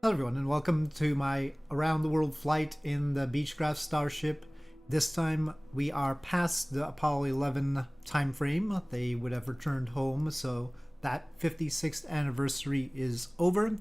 Hello everyone and welcome to my around the world flight in the Beechcraft Starship. This time we are past the Apollo 11 time frame. They would have returned home, so that 56th anniversary is over.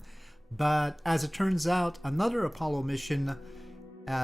But as it turns out, another Apollo mission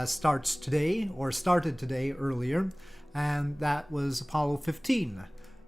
starts today, or started today earlier, and that was Apollo 15.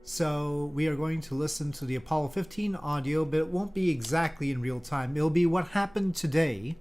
So we are going to listen to the Apollo 15 audio, but it won't be exactly in real time. It'll be what happened today,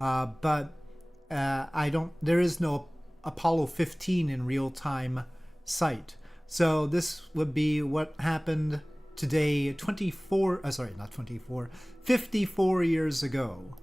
but there is no Apollo 15 in real time site. So this would be what happened today, 54 years ago.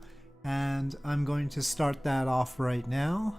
And I'm going to start that off right now.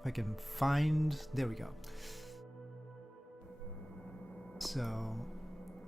If I can find, there we go. So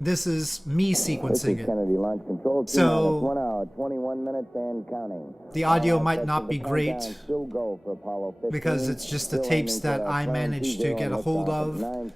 this is me sequencing it. Kennedy Launch Control. So 1 hour, 21 minutes and counting. The audio might not be great Go for Apollo 15, because it's just the tapes that I managed to get a hold of, not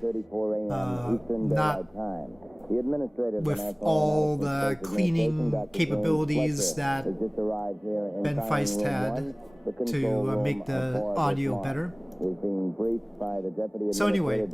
with all the cleaning capabilities that Ben Feist had to make the audio better. So anyway,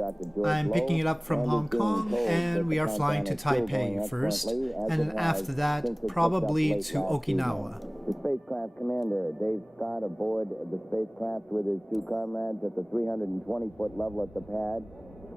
I'm picking it up from Hong Kong and we are flying to Taipei first, and then after that probably to Okinawa. The spacecraft commander, Dave Scott, aboard the spacecraft with his two comrades at the 320-foot level at the pad.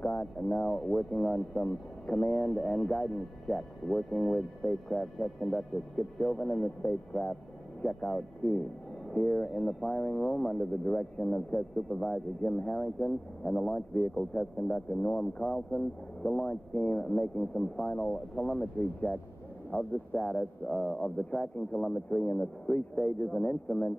Scott now working on some command and guidance checks, working with spacecraft test conductor Skip Chauvin and the spacecraft checkout team. Here in the firing room, under the direction of Test Supervisor Jim Harrington and the launch vehicle test conductor Norm Carlson, the launch team making some final telemetry checks of the status of the tracking telemetry in the three stages and instrument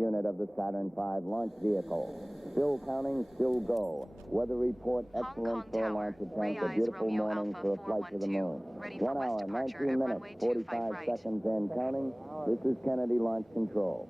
unit of the Saturn V launch vehicle. Still counting, still go. Weather report excellent for a launch attempt. A beautiful morning for a flight to the moon. 1 hour, 19 minutes, 45 seconds and counting. This is Kennedy Launch Control.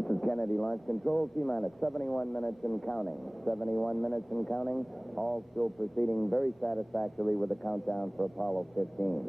This is Kennedy Launch Control, T-minus 71 minutes and counting. 71 minutes and counting, all still proceeding very satisfactorily with the countdown for Apollo 15.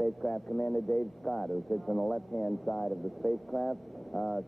Spacecraft Commander Dave Scott, who sits on the left-hand side of the spacecraft,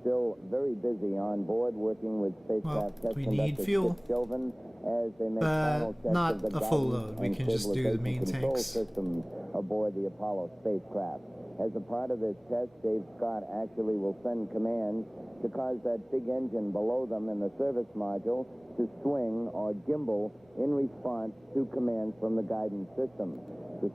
still very busy on board, working with spacecraft test conductor Skip Chauvin as they make final checks not of the a full load. We can just do the main control tanks. systems aboard the Apollo spacecraft. As a part of this test, Dave Scott actually will send commands to cause that big engine below them in the service module to swing or gimbal in response to commands from the guidance system. The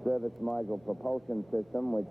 service module propulsion system, which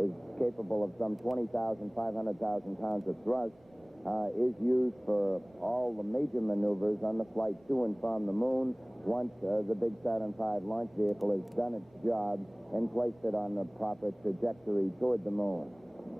is capable of some 20,000, 500,000 pounds of thrust, is used for all the major maneuvers on the flight to and from the moon once the big Saturn V launch vehicle has done its job and placed it on the proper trajectory toward the moon.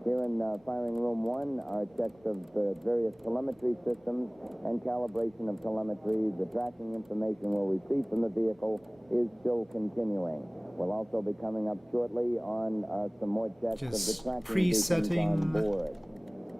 Here in firing room 1 are checks of the various telemetry systems and calibration of telemetry. The tracking information we'll receive from the vehicle is still continuing. We'll also be coming up shortly on some more checks of the tracking presetting on board.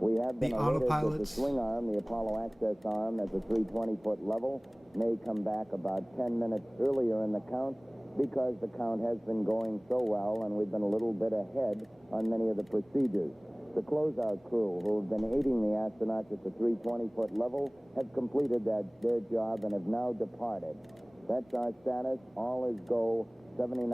We have been the alerted that the autopilots. swing arm, the Apollo access arm at the 320-foot level, may come back about 10 minutes earlier in the count because the count has been going so well and we've been a little bit ahead on many of the procedures. The closeout crew, who have been aiding the astronauts at the 320-foot level, have completed their job and have now departed. That's our status. All is go. 79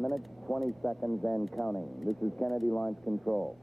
minutes, 20 seconds and counting. This is Kennedy Launch Control.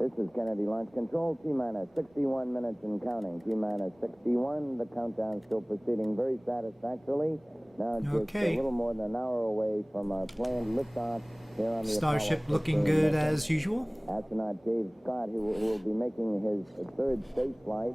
This is Kennedy Launch Control, T-minus 61 minutes and counting. T-minus 61, the countdown still proceeding very satisfactorily. Now just a little more than an hour away from our planned liftoff here on the Starship looking good as usual. Astronaut Dave Scott, who will be making his third space flight,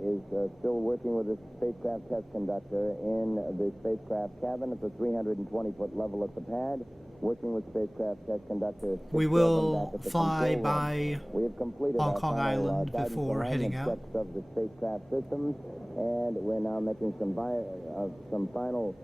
is still working with the spacecraft test conductor in the spacecraft cabin at the 320-foot level at the pad. Working with spacecraft test conductor. We will fly by Hong Kong Island before heading out. Checks of the spacecraft systems, and we're now making some final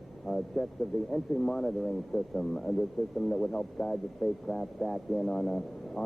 checks of the entry monitoring system, the system that would help guide the spacecraft back in on a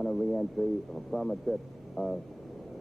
re-entry from a trip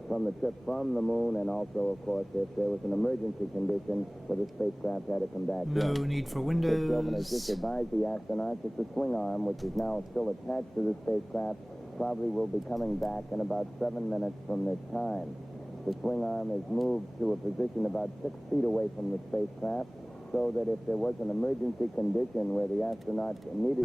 from the trip from the moon, and also, of course, if there was an emergency condition where the spacecraft had to come back No in. need for Chairman has just windows. advised the astronauts that the swing arm, which is now still attached to the spacecraft, probably will be coming back in about 7 minutes from this time. The swing arm is moved to a position about 6 feet away from the spacecraft, so that if there was an emergency condition where the astronauts needed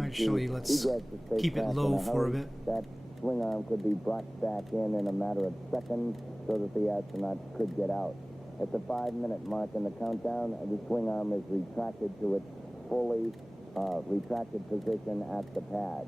Actually, to let's egress the spacecraft keep it low in a for a hurry, bit. that swing arm could be brought back in a matter of seconds so that the astronauts could get out. At the 5-minute mark in the countdown, the swing arm is retracted to its fully retracted position at the pad.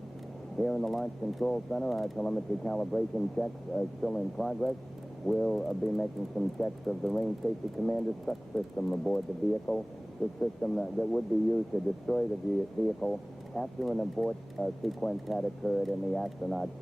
Here in the Launch Control Center, our telemetry calibration checks are still in progress. We'll be making some checks of the Range Safety Commander's truck system aboard the vehicle, the system that would be used to destroy the vehicle after an abort sequence had occurred and the astronauts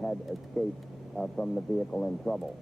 had escaped from the vehicle in trouble.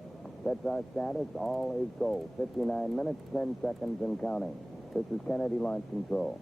That's our status. All is go. 59 minutes, 10 seconds and counting. This is Kennedy Launch Control.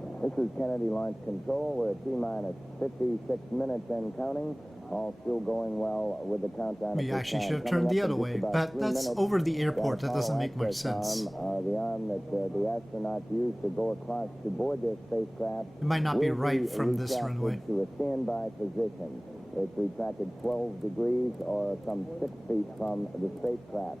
This is Kennedy Launch Control. We're at T-minus 56 minutes and counting. All still going well with the countdown. We actually should have turned the other way, but that's over the airport. That doesn't make much sense. The arm that the astronauts used to go across to board their spacecraft. It might not be right from this runway. To a standby position. It's retracted 12 degrees or some 6 feet from the spacecraft.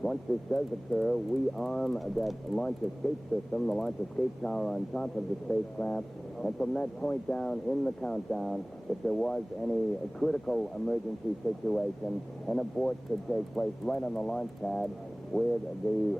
Once this does occur, we arm that launch escape system, the launch escape tower on top of the spacecraft, and from that point down in the countdown, if there was any critical emergency situation, an abort could take place right on the launch pad with the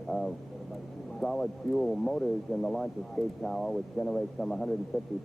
solid fuel motors in the launch escape tower, which generates some 155,000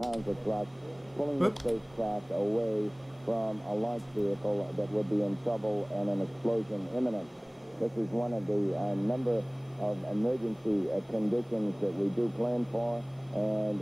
pounds of thrust, pulling the spacecraft away from a launch vehicle that would be in trouble and an explosion imminent. This is one of the number of emergency conditions that we do plan for and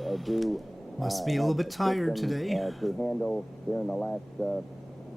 Must be a little bit tired today. To handle during the last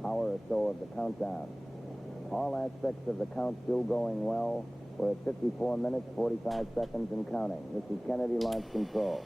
hour or so of the countdown. All aspects of the count still going well. We're at 54 minutes, 45 seconds and counting. This is Kennedy Launch Control.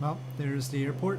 Well, there's the airport.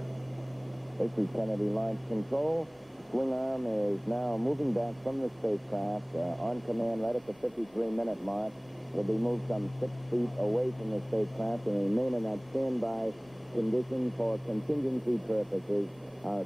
This is Kennedy Launch Control. Swing arm is now moving back from the spacecraft on command right at the 53-minute mark. It'll be moved some 6 feet away from the spacecraft and remain in that standby condition for contingency purposes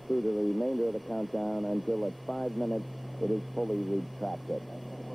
through the remainder of the countdown until at 5 minutes it is fully retracted.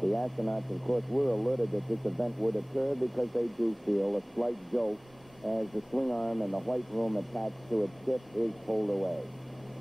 The astronauts, of course, were alerted that this event would occur because they do feel a slight jolt as the swing arm and the white room attached to its tip is pulled away.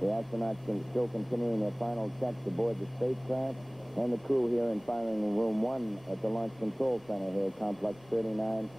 The astronauts are still continuing their final checks aboard the spacecraft, and the crew here in firing room 1 at the Launch Control Center here, Complex 39,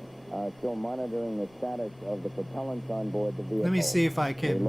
still monitoring the status of the propellants on board the vehicle. Let me see if I can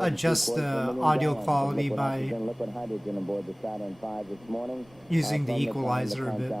adjust the audio quality by liquid hydrogen aboard the Saturn V this morning, using the equalizer a bit.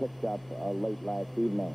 Picked up late last evening.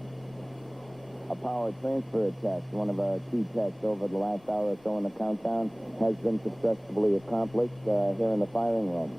A power transfer test, one of our key tests over the last hour or so in the countdown, has been successfully accomplished here in the firing room.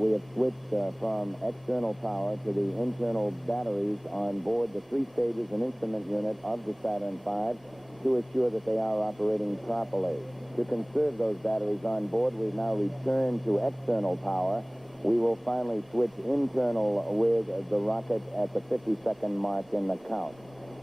We have switched from external power to the internal batteries on board the 3 stages and instrument unit of the Saturn V to assure that they are operating properly. To conserve those batteries on board, we've now returned to external power. We will finally switch internal with the rocket at the 52nd mark in the count.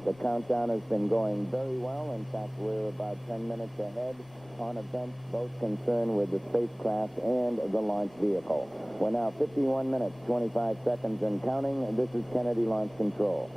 The countdown has been going very well. In fact, we're about 10 minutes ahead on events both concerned with the spacecraft and the launch vehicle. We're now 51 minutes, 25 seconds and counting. This is Kennedy Launch Control.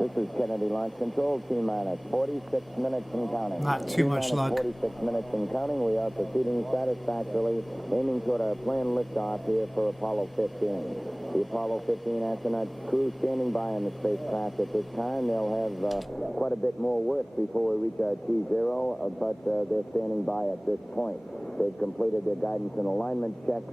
This is Kennedy Launch Control, T-minus 46 minutes and counting. Not too much luck. 46 minutes and counting. We are proceeding satisfactorily, aiming toward our planned liftoff here for Apollo 15. The Apollo 15 astronaut crew standing by on the spacecraft at this time. They'll have quite a bit more work before we reach our T0, but they're standing by at this point. They've completed their guidance and alignment checks,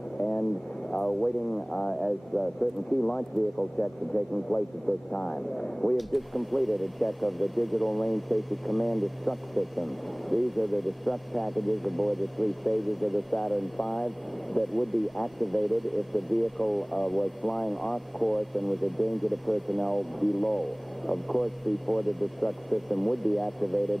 and waiting as certain key launch vehicle checks are taking place at this time. We have just completed a check of the digital range safety command destruct system. These are the destruct packages aboard the 3 stages of the Saturn V that would be activated if the vehicle was flying off course and was a danger to personnel below. Of course, before the destruct system would be activated,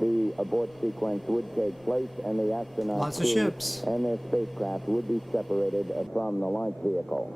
the abort sequence would take place, and the astronauts Lots of ships and their spacecraft would be separated from the launch vehicle.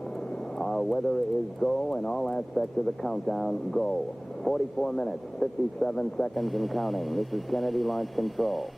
Our weather is go, and all aspects of the countdown go. 44 minutes, 57 seconds and counting. This is Kennedy Launch Control.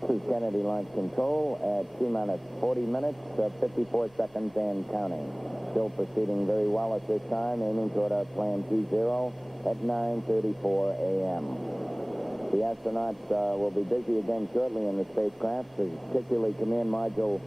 This is Kennedy Launch Control at T-minus 40 minutes, 54 seconds and counting. Still proceeding very well at this time, aiming toward our plan T0 at 9:34 a.m. The astronauts will be busy again shortly in the spacecraft, particularly Command Module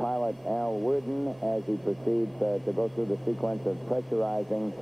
pilot Al Worden as he proceeds to go through the sequence of pressurizing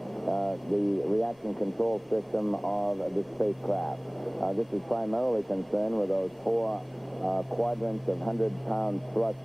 the reaction control system of the spacecraft. This is primarily concerned with those 4 quadrants of 100-pound thrust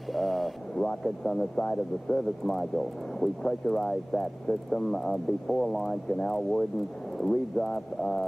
rockets on the side of the service module. We pressurized that system before launch, and Al Worden reads off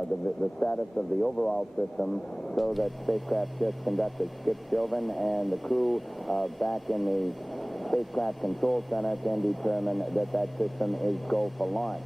the status of the overall system so that spacecraft just conductor Skip Chauvin and the crew back in the spacecraft control center can determine that that system is go for launch.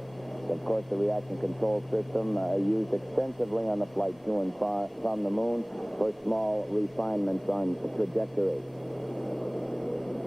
Of course, the reaction control system used extensively on the flight to and from the moon for small refinements on trajectory.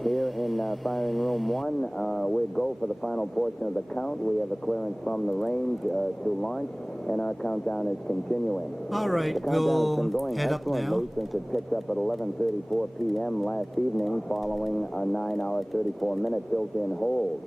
Here in firing room 1, we go for the final portion of the count. We have a clearance from the range to launch, and our countdown is continuing. All right, we'll head up now. Since it picked up at 11:34 p.m. last evening following a 9-hour, 34-minute built-in hold.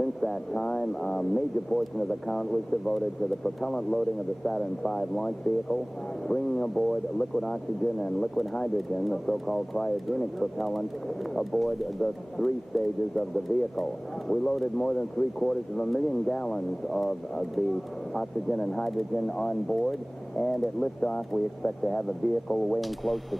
Since that time, a major portion of the count was devoted to the propellant loading of the Saturn V launch vehicle, bringing aboard liquid oxygen and liquid hydrogen, the so-called cryogenic propellant, aboard the 3 stages of the vehicle. We loaded more than 750,000 gallons of the oxygen and hydrogen on board, and at liftoff, we expect to have a vehicle weighing close to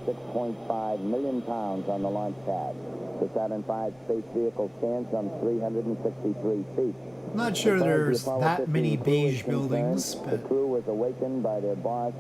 6.5 million pounds on the launch pad. The Saturn V space vehicle stands some 363 feet. Not sure there's that many beige buildings, but the crew was awakened by their boss,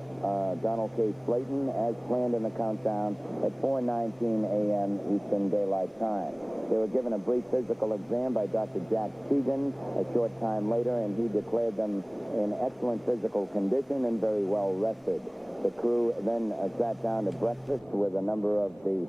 Donald K. Slayton, as planned in the countdown at 4:19 a.m. Eastern Daylight Time. They were given a brief physical exam by Dr. Jack Segan a short time later, and he declared them in excellent physical condition and very well rested. The crew then sat down to breakfast with a number of the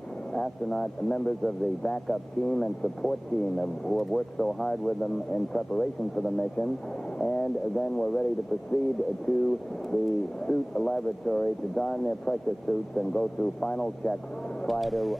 members of the backup team and support team who have worked so hard with them in preparation for the mission, and then were ready to proceed to the suit laboratory to don their pressure suits and go through final checks prior to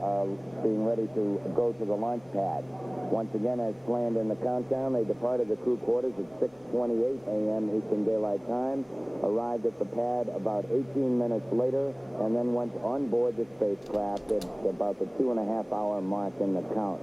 being ready to go to the launch pad. Once again, as planned in the countdown, they departed the crew quarters at 6:28 a.m. Eastern Daylight Time, arrived at the pad about 18 minutes later, and then went on board the spacecraft at about the 2.5-hour mark in the count.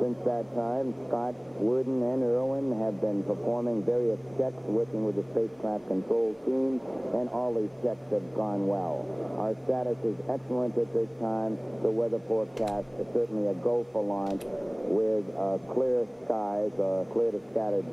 Since that time, Scott, Worden, and Irwin have been performing various checks, working with the spacecraft control team, and all these checks have gone well. Our status is excellent at this time. The weather forecast is certainly a go for launch with clear skies, clear to scattered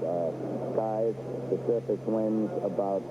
skies. The surface winds about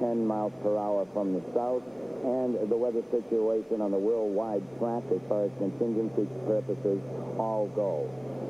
10 miles per hour from the south, and the weather situation on the worldwide track as far as contingency purposes all go.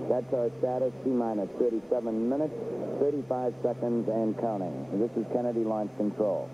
That's our status, T-minus 37 minutes, 35 seconds and counting. This is Kennedy Launch Control.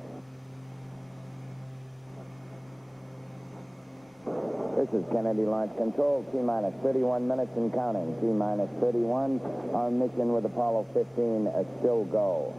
This is Kennedy Launch Control, T-minus 31 minutes and counting. T-minus 31, our mission with Apollo 15 still go.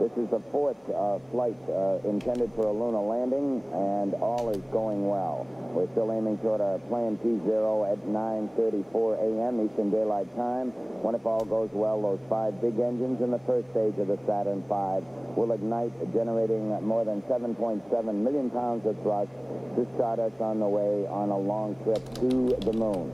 This is the 4th flight intended for a lunar landing, and all is going well. We're still aiming toward our plan T0 at 9:34 a.m. Eastern Daylight Time, when, if all goes well, those 5 big engines in the first stage of the Saturn V will ignite, generating more than 7.7 million pounds of thrust to start us on the way on a long trip to the moon.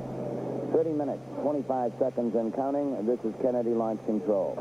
30 minutes, 25 seconds and counting. This is Kennedy Launch Control.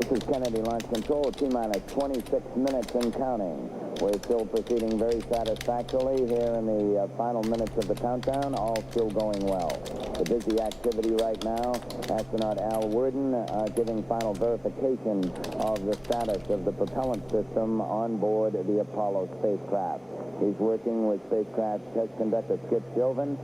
This This is Kennedy Launch Control, T-minus 26 minutes and counting. We're still proceeding very satisfactorily here in the final minutes of the countdown, all still going well. The busy activity right now, astronaut Al Worden giving final verification of the status of the propellant system on board the Apollo spacecraft. He's working with spacecraft test conductor Skip Sylvan,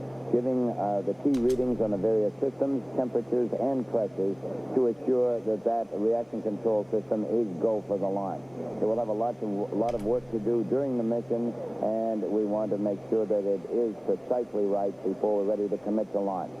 giving the key readings on the various systems, temperatures, and pressures to assure that that reaction control system is go for the launch. They will have a lot of work to do during the mission, and we want to make sure that it is precisely right before we're ready to commit to launch.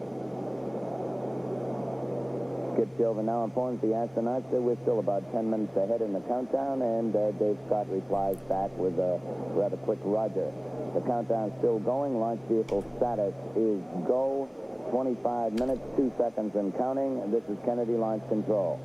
Skip Sylvan now informs the astronauts that we're still about 10 minutes ahead in the countdown, and Dave Scott replies back with a rather quick roger. The countdown's still going. Launch vehicle status is go. 25 minutes, 2 seconds and counting. And this is Kennedy Launch Control.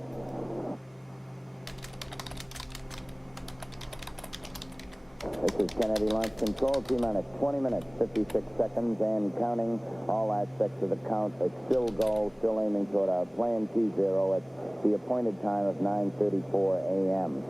This is Kennedy Launch Control, T-minus 20 minutes, 56 seconds and counting. All aspects of the count are still go, still aiming toward our plan T0 at the appointed time of 9:34 a.m.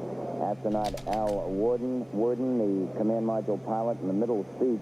Astronaut Al Worden, the command module pilot in the middle seat,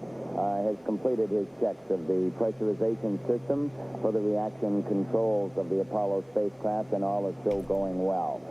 has completed his checks of the pressurization system for the reaction controls of the Apollo spacecraft, and all is still going well.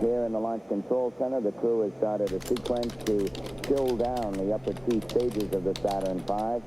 Here in the Launch Control Center, the crew has started a sequence to chill down the upper two stages of the Saturn V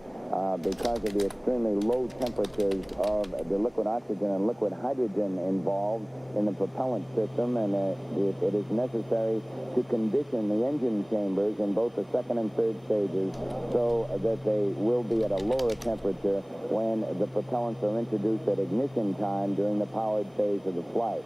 because of the extremely low temperatures of the liquid oxygen and liquid hydrogen involved in the propellant system, and it is necessary to condition the engine chambers in both the second and third stages so that they will be at a lower temperature when the propellants are introduced at ignition time during the powered phase of the flight.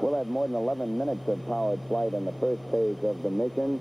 We'll have more than 11 minutes of powered flight in the first phase of the mission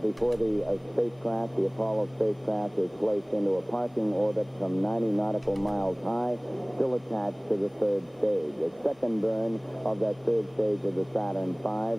before the spacecraft, the Apollo spacecraft, is placed into a parking orbit from 90 nautical miles high, still attached to the third stage. The second burn of that third stage of the Saturn V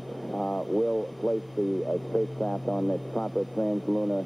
will place the spacecraft on its proper translunar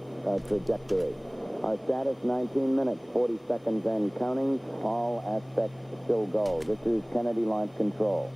trajectory. Our status, 19 minutes, 40 seconds and counting. All aspects still go. This is Kennedy Launch Control.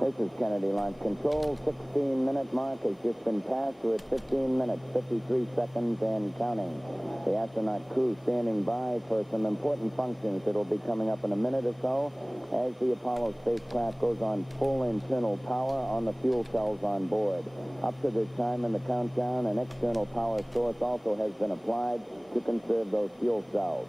This is Kennedy Launch Control. 16-minute mark has just been passed. We're at 15 minutes, 53 seconds and counting. The astronaut crew standing by for some important functions that will be coming up in a minute or so as the Apollo spacecraft goes on full internal power on the fuel cells on board. Up to this time in the countdown, an external power source also has been applied to conserve those fuel cells.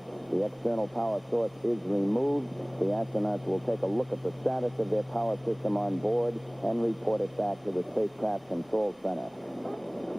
The external power source is removed. The astronauts will take a look at the status of their power system on board and report it back to the spacecraft control center.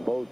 Both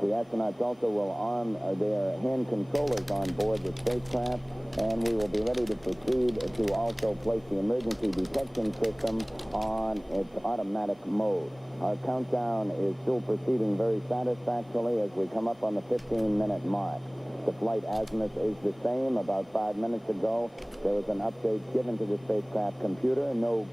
the astronauts also will arm their hand controllers on board the spacecraft, and we will be ready to proceed to also place the emergency detection system on its automatic mode. Our countdown is still proceeding very satisfactorily as we come up on the 15-minute mark. The flight azimuth is the same. About 5 minutes ago, there was an update given to the spacecraft computer. No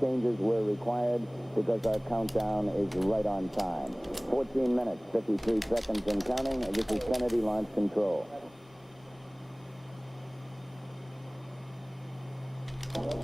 changes were required because our countdown is right on time. 14 minutes, 53 seconds and counting. This is Kennedy Launch Control.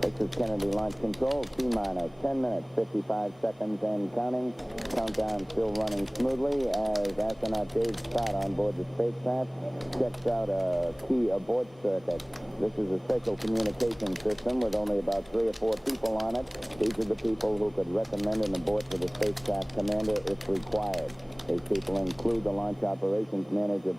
This is Kennedy Launch Control, T-minus 10 minutes, 55 seconds and counting. Countdown still running smoothly as astronaut Dave Scott on board the spacecraft checks out a key abort circuit. This is a special communication system with only about 3 or 4 people on it. These are the people who could recommend an abort to the spacecraft commander if required. These people include the launch operations manager,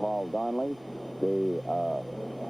Paul Donnelly, the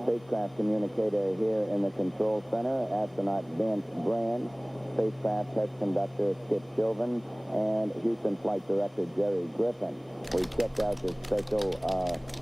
spacecraft communicator here in the control center, astronaut Vance Brand, spacecraft test conductor Skip Sylvan, and Houston Flight Director Jerry Griffin. We checked out this special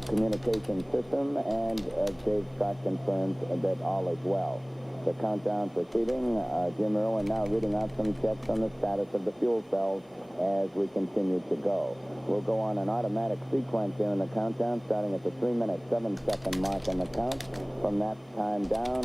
communication system, and Dave Scott confirms that all is well. The countdown proceeding. Jim Irwin now reading out some checks on the status of the fuel cells as we continue to go. We'll go on an automatic sequence here in the countdown, starting at the 3-minute, 7-second mark in the count. From that time down,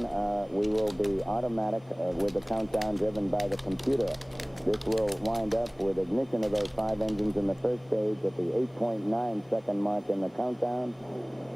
we will be automatic with the countdown driven by the computer. This will wind up with ignition of those 5 engines in the first stage at the 8.9-second mark in the countdown.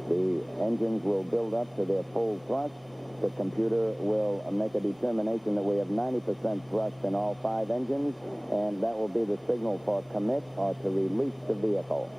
The engines will build up to their full thrust, the computer will make a determination that we have 90% thrust in all 5 engines, and that will be the signal for commit or to release the vehicle.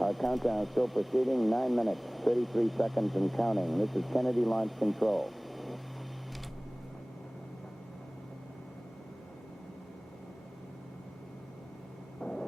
Our countdown is still proceeding, 9 minutes, 33 seconds and counting. This is Kennedy Launch Control.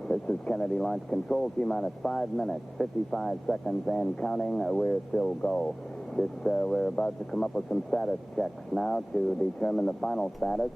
This is Kennedy Launch Control, T-minus 5 minutes, 55 seconds and counting. We're still go. We're about to come up with some status checks now to determine the final status.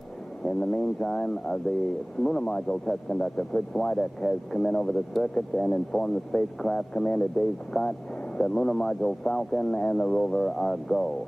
In the meantime, the lunar module test conductor, Fritz Wydeck, has come in over the circuit and informed the spacecraft commander, Dave Scott, that lunar module Falcon and the rover are go.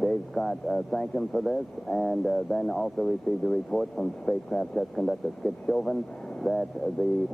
Dave Scott thanked him for this, and then also received a report from spacecraft test conductor Skip Chauvin that the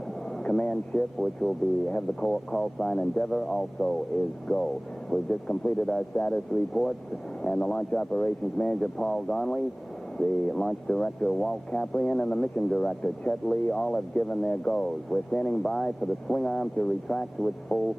command ship, which will have the call sign Endeavour, also is go. We've just completed our status reports, and the launch operations manager, Paul Donnelly, the launch director, Walt Caprian, and the mission director, Chet Lee, all have given their goes. We're standing by for the swing arm to retract to its full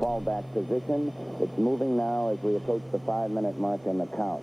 fallback position. It's moving now as we approach the 5-minute mark in the count.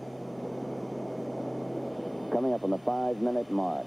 Coming up on the 5-minute mark.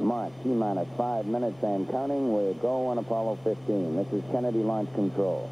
Mark, T-minus 5 minutes and counting. We're go on Apollo 15. This is Kennedy Launch Control.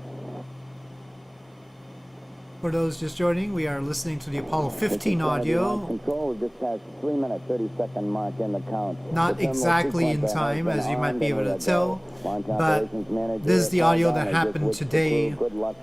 For those just joining, we are listening to the Apollo 15 audio. Control, we just passed 3 minute 30-second mark in the count. Not exactly in time, as you might be able to tell, but this is the audio that happened today,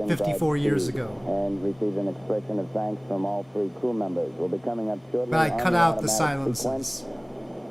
54 years ago. And received an expression of thanks from all 3 crew members. We'll be coming up shortly. But I cut out the silences.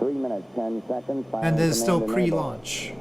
3 minutes, 10 seconds. And there's still pre-launch.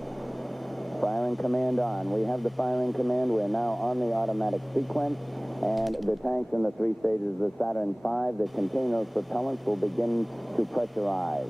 Firing command on. We have the firing command. We're now on the automatic sequence. And the tanks in the 3 stages of the Saturn V that contain those propellants will begin to pressurize.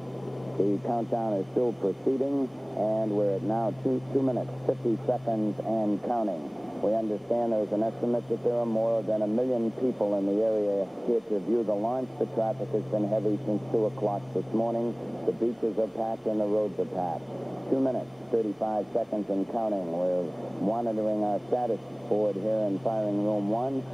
The countdown is still proceeding, and we're at now 2 minutes, 50 seconds and counting. We understand there's an estimate that there are more than 1 million people in the area here to view the launch. The traffic has been heavy since 2 o'clock this morning. The beaches are packed and the roads are packed. 2 minutes, 35 seconds and counting. We're monitoring our status board here in firing room 1.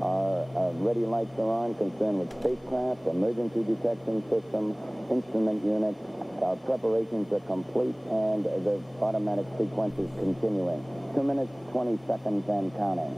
Our ready lights are on, concerned with spacecraft, emergency detection system, instrument unit. Our preparations are complete, and the automatic sequence is continuing. 2 minutes, 20 seconds and counting.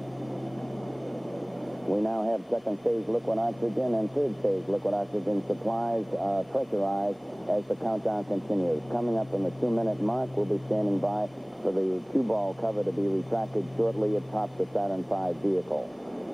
We now have second stage liquid oxygen and third stage liquid oxygen supplies pressurized as the countdown continues. Coming up in the 2-minute mark, we'll be standing by for the cue ball cover to be retracted shortly atop the Saturn V vehicle.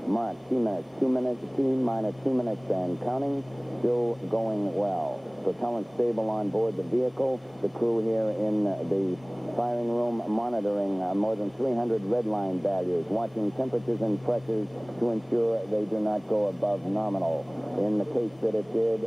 Mark, T-minus 2 minutes, T-minus 2 minutes and counting, still going well. Propellant stable on board the vehicle. The crew here in the firing room monitoring more than 300 red line values, watching temperatures and pressures to ensure they do not go above nominal. In the case that it did,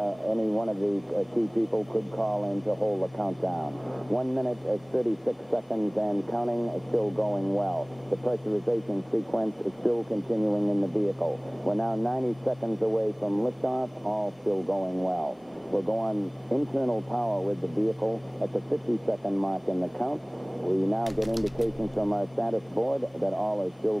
any one of these key people could call in to hold the countdown. 1 minute, 36 seconds and counting, still going well. The pressurization sequence is still continuing in the vehicle. We're now 90 seconds away from liftoff, all still going well. We'll go on internal power with the vehicle at the 50-second mark in the count. We now get indications from our status board that all is still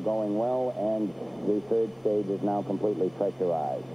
going well, and the third stage is now completely pressurized.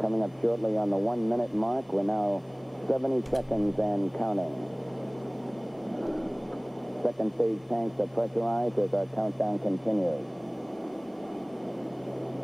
Coming up shortly on the 1 minute mark, we're now 70 seconds and counting. Second stage tanks are pressurized as our countdown continues.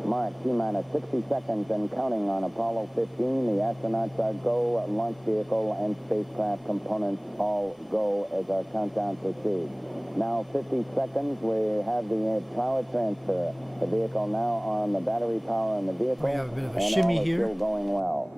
Mark, T-minus 60 seconds and counting on Apollo 15. The astronauts are go, launch vehicle and spacecraft components all go as our countdown proceeds. Now 50 seconds, we have the power transfer. The vehicle now on the battery power in the vehicle. We have a bit of a shimmy here. Still going well.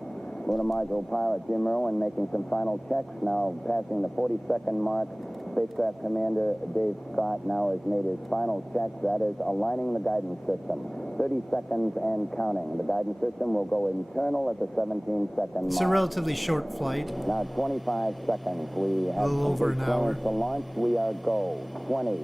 Lunar module pilot Jim Irwin making some final checks, now passing the 40-second mark. Spacecraft Commander Dave Scott now has made his final check. That is aligning the guidance system. 30 seconds and counting. The guidance system will go internal at the 17-second mark. It's a relatively short flight. Now 25 seconds. We have a little over an hour to launch. We are go. 20.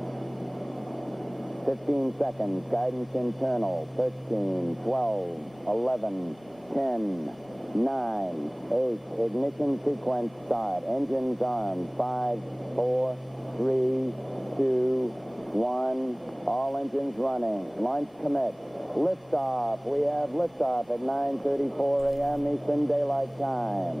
15 seconds. Guidance internal. 13, 12, 11, 10, 9, 8, ignition sequence start. Engines armed. 5, 4, 3, 2, 1. All engines running. Launch commit. Liftoff. We have liftoff at 9:34 a.m. Eastern Daylight Time.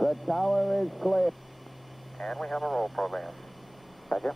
The tower is clear. And we have a roll program. Roger.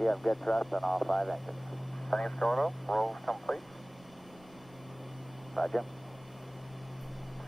You have good thrust on all 5 engines. Thanks, Gordo. Roll's complete. Roger.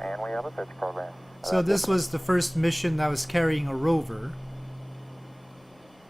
And we have a pitch program. So this was the first mission that was carrying a rover.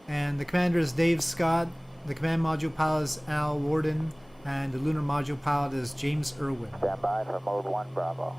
And the commander is Dave Scott, the command module pilot is Al Warden, and the lunar module pilot is James Irwin. Stand by for mode 1 Bravo.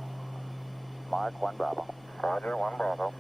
Mark 1 Bravo. Roger, 1 Bravo.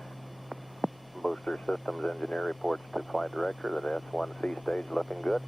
Booster Systems Engineer reports to Flight Director that S1C stage looking good.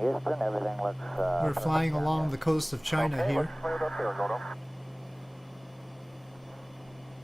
Houston, everything looks... We're flying along the coast of China Okay, here, let's clear it up here, Gordo.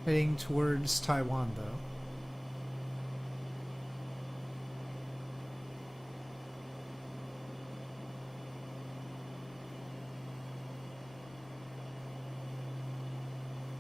heading towards Taiwan though.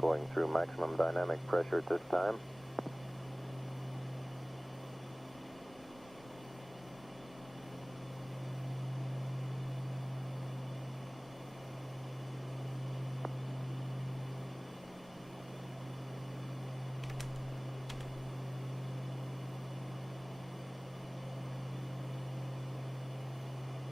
Going through maximum dynamic pressure at this time.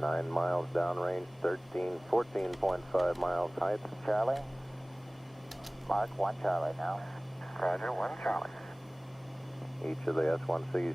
Nine miles downrange, 14.5 miles height. Charlie? Mark 1 Charlie now. Roger, 1 Charlie. Each of the S1Cs.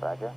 Roger.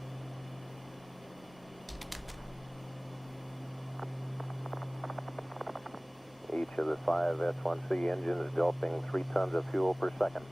Each of the 5 S1C engines gulping 3 tons of fuel per second.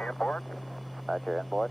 Inboard. Roger, inboard.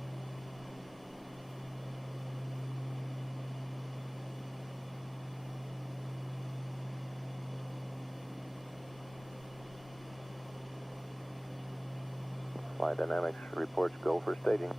Flight Dynamics reports go for staging.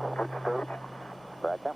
Good stage. Roger.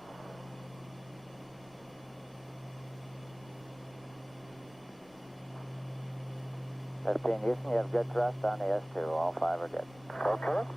S10 Houston, you have good thrust on the S2. All 5 are good. Okay.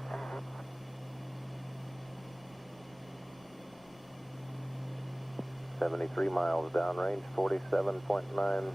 73 miles downrange, 47.9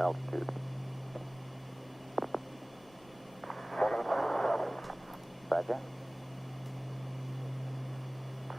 altitude. Roger.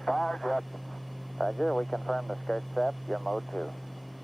Fire jet. Roger, we confirm the skirt step. You're mode 2.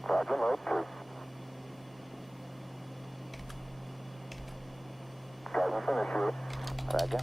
Roger, mode 2. Doesn't finish you. Roger.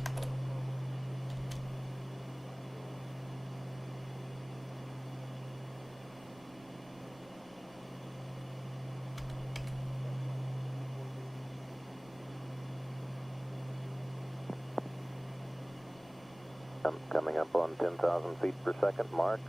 Coming up on 10,000 feet per second mark,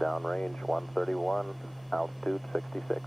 downrange 131, altitude 66.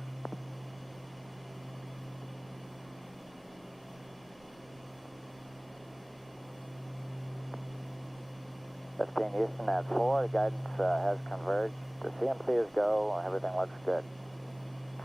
S10 Houston at 4. The guidance has converged. The CMC is go. Everything looks good.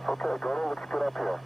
Okay, Gordo, let's get up here.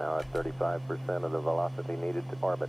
Now at 35% of the velocity needed to orbit.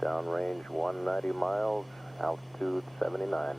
Downrange 190 miles, altitude 79.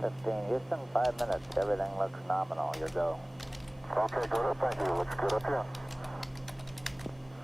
S10 Houston, 5 minutes. Everything looks nominal. Your go. Okay, good up, thank you. Looks good up here.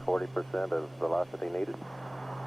40% of velocity needed.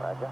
Roger.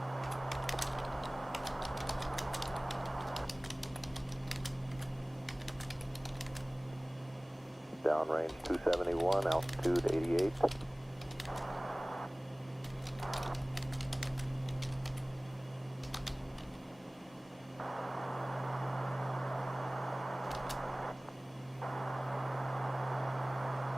Downrange 271, altitude 88.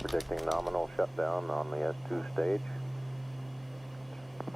Predicting nominal shutdown on the S2 stage.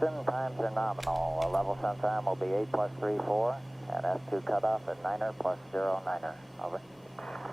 Send times are nominal. Level send time will be 8 plus 3, 4, and S2 cutoff at 9er plus 0, 9er. Over.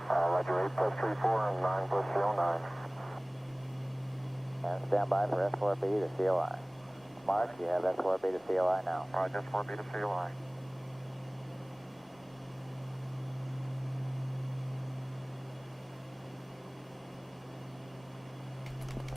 Roger, 8 plus 3, 4, and 9 plus 0, 9. And stand by for S4B to COI. Mark, you have S4B to COI now. Roger, S4B to COI.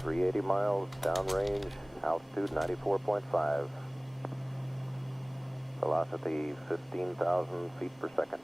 .380 miles downrange, altitude 94.5. Velocity 15,000 feet per second.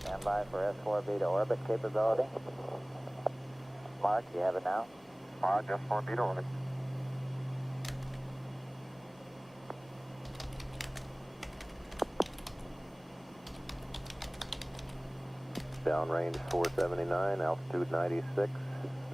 Stand by for S4B to orbit capability. Mark, you have it now. Roger, S4B to orbit. Downrange 479, altitude 96.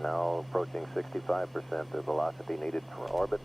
Now approaching 65% of velocity needed for orbit.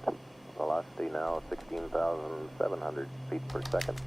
Velocity now 16,700 feet per second.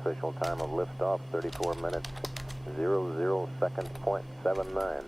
Official time of liftoff 34 minutes 00 seconds .79.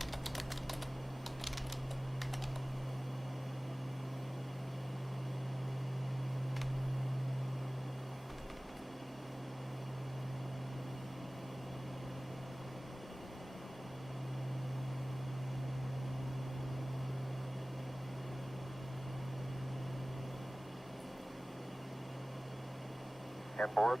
Inboard.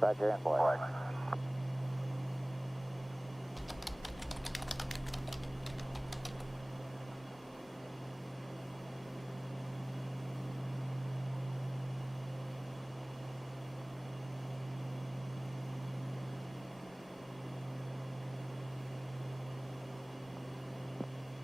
Roger, inboard. Flight.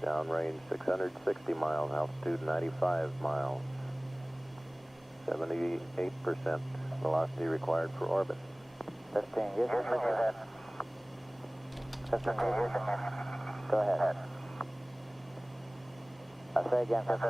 Downrange 660 miles, altitude 95 miles. 78% velocity required for orbit. 15, use your head. 15, use your head. Go ahead. I'll say again, 15.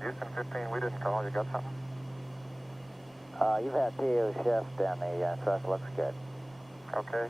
Houston 15, we didn't call. You got something? You've had PU shift and the thrust looks good. Okay.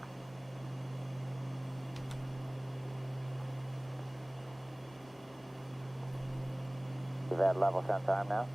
You've had level send time now.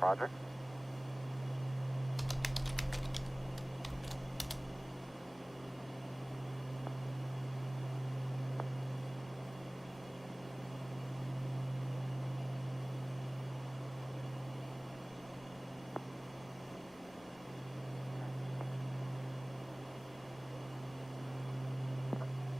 Roger.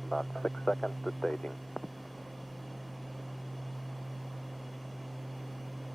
About 6 seconds to staging.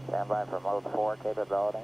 Stand by for mode 4 capability.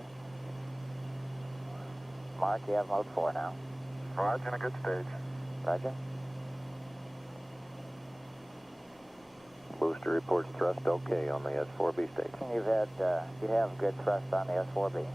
Mark, you have mode 4 now. Roger, in a good stage. Roger. Booster reports thrust okay on the S4B stage. You have good thrust on the S4B.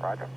Roger.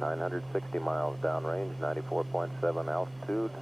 .960 miles downrange, 94.7 altitude,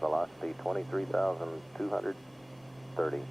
velocity 23,230.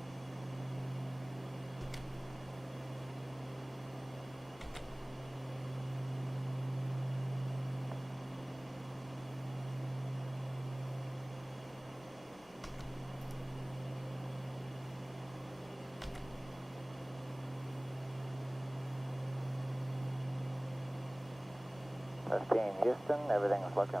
15 Houston, everything's looking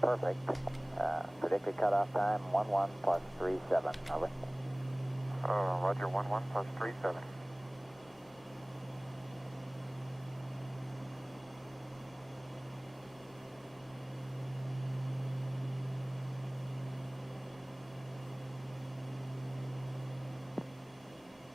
perfect. Predicted cutoff time 11 plus 37. Over. Roger, 11 plus 37.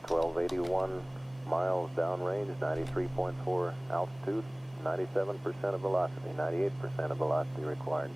.81 miles downrange, 93.4 altitude, 97% of velocity, 98% of velocity required,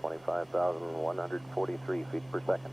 25,143 feet per second.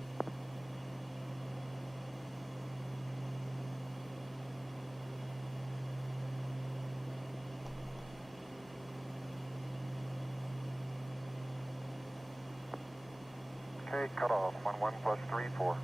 Okay, cutoff, 11 plus 34.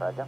Roger.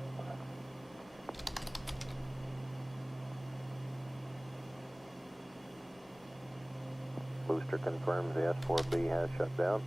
Booster confirms the S4B has shut down.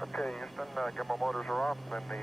Okay, Houston, gamma motors are off, and the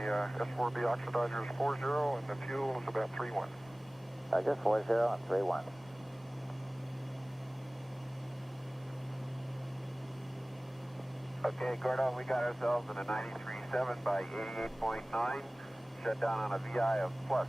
S4B oxidizer is 40, and the fuel is about 31. Roger, 40 and 31. Okay, Gordo, we got ourselves in a 93.7 by 88.9. Shut down on a VI of plus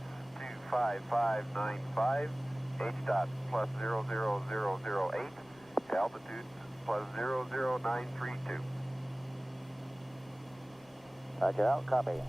25595. H dot plus 00008. Altitude plus 00932. Roger, out, copy.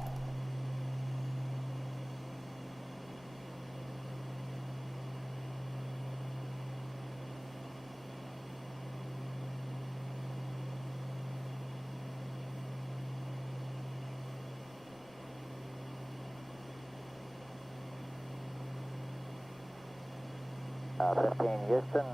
Uh, 15 Houston,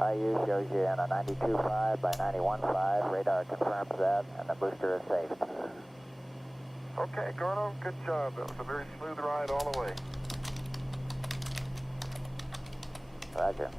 IU shows you in a 92.5 by 91.5. Radar confirms that, and the booster is safe. Okay, Gordo, good job. That was a very smooth ride all the way. Roger.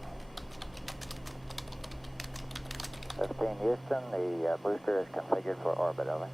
15 Houston, the booster is configured for orbit, over.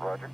Roger.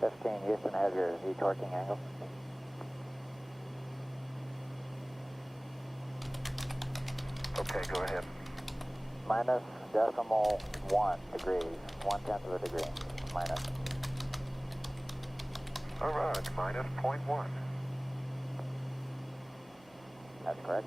15 Houston, have your Z-torquing angle. Okay, go ahead. Minus decimal 1 degrees, 1/10 of a degree, minus. All right, minus 0.1. That's correct.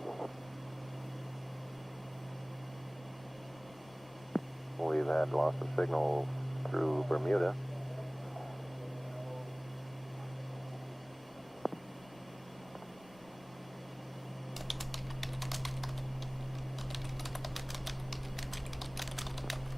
We've had loss of signal through Bermuda.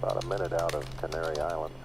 About a minute out of Canary Islands.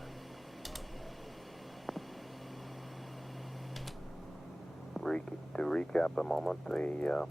To recap a moment, the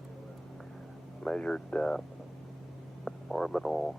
measured orbital,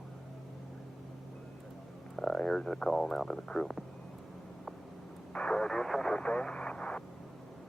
here's a call now to the crew. Good, Houston, 15.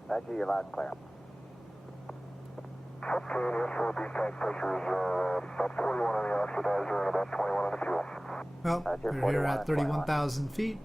Roger, you're loud and clear. Okay, the S4B tank pressure is about 41 on the oxidizer and about 21 on the fuel. Well, Roger, we're here 41 at and 31,000 feet.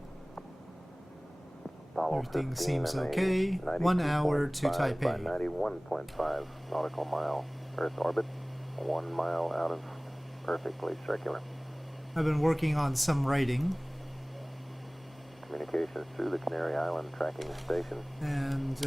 Apollo Everything 15 seems in a okay. 1 hour to 92.5 by Taipei. 91.5 nautical mile Earth orbit, 1 mile out of perfectly circular. I've been working on some writing Communications through the Canary Island tracking station and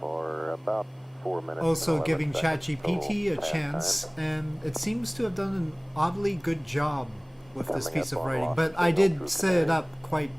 for about 4 minutes. also and 11 giving seconds ChatGPT a total chance, time. and it seems to have done an oddly good job with this Coming piece up of on writing, lost but I signal did through set it Canary. up quite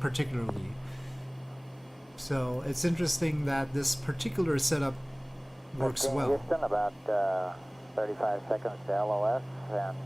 particularly. So it's interesting that this particular setup works 15 well. Houston, about 35 seconds to LOS, and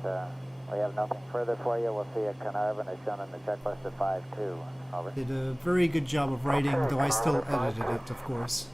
we have nothing further for you. We'll see you at Carnarvon as shown in the checklist at 5-2. Over. Did a very good job of writing, though I still edited it, of course.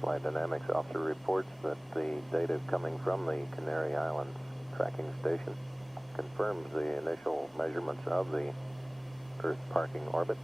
Flight Dynamics officer reports that the data coming from the Canary Islands tracking station confirms the initial measurements of the Earth parking orbit.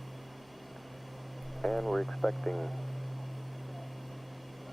And we're expecting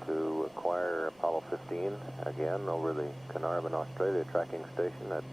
to acquire Apollo 15 again over the Carnarvon, Australia tracking station at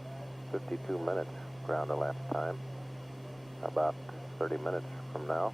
52 minutes ground elapsed time. about 30 minutes from now.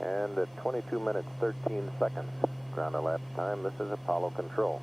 And at 22 minutes 13 seconds ground elapsed time, this is Apollo Control.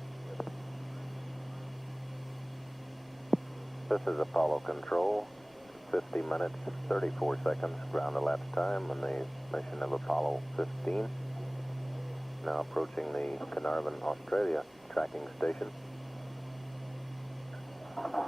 This is Apollo Control, 50 minutes 34 seconds ground elapsed time on the mission of Apollo 15. Now approaching the Carnarvon, Australia tracking station.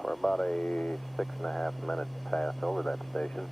We're about a 6.5 minute pass over that station.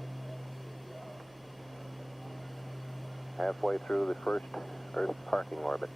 Halfway through the first Earth parking orbit.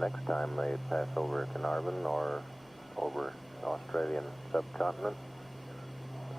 Next time they pass over Carnarvon or over the Australian subcontinent,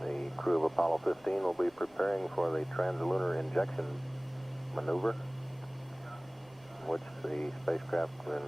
the crew of Apollo 15 will be preparing for the translunar injection maneuver, in which the spacecraft in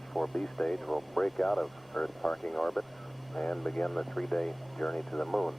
S4B stage will break out of Earth parking orbit and begin the 3-day journey to the moon.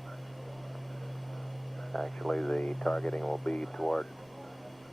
Actually, the targeting will be toward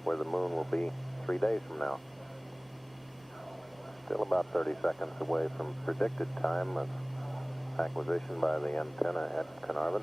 where the moon will be 3 days from now. Still about 30 seconds away from predicted time of acquisition by the antenna at Carnarvon.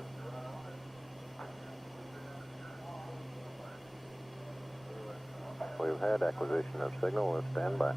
We've had acquisition of signal. We'll stand by.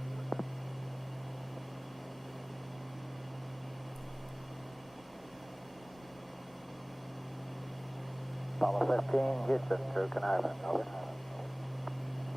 Apollo 15, Houston, through Carnarvon, over.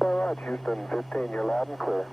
All right, Houston 15, you're loud and clear.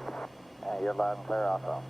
You're loud and clear also.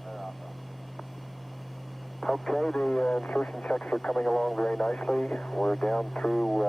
Okay, the insertion checks are coming along very nicely. We're down through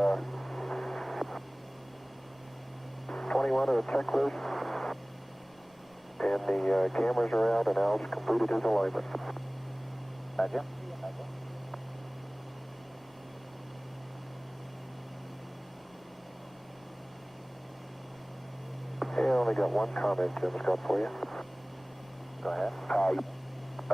21 of the checklist. And the cameras are out, and Al's completed his alignment. Roger. Hey, I only got one comment Jim's got for you. Go ahead.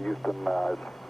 Houston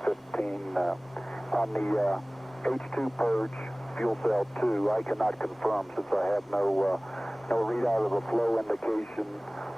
15, on the H2 purge, fuel cell 2, I cannot confirm since I have no readout of a flow indication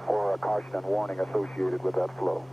or a caution and warning associated with that flow.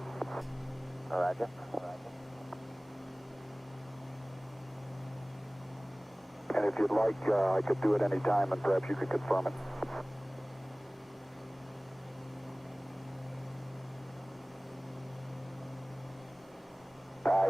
Roger. And if you'd like, I could do it any time and perhaps you could confirm it.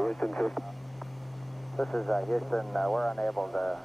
Houston 15. This is Houston. We're unable to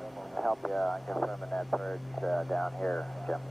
help you on confirming that purge down here, Jim.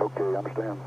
Okay, understand.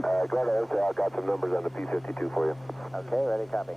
Go ahead, I've got some numbers on the P-52 for you. Okay, ready, copy.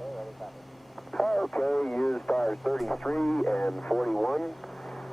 Okay, use stars 33 and 41.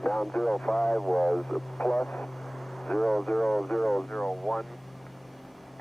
Down 05 was plus 00001.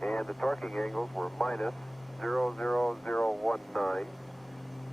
And the torquing angles were minus 00019,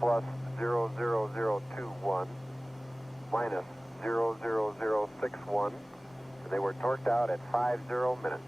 plus 00021, minus 00061, and they were torqued out at 50 minutes.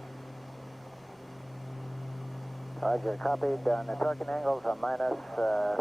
Roger, copied. The torquing angles are minus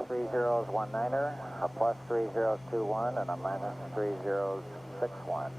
3019er, a plus 3021, and a minus 3061.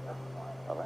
Over.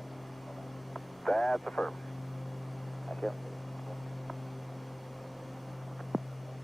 That's affirmed. Thank you.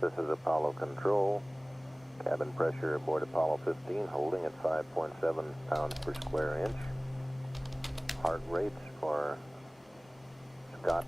This is Apollo Control. Cabin pressure aboard Apollo 15 holding at 5.7 pounds per square inch. Heart rates for Scott,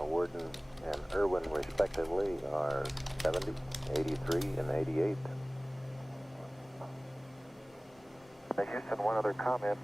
Worden, and Irwin respectively are 70, 83, and 88. Houston, one other comment.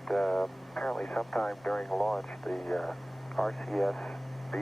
Apparently sometime during launch, the RCS-B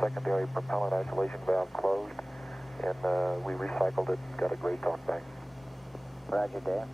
secondary propellant isolation valve closed, and we recycled it, got a great talk back. Roger, Dave.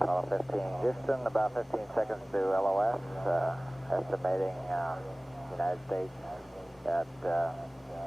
Apollo 15, Houston, about 15 seconds to LOS, estimating United States at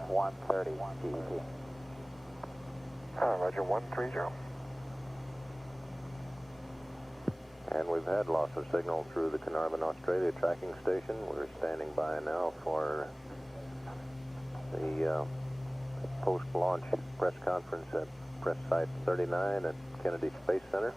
1:30 GET. Roger, 130. And we've had loss of signal through the Carnarvon, Australia tracking station. We're standing by now for the post-launch press conference at Press Site 39 at Kennedy Space Center.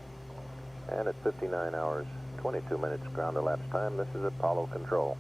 And at 59 hours, 22 minutes ground elapsed time, this is Apollo Control.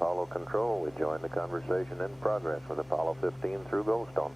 Apollo Control. We join the conversation in progress with Apollo 15 through Goldstone.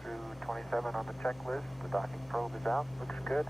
Through 27 on the checklist. The docking probe is out. Looks good.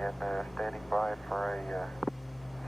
And standing by for a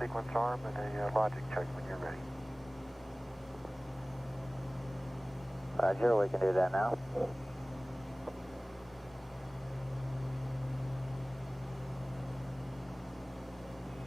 sequence arm and a logic check when you're ready. Roger, we can do that now.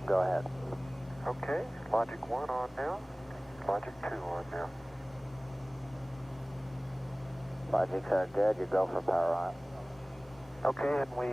Go ahead. Okay, logic 1 on now. Logic 2 on now. Logics are good. You go for power on. Okay, and we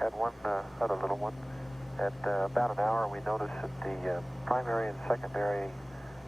had one other little one. At about an hour, we noticed that the primary and secondary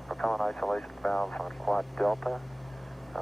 propellant isolation valves on quad delta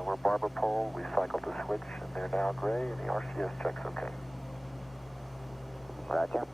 were barber pole. We cycled the switch, and they're now gray, and the RCS check's okay. Roger.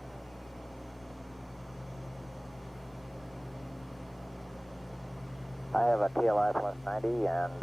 I have a TLI plus 90 and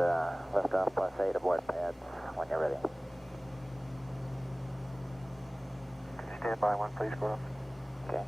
liftoff plus 8 aboard pads when you're ready. Can you stand by one, please, Gordon? Okay.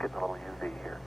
Getting a little UV here.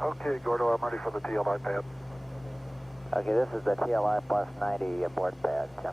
Okay, Gordo, I'm ready for the TLI pad. Okay, this is the TLI plus 90 aboard pad, Jim.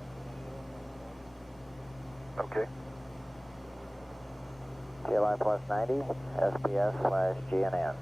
Okay. TLI plus 90, SPS/GNN.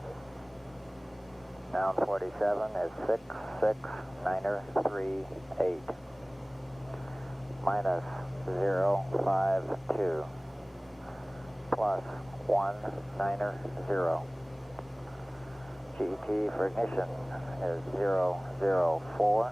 Noun 47 is 66938. Minus 052. Plus 190. GT for ignition is 004.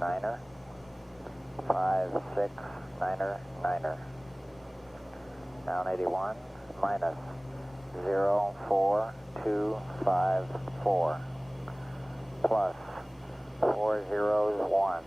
19. 5699. Noun 81 minus 04254 plus 401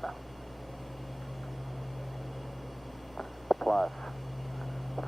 plus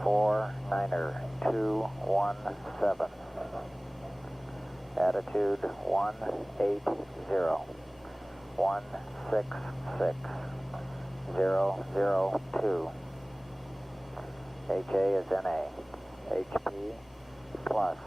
49217. Attitude 180 166 002. HA is NA. HP plus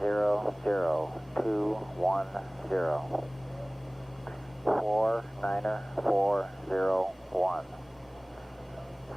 00210. 49401.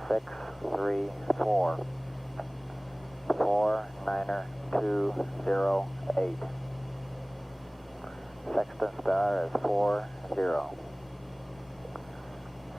634. 49208. Sextant star is 40.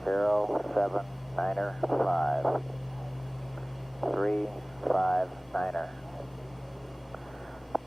0795. 359.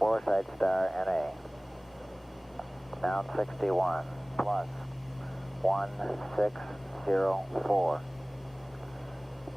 Boresight star NA. Noun 61 plus 1604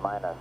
minus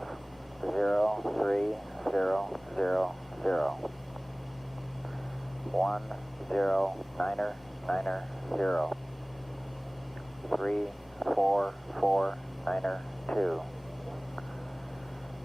03000 1090 34492.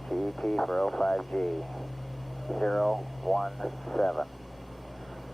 GET for 05G 017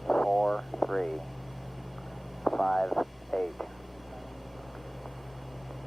4358.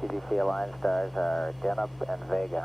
GDC aligned stars are Deneb and Vega.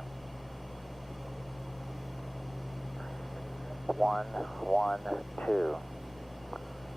112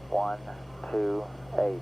128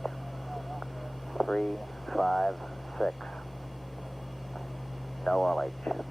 356. No LH.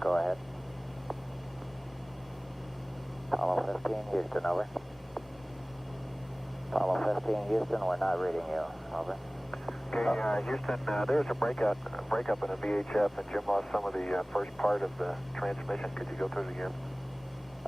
Go ahead. Apollo 15, Houston, over. Apollo 15, Houston, we're not reading you, over. Okay, Houston, there's a breakup in the VHF, and Jim lost some of the first part of the transmission. Could you go through it again?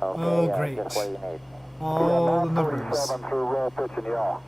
Okay, Oh, great. just what you need. All the numbers. 47 through roll, pitch, and yaw.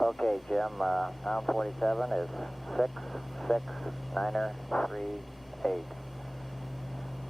Okay, Jim, noun 47 is 66938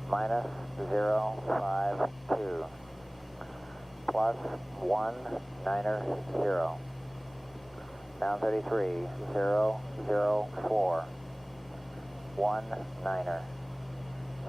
minus 052 plus 190. Noun 33, 004 19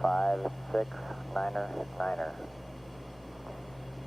5699.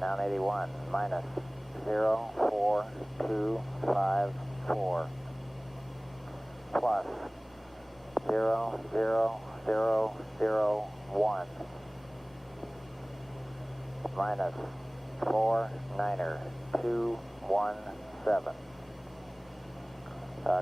Noun 81 minus 04254 4 plus 0, 0, 0, 0, 1 minus 4 9er 2 1 7.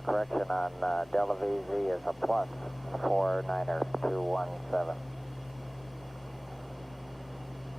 Correction on Delta VZ is a plus 4 9er 2 1 7.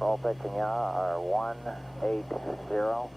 Roll pitch and yaw are 1 8 0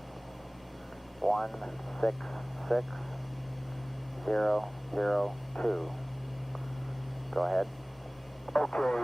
1 6 6 0 0 2. Go ahead. Okay,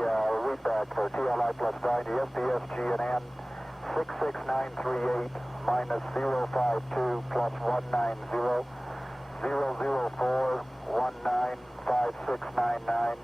read back for TLI plus 90, SDS GNN 66938 minus 052 plus 190 004 195699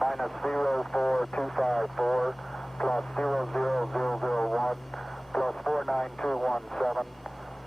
minus 04254 plus 00001 plus 49217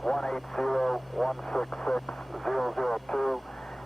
180 166 002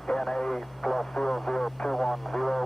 NA plus 00210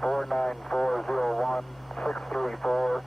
49401 634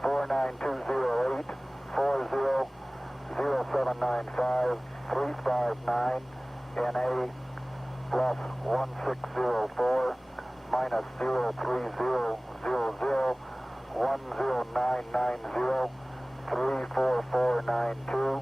49208 40 0795 359 NA plus 1604 minus 03000 10990 34492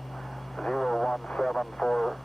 0174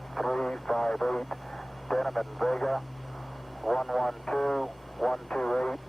Denim Vega 112 128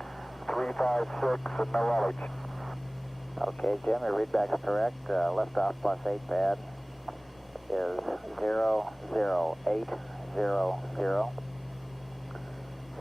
356 and no LH. Okay, Jim, your readback's correct. Liftoff plus 8 pad is 00800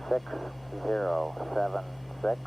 6076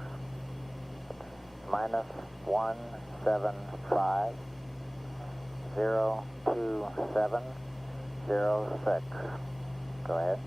minus 175 02706. Go ahead.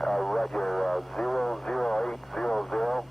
Roger, 00800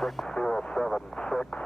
6076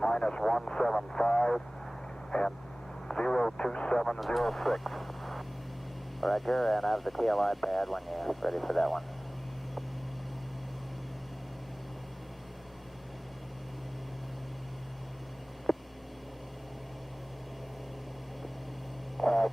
minus 175 and 02706. Roger, and I have the TLI pad when you're ready for that one.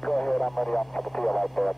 Go ahead, I'm ready on for the TLI pad.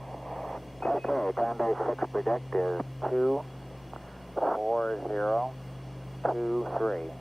Okay, time base 6 predict is 24023.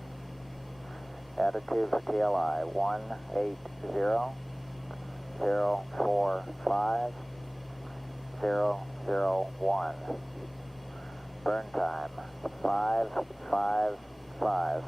Attitude for TLI 180 045 001. Burn time 555.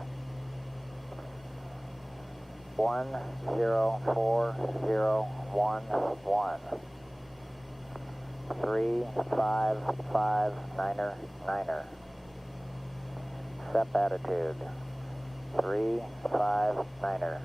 104011. 35599er. Step attitude 359er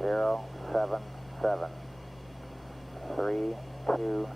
077 320.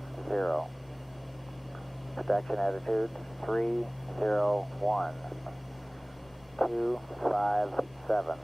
Protection attitude 301 257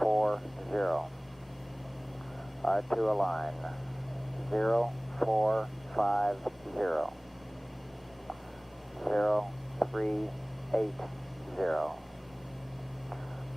040. R2 align 0450 0380.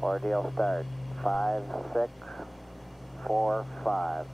Ordeal start 5645.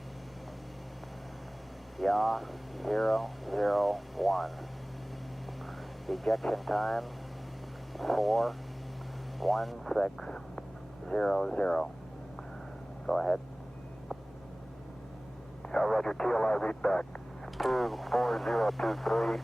Yaw 001. Ejection time 41600. Go ahead. Roger, TLI read back 24023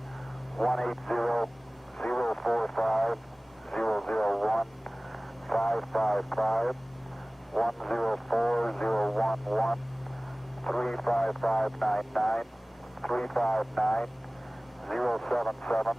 180 045 001 555 104011 35599 359 077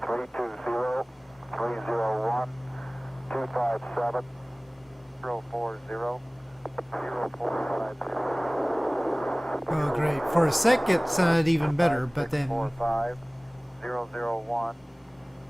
320 301 257 040 0450. Oh, great. For a sec, it sounded even better, but then... 45 001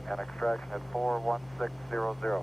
and extraction at 41600.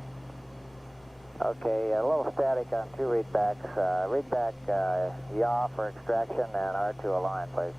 Okay, a little static on 2 readbacks. Readback yaw for extraction and R2 align, please.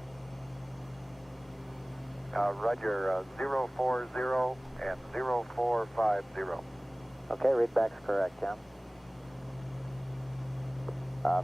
Roger, 040 and 0450. Okay, readback's correct, Jim.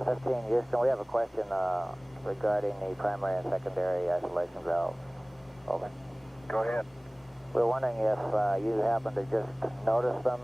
15 Houston, we have a question. regarding the primary and secondary isolation valves. Over. Go ahead. We're wondering if you happen to just notice them,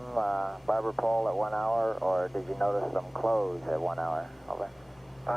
barber pole at 1 hour, or did you notice them close at 1 hour? Over.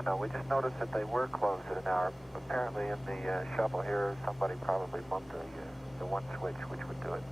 No, we just noticed that they were closed at an hour. Apparently in the shuttle here, somebody probably bumped the one switch, which would do it.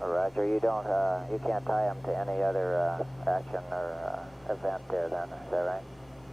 Roger, you can't tie them to any other action or event there then, is that right?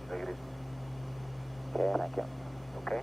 Negative. Okay, thank you. Okay.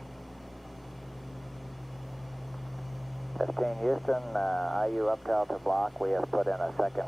15 Houston, IU uptown to block. We have put in a second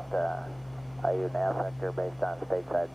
IU nav vector based on stateside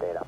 data.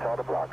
Tell to block.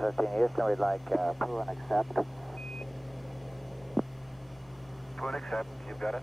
15 Houston, we'd like pull and accept. Pull and accept, you've got it.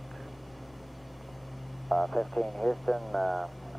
15 Houston,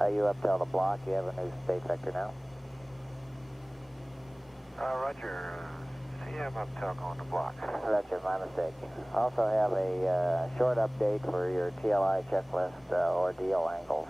IU uptown to block. You have a new state vector now. Roger. CM uptown going to block. Roger, my mistake. Also have a short update for your TLI checklist ordeal angles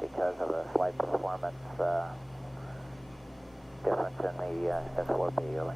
because of a slight performance difference in the S4P. Over.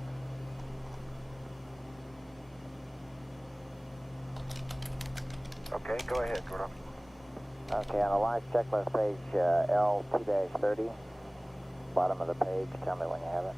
Okay, go ahead, Gordo. Okay, on the launch checklist page L2-30, bottom of the page, tell me when you have it.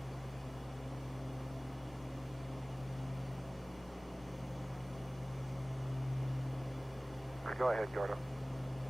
Go ahead, Gordo.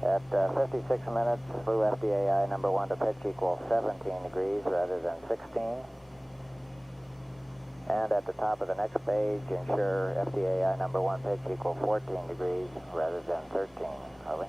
At 56 minutes, flew FDAI number 1 to pitch equals 17 degrees rather than 16. And at the top of the next page, ensure FDAI number 1 pitch equals 14 degrees rather than 13. Over.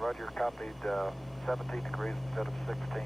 Roger, copied 17 degrees instead of 16.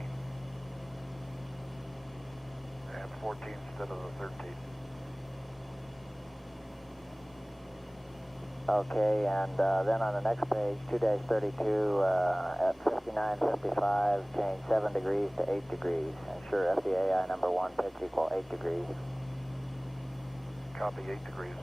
And 14 instead of the 13. Okay, and then on the next page, 2-32, at 59:55, change 7 degrees to 8 degrees. Ensure FDAI number 1 pitch equal 8 degrees. Copy 8 degrees.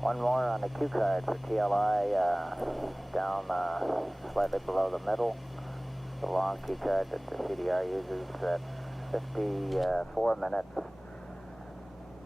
One more on the Q card for TLI, down slightly below the middle. The long Q card that the CDR uses at 54 minutes.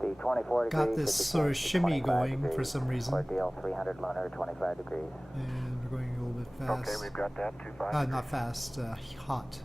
The 24 Got degrees this should be sort of changed to shimmy 25 going degrees. for some reason. Ordeal 300 lunar, 25 degrees. And we're going a little bit fast. Okay, we've got that. 25. Not fast, hot.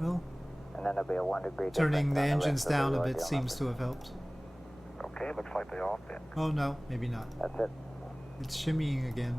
Well, And then there'll be a 1 degree turning difference the on the engines rest of the down a ordeal bit seems to numbers. have helped. Okay, looks like they all fit. Oh no, maybe not. That's it. It's shimmying again.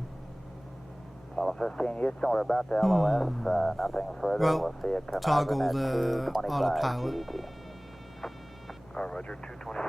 Apollo 15 Houston, we're about to LOS. Nothing further. Well, We'll see you come toggle out the at 2:25 autopilot. GDT. Roger, 220.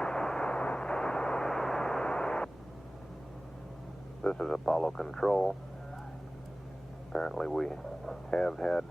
This is Apollo Control. Apparently we have had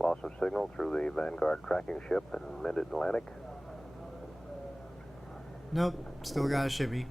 loss of signal through the Vanguard tracking ship in mid-Atlantic. Nope, still got a shimmy.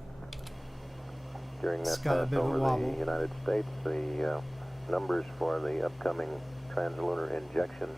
During It's that got a pass bit of a over wobble. the United States, the numbers for the upcoming translunar injection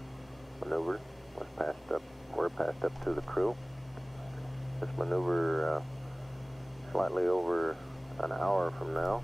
maneuver were passed up to the crew. This maneuver slightly over an hour from now,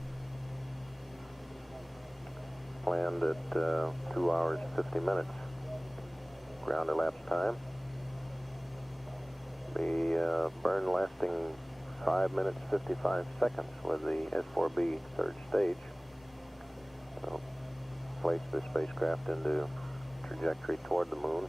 planned at 2 hours 50 minutes ground elapsed time. The burn lasting 5 minutes 55 seconds with the S4B third stage. We'll place the spacecraft into trajectory toward the moon.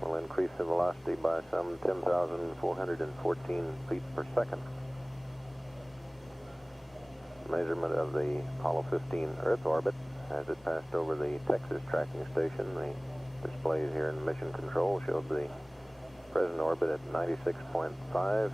We'll increase the velocity by some 10,414 feet per second. Measurement of the Apollo 15 Earth orbit as it passed over the Texas tracking station. The displays here in mission control showed the present orbit at 96.5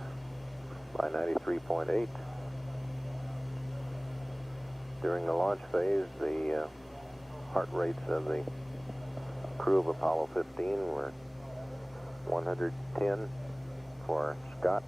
by 93.8. During the launch phase, the heart rates of the crew of Apollo 15 were 110 for Scott,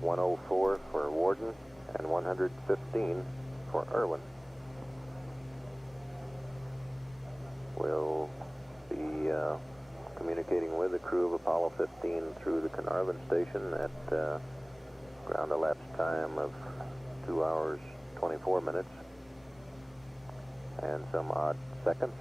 104 for Warden, and 115 for Irwin. We'll be communicating with the crew of Apollo 15 through the Carnarvon station at ground elapsed time of 2 hours 24 minutes. and some odd seconds,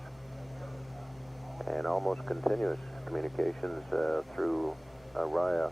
and almost continuous communications through Araya,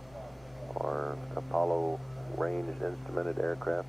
or Apollo Range Instrumented Aircraft,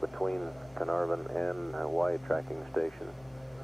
between Carnarvon and Hawaii Tracking Station.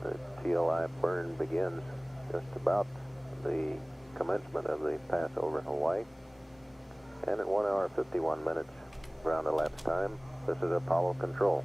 The TLI burn begins just about the commencement of the pass over Hawaii, and at 1 hour 51 minutes ground elapsed time. This is Apollo Control.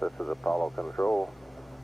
This is Apollo Control,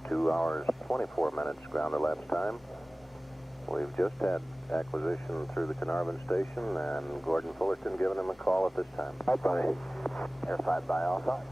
2 hours 24 minutes ground elapsed time. We've just had acquisition through the Carnarvon station, and Gordon Fullerton giving him a call at this time. Bye-bye. Air 5 by Alpha.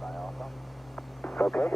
Okay.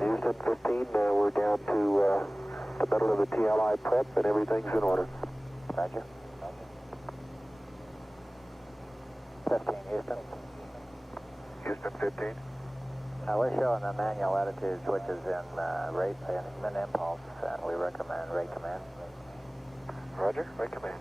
Houston 15, we're down to the middle of the TLI prep, and everything's in order. Roger. 15, Houston. Houston 15. We're showing the manual attitude switches in rate and impulse, and we recommend rate command. Roger, rate command.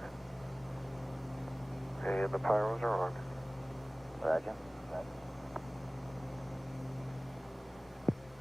And the pyros are on. Roger.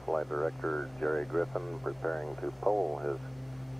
Flight Director Jerry Griffin preparing to poll his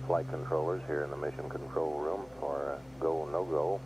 flight controllers here in the mission control room for a go, no-go,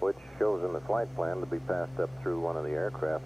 which shows in the flight plan to be passed up through one of the aircraft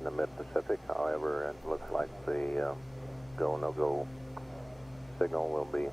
in the mid-Pacific. However, it looks like the go, no-go signal will be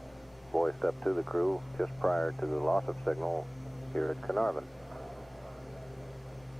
voiced up to the crew just prior to the loss of signal here at Carnarvon.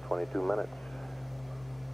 22 minutes.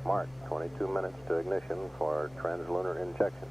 Mark, 22 minutes to ignition for translunar injection.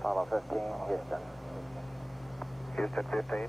Apollo 15, Houston. Houston 15.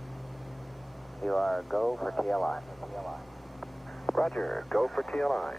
You are go for TLI. Roger, go for TLI.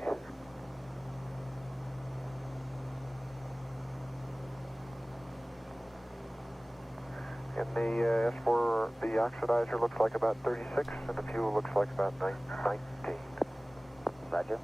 And the S4, the oxidizer looks like about 36, and the fuel looks like about 19. Roger.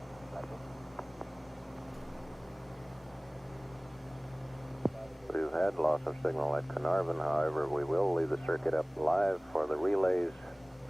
We've had loss of signal at Carnarvon. However, we will leave the circuit up live for the relays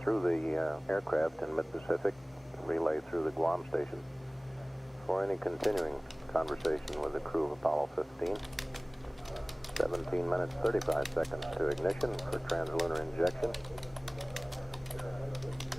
through the aircraft in mid-Pacific, relay through the Guam station, for any continuing conversation with the crew of Apollo 15. 17 minutes 35 seconds to ignition for translunar injection.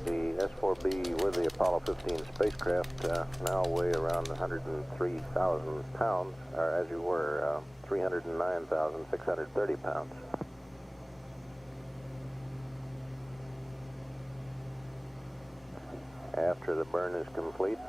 The S4B with the Apollo 15 spacecraft now weigh around 103,000 pounds, or as you were, 309,630 pounds. After the burn is complete,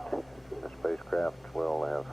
the spacecraft will have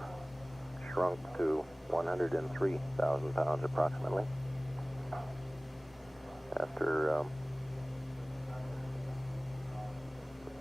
shrunk to 103,000 pounds approximately. After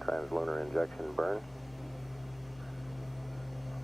translunar injection burn,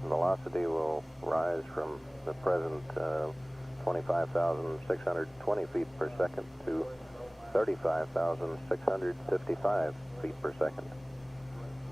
velocity will rise from the present 25,620 feet per second to 35,655 feet per second,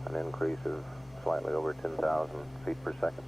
an increase of slightly over 10,000 feet per second.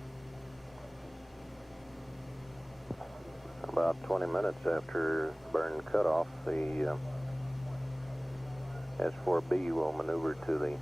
About 20 minutes after burn cutoff, the S4B will maneuver to the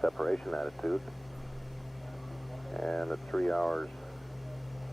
separation attitude, and at 3 hours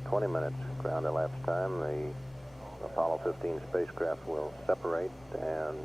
20 minutes ground elapsed time, the Apollo 15 spacecraft will separate and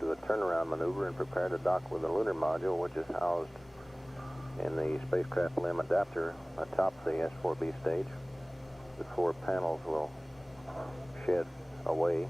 do a turnaround maneuver and prepare to dock with the lunar module, which is housed in the spacecraft limb adapter atop the S4B stage. The 4 panels will shed away.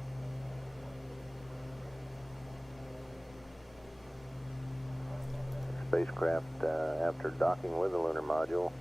The spacecraft, after docking with the lunar module,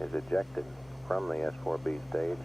is ejected from the S4B stage.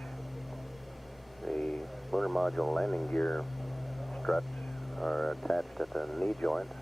The lunar module landing gear struts are attached at the knee joints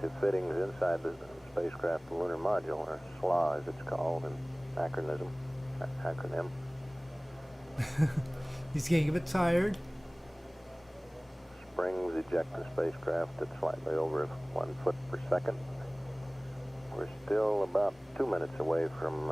to fittings inside the spacecraft lunar module, or SLA as it's called in acronym. He's getting a bit tired. Springs eject the spacecraft at slightly over 1 foot per second. We're still about 2 minutes away from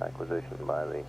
acquisition by the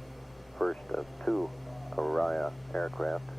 first of 2 Araya aircraft,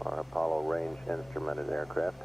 or Apollo Range Instrumented Aircraft.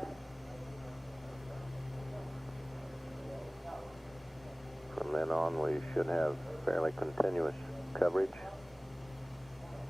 From then on, we should have fairly continuous coverage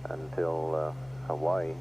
until Hawaii,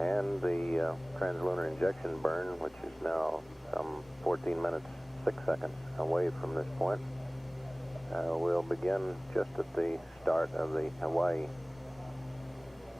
and the translunar injection burn, which is now some 14 minutes 6 seconds away from this point, will begin just at the start of the Hawaii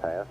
pass,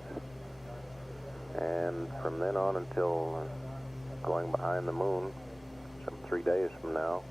and from then on until going behind the moon some 3 days from now,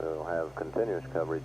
we'll have continuous coverage,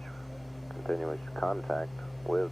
continuous contact with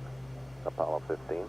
Apollo 15.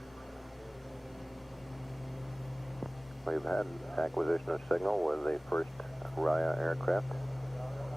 We've had acquisition of signal with the first Raya aircraft.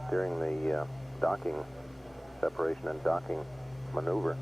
During the docking, separation and docking maneuver,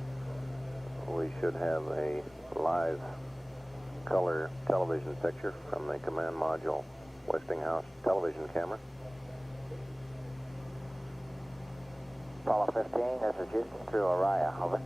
we should have a live color television picture from the command module Westinghouse television camera. Apollo 15, this is Houston through Orion, over.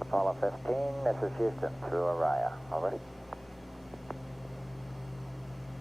Apollo 15, this is Houston through Orion, over.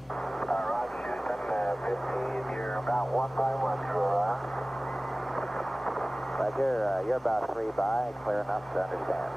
Roger, Houston, 15, you're about 1 by 1 through Orion. Roger, you're about 3 by, clear enough to understand.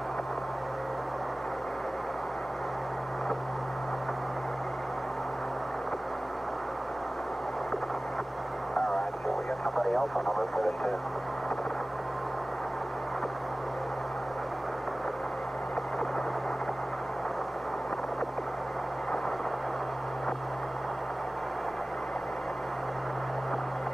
All right, so we got somebody else on the loop with us too.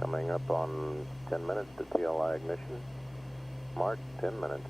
Coming up on 10 minutes to TLI ignition. Mark, 10 minutes.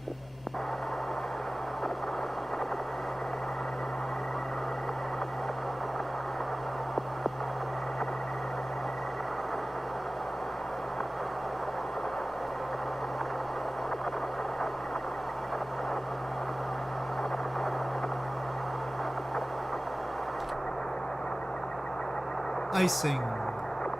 Icing.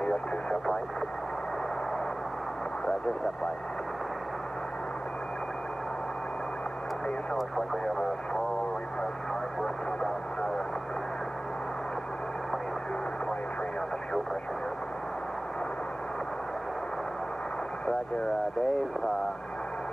US2 subline. Roger, subline. Hey, Houston, looks like we have a slow refresh time. We're to about 22, 23 on the fuel pressure here. Roger, Dave,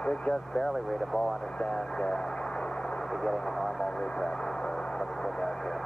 you're just barely readable. Understand you're getting a normal refresh, so let me put that here.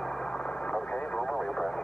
Okay, normal refresh.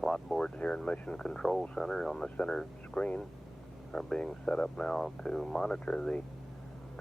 Plot boards here in Mission Control Center on the center screen are being set up now to monitor the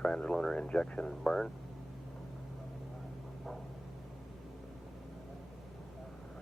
translunar injection burn.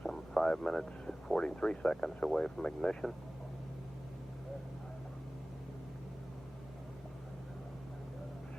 Some 5 minutes, 43 seconds away from ignition.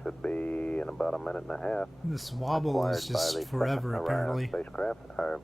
Should be in about a minute and a half. This wobble is Acquired by just the forever, second Orion apparently. spacecraft, or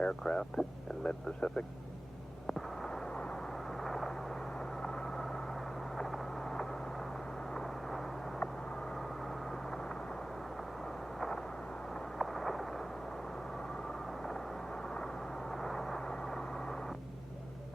aircraft in mid-Pacific.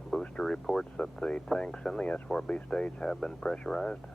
Booster reports that the tanks in the S4B stage have been pressurized.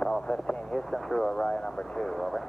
Apollo 15, Houston through Orion number 2, over.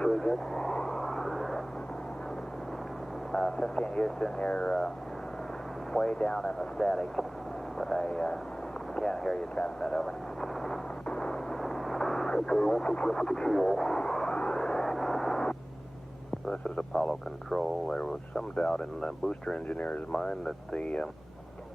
Very good. 15 Houston, you're way down in the static, but I can't hear you transmit, over. Okay, we'll pick you up at the keyhole. This is Apollo Control. There was some doubt in the booster engineer's mind that the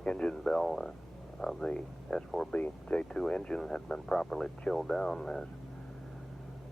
engine bell of the S4B J2 engine had been properly chilled down as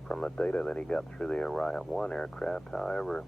from the data that he got through the Orion 1 aircraft. However,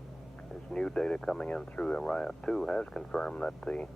This new data coming in through Araya 2 has confirmed that the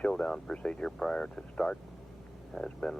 chill down procedure prior to start has been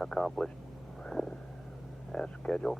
accomplished as scheduled.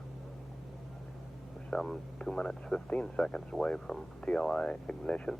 We're some 2 minutes 15 seconds away from TLI ignition.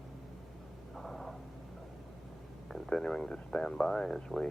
Continuing to stand by as we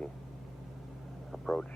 approach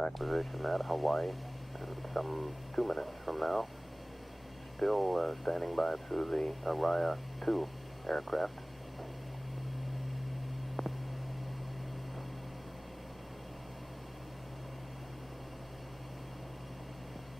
acquisition at Hawaii, and some 2 minutes from now. Still standing by through the Araya 2 aircraft.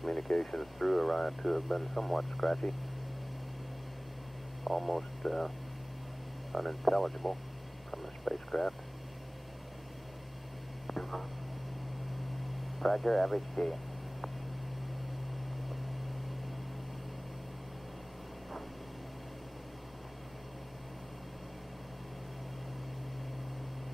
Communications through Araya 2 have been somewhat scratchy, almost unintelligible from the spacecraft. Roger, average G.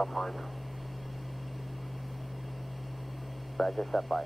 Up line. Roger, step by.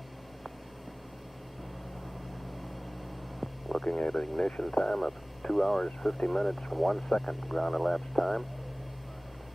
Looking at ignition time of 2 hours 50 minutes 1 second ground elapsed time.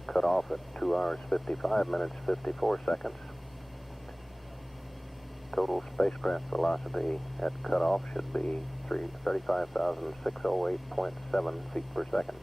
Cut off at 2 hours 55 minutes 54 seconds. Total spacecraft velocity at cutoff should be 35,608.7 feet per second.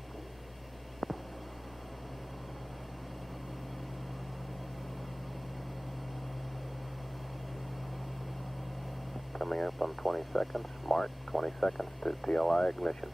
Coming up on 20 seconds, mark 20 seconds to TLI ignition.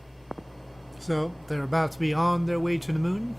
So they're about to be on their way to the moon.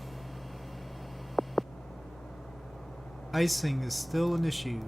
Icing is still an issue.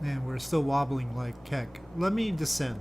And we're still wobbling like heck. Let me descend.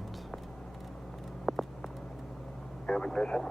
You have ignition?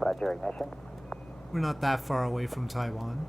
Roger, ignition. We're not that far away from Taiwan.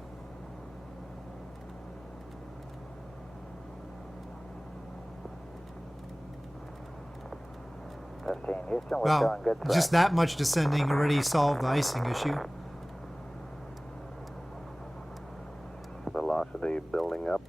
Houston, we're Well, showing good track. just that much descending already solved the icing issue. Velocity building up.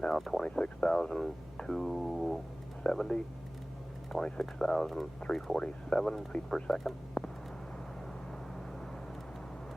Now 26,270, 26,347 feet per second.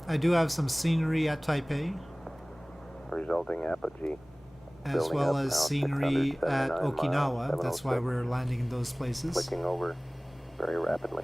I do have some scenery at Taipei, Resulting apogee. as Building well up as now, scenery at 679 Okinawa. miles, That's why 706. we're landing in those places. Clicking over very rapidly.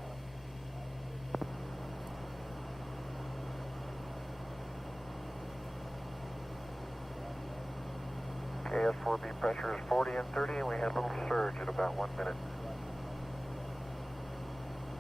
KS4B pressure is 40 and 30, and we had a little surge at about 1 minute.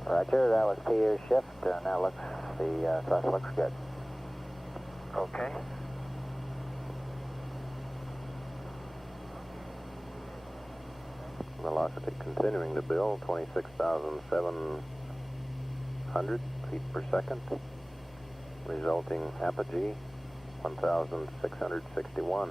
Roger, that was P-year shift. Now looks, the thrust looks good. Okay. Velocity continuing to build, 26,700 feet per second. Resulting apogee, 1,661.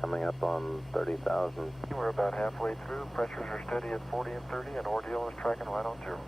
Coming up on 30,000. We're about halfway through. Pressures are steady at 40 and 30, and ordeal is tracking right on zero.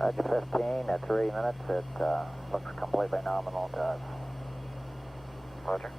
Roger, 15 at 3 minutes. It looks completely nominal to us. Roger.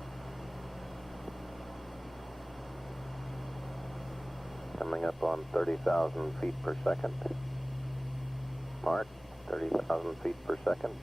Coming up on 30,000 feet per second. Mark, 30,000 feet per second.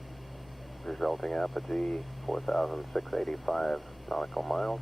Resulting apogee, 4,685 nautical miles.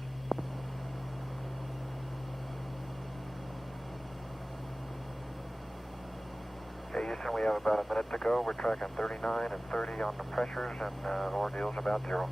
Okay, Houston, we have about a minute to go. We're tracking 39 and 30 on the pressures, and ordeal's about zero.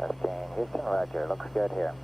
15 Houston, roger. Looks good here.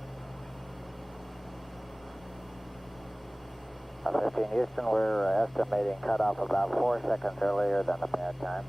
15 Houston, we're estimating cutoff about 4 seconds earlier than the pad time.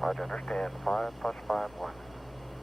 Roger, understand. 5 plus 5, 1.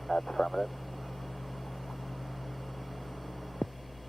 That's affirmative.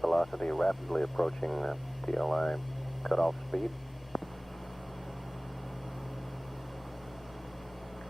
Velocity rapidly approaching TLI cutoff speed.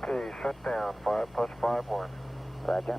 Okay, shut down. 5 plus 5, 1. Roger.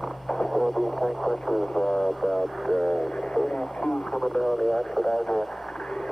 Well, the tank pressures are about 82 coming down the oxidizer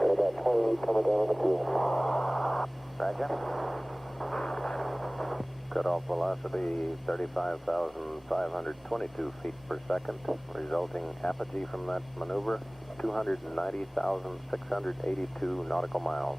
and about 28 coming down the fuel. Roger. Cutoff velocity 35,522 feet per second. Resulting apogee from that maneuver 290,682 nautical miles.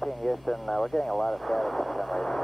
15 Houston, we're getting a lot of static for some reason.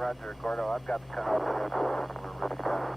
Roger, Gordo, I've got the cutoff there. We're ready to go.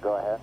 Go ahead.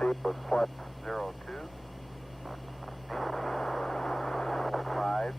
Deep was plus 02. 5.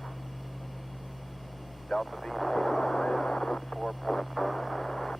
Delta V 4.1.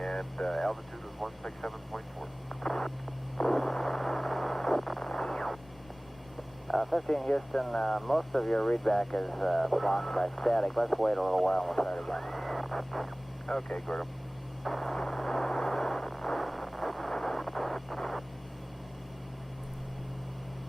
And altitude was 167.4. 15 Houston, most of your readback is blocked by static. Let's wait a little while and we'll start again. Okay, Gordo.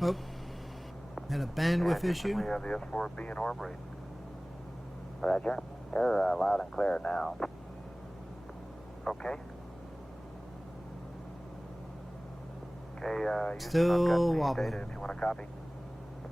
Oh, had a bandwidth And issue. we have the S4B in orbit. Roger. You're loud and clear now. Okay. Okay, Houston, Still I've got the wobbling. data if you want to copy.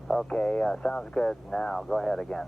Okay, sounds good now. Go ahead again.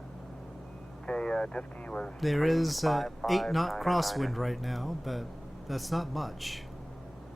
Okay, Diski was... There is 8 knot 35599. crosswind right now, but that's not much.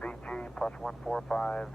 BG plus 145.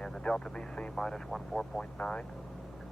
And the Delta BC minus 14.9.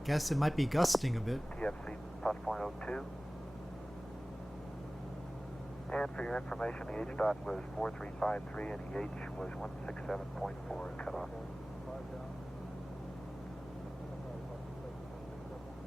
Guess it might be gusting a bit. TFC plus 0.02. And for your information, the H dot was 4353 and the H was 167.4 cutoff.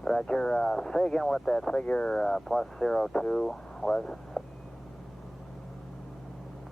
Roger. Say again what that figure plus 02 was.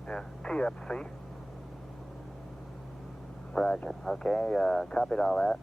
Yeah, TFC. Roger. Okay, copied all that.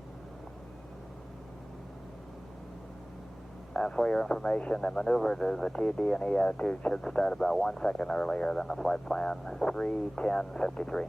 And for your information, the maneuver to the TD and E attitude should start about 1 second earlier than the flight plan. 3:10:53.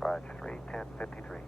Roger, 3:10:53.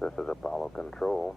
This is Apollo Control.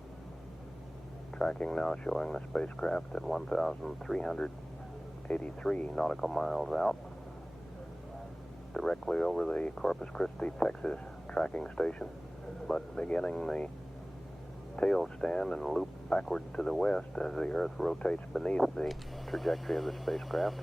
Tracking now showing the spacecraft at 1,383 nautical miles out. Directly over the Corpus Christi, Texas tracking station, but beginning the tail stand and loop backward to the west as the Earth rotates beneath the trajectory of the spacecraft.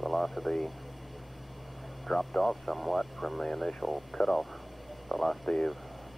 Velocity dropped off somewhat from the initial cutoff velocity of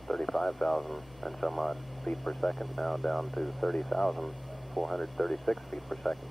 35,000 and some odd feet per second, now down to 30,436 feet per second.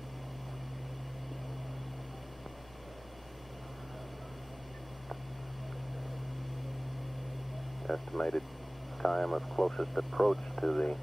Estimated time of closest approach to the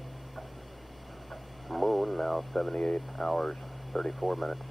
moon, now 78 hours, 34 minutes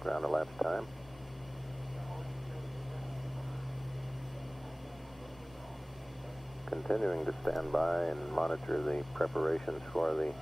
ground elapsed time. Continuing to stand by and monitor the preparations for the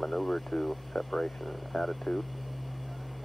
maneuver to separation attitude,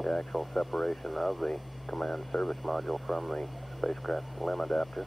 the actual separation of the command service module from the spacecraft limb adapter,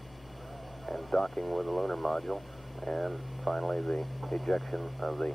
and docking with the lunar module, and finally the ejection of the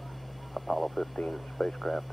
Apollo 15 spacecraft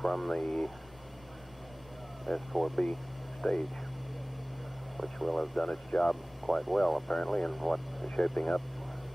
from the S4B stage, which will have done its job quite well apparently in what is shaping up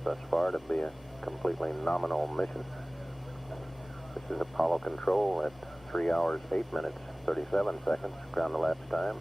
thus far to be a completely nominal mission. This is Apollo Control at 3 hours 8 minutes 37 seconds ground elapsed time,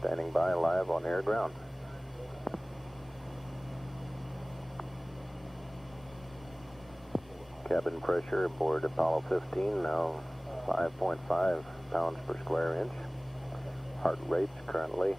standing by live on air ground. Cabin pressure aboard Apollo 15 now 5.5 pounds per square inch. Heart rates currently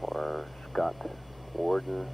for Scott, Warden,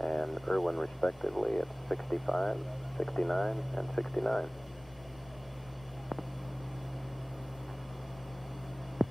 and Irwin respectively at 65, 69, and 69.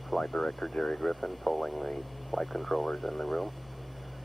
Flight Director Jerry Griffin polling the flight controllers in the room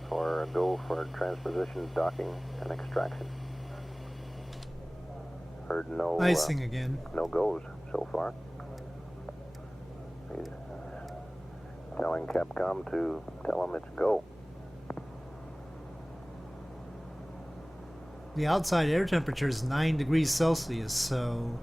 for a go for transposition, docking, and extraction. Heard no Icing again. no goes so far. He's telling Capcom to tell them it's go. The outside air temperature is 9 degrees Celsius, so...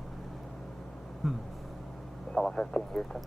Apollo 15, Houston.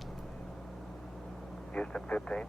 Houston 15.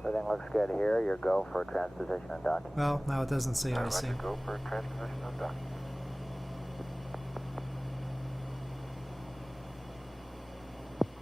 Everything looks good here. Your go for transposition and docking. Well, now it doesn't say icing. Roger, go for transposition and dock.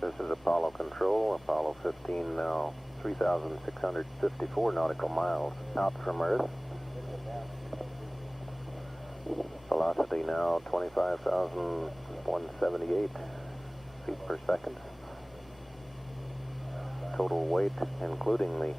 This is Apollo Control. Apollo 15 now 3,654 nautical miles out from Earth. Velocity now 25,178 feet per second. Total weight, including the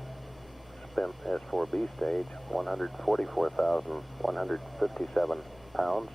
spent S4B stage, 144,157 pounds.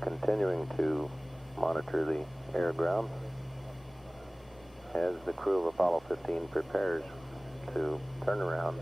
Continuing to monitor the air ground as the crew of Apollo 15 prepares to turn around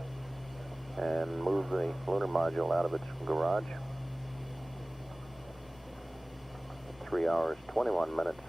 and move the lunar module out of its garage. 3 hours, 21 minutes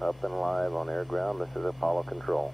up and live on air ground. This is Apollo Control.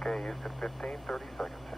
Okay, Houston 15, 30 seconds.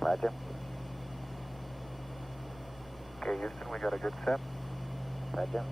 Roger. Okay, Houston, we got a good set. Roger.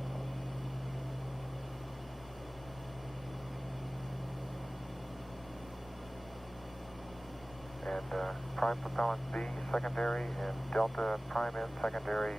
And prime propellant B secondary and Delta prime N secondary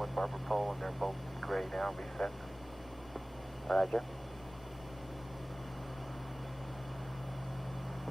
with barber pole, and they're both gray now, reset. Roger.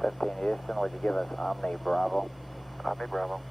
15 Houston, would you give us Omni Bravo? Omni Bravo.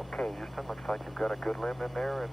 Okay, Houston, looks like you've got a good limb in there, and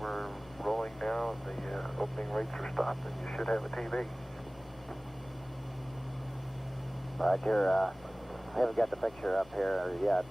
we're rolling now, and the opening rates are stopped, and you should have a TV. Roger. We haven't got the picture up here yet.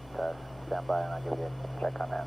Stand by and I'll give you a check on that.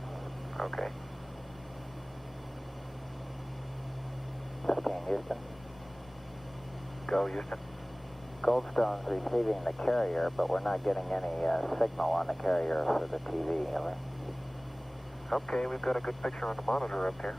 Okay. 15 Houston. Go, Houston. Goldstone's receiving the carrier, but we're not getting any signal on the carrier for the TV, have we? Okay, we've got a good picture on the monitor up here.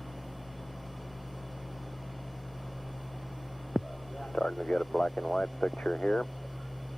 Starting to get a black and white picture here.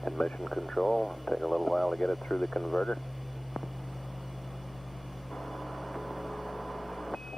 And mission control, take a little while to get it through the converter.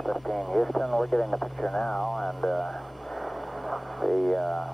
15 Houston, we're getting the picture now, and the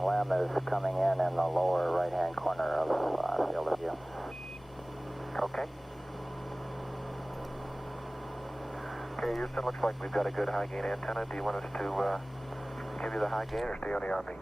LEM is coming in the lower right-hand corner of field of view. Okay. Okay, Houston, looks like we've got a good high gain antenna. Do you want us to give you the high gain or stay on the RV?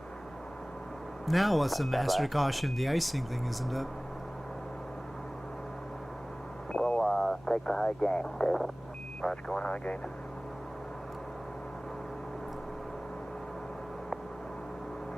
Now what's the master caution? The icing thing, isn't it? We'll take the high gain, Dave. Roger, going high gain.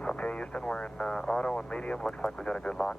Okay, Houston, we're in auto and medium. Looks like we got a good lock.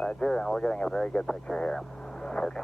Roger, and we're getting a very good picture here. Okay.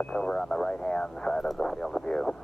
It's over on the right-hand side of the field of view.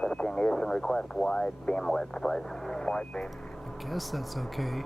15 Houston, request wide beam width, please. Wide beam. I guess that's okay.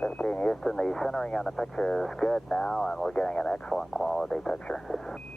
15 Houston, the centering on the picture is good now, and we're getting an excellent quality picture.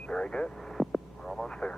Very good. We're almost there.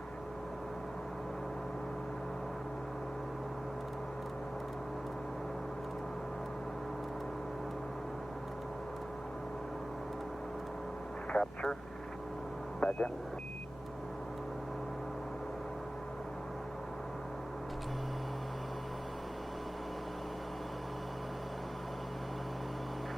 Capture. Roger.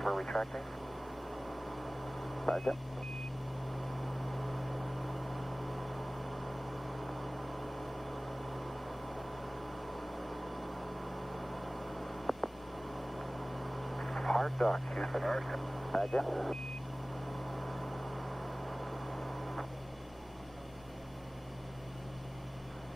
We're retracting. Roger. Hard dock, Houston. Roger.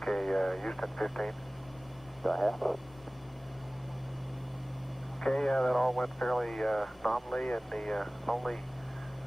Okay, Houston 15. Go ahead. Okay, that all went fairly nominally, and the only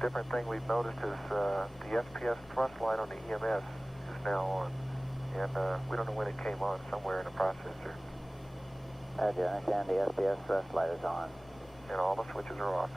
different thing we've noticed is the SPS thrust light on the EMS is now on, and we don't know when it came on, somewhere in the processor, Roger, I understand the SPS thrust light is on. and all the switches are off.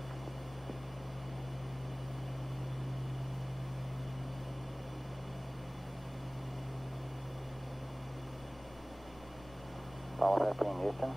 Apollo 15, Houston.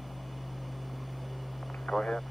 Go ahead.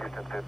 Houston 15.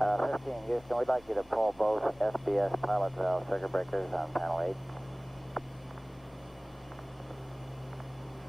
Uh, 15, Houston, we'd like you to pull both SBS pilot valve circuit breakers on panel 8.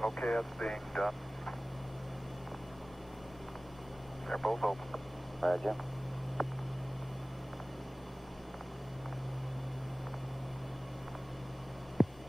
Okay, that's being done. They're both open. Roger.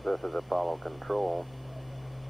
This is Apollo Control.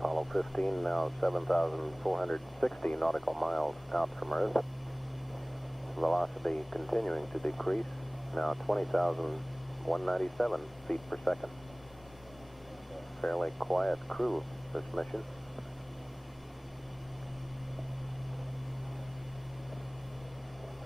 Apollo 15 now 7,460 nautical miles out from Earth. Velocity continuing to decrease, now 20,197 feet per second. Fairly quiet crew this mission.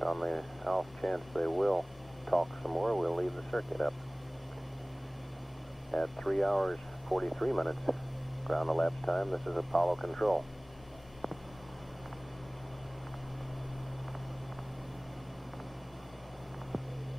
On the off chance they will talk some more, we'll leave the circuit up. At 3 hours 43 minutes ground elapsed time, this is Apollo Control.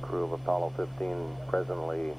Crew of Apollo 15 presently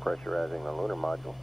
pressurizing the lunar module.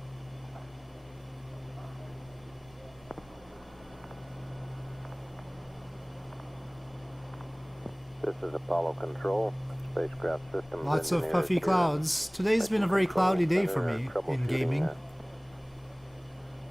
This is Apollo Control. Spacecraft systems. Lots of engineers puffy here. clouds. Today's been a very Control cloudy day for center me in troubleshooting gaming.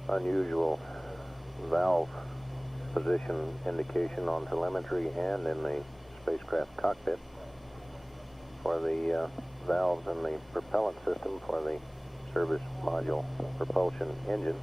Unusual valve position indication on telemetry and in the spacecraft cockpit for the valves and the propellant system for the service module propulsion engine,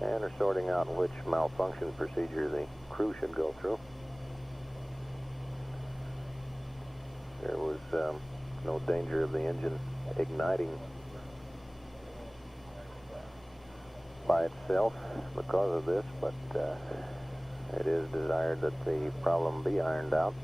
and are sorting out which malfunction procedure the crew should go through. There was no danger of the engine igniting by itself because of this, but it is desired that the problem be ironed out.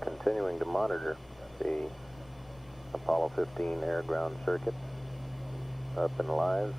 Continuing to monitor the Apollo 15 air-ground circuit up and live.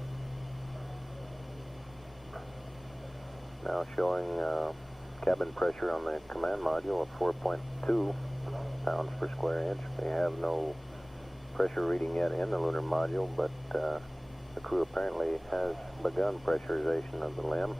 Now showing cabin pressure on the command module of 4.2 pounds per square inch. They have no pressure reading yet in the lunar module, but the crew apparently has begun pressurization of the LEM.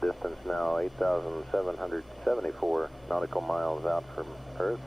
Distance now 8,774 nautical miles out from Earth.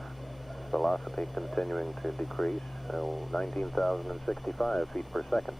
Velocity continuing to decrease, 19,065 feet per second.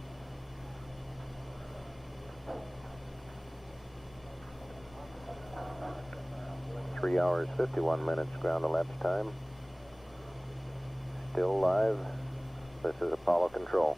Three hours 51 minutes ground elapsed time. Still live. This is Apollo Control.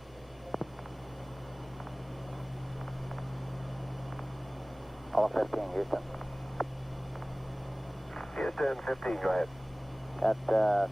Apollo 15, Houston. Houston 15, go ahead. At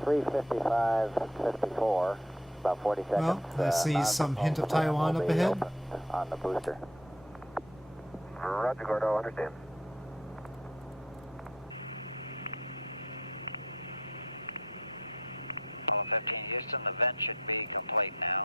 3:55:54, about 40 seconds. Well, I see some hint of Taiwan up ahead. On the booster. Roger, Gordo, understand. Apollo 15, Houston, the vent should be complete now.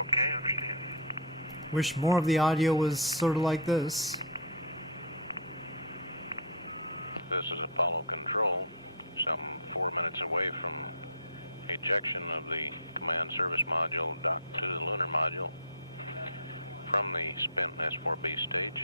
Okay, understand. Wish more of the audio was sort of like this. This is Apollo Control, some 4 minutes away from the ejection of the command service module back to the lunar module from the spent S4B stage,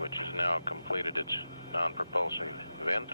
which has now completed its non-propulsive vent.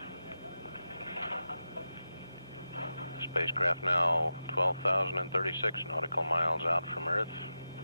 Spacecraft now 12,036 nautical miles out from Earth.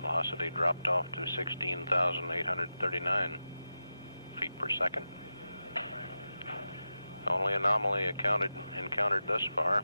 Velocity dropped off to 16,839 feet per second. Only anomaly encountered thus far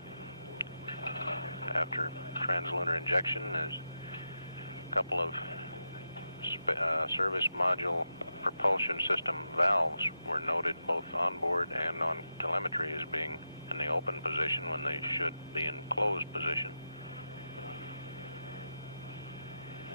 after translunar injection is a couple of service module propulsion system valves were noted both on board and on telemetry as being in the open position when they should be in closed position.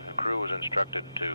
The crew was instructed to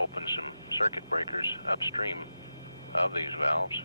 open some circuit breakers upstream of these valves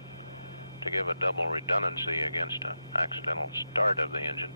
to give a double redundancy against an accidental start of the engine,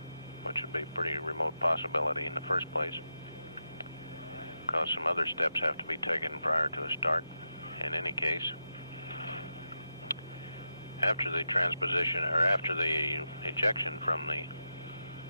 which would be a pretty remote possibility in the first place, because some other steps have to be taken prior to a start in any case. After the transposition, or after the ejection from the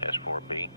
S4B,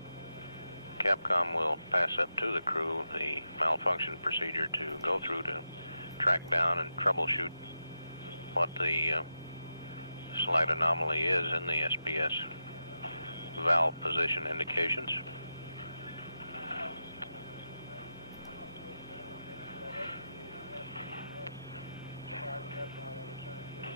Capcom will pass up to the crew the malfunction procedure to go through to track down and troubleshoot what the slight anomaly is in the SPS valve position indications.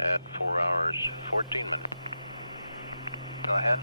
At 4 hours 14. Go ahead.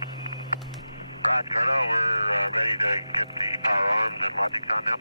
Colonel, we're ready to get the power on. Logic down now.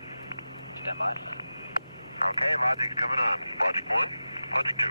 Stand by. Okay, logic's coming on. Logic 1, logic 2.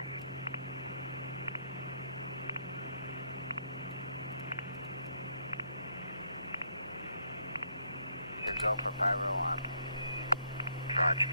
Total power on. Charge.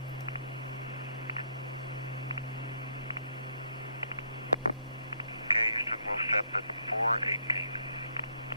Okay, still will set at 418.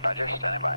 Roger, stand by.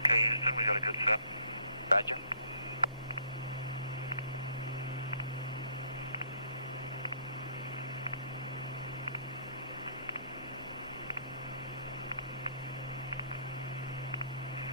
Okay, Houston, we got a good set. Roger.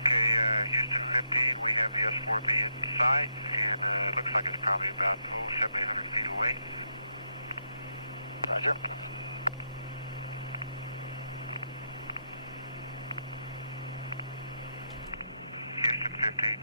Okay, Houston 15, we have the S4B inside, and looks like it's probably about 700 feet away. Roger. Houston 15.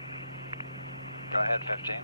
Go ahead, 15.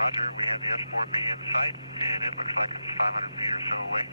Roger, we have the S4B in sight, and it looks like it's 500 feet or so away.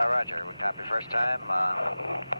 Roger. The first time,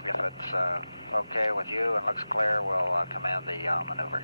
if it's okay with you and looks clear, we'll command the maneuver.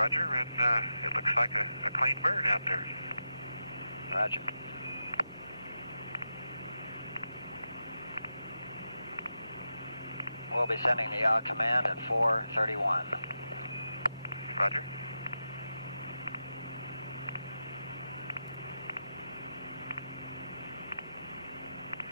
Roger, and it looks like a clean bird out there. Roger. We'll be sending the command at 4:31. Roger.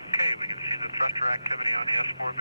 Okay, we can see the thruster activity on the S4B.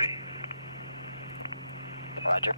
Roger.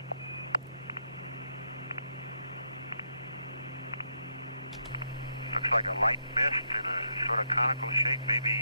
Looks like a light mist in a sort of conical shape, maybe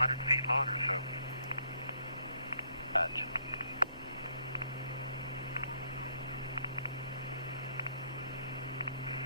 100 feet long or so.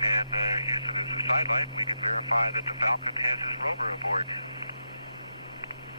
And Houston, as a sidelight, we can verify that the Falcon has his rover aboard.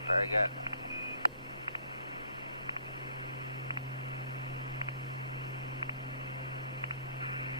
Very good.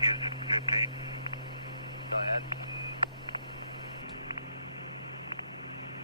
Houston 15. Go ahead.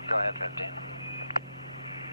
Go ahead, 15.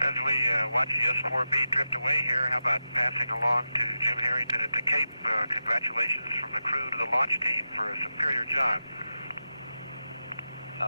As we watch the S4B drift away here, how about passing along to Jim Harrington at the Cape? Congratulations from the crew to the launch team for a superior job.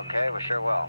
Okay, we sure will.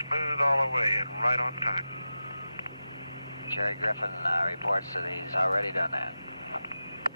Smooth all the way and right on time. Jerry Griffin reports that he's already done that.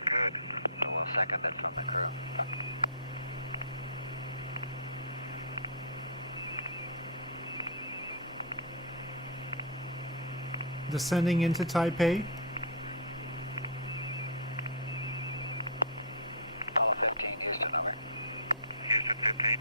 Good. So we'll second it from the crew. Descending into Taipei. Apollo 15, Houston, over. Houston 15.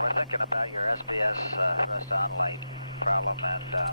We're thinking about your SBS thrust on light problem, and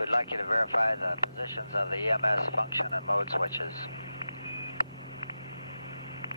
we'd like you to verify the positions of the EMS function and mode switches.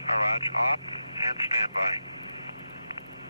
Roger, all and standby.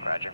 Roger.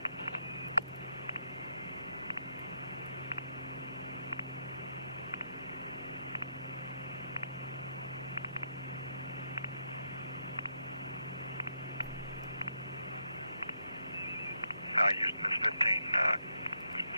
Houston is 15.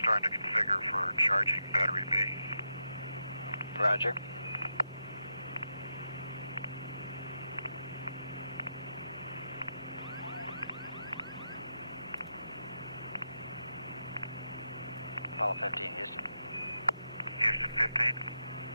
Starting to configure for charging battery bay. Roger.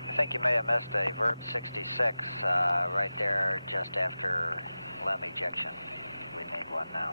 I think you may have missed a road right there, just after lung injection. One now.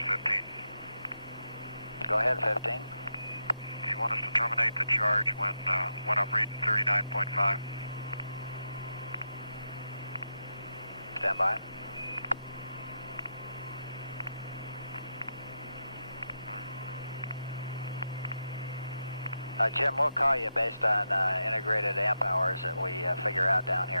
Jim, we'll call you based on integrated amp hours and we figure out down here.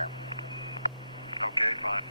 Okay, fine.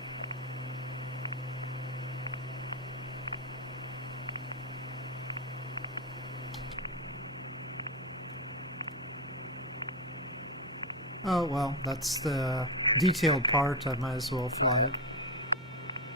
Oh, well, that's the detailed part. I might as well fly it.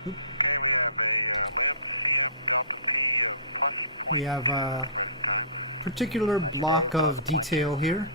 Oop. We have a particular block of detail here.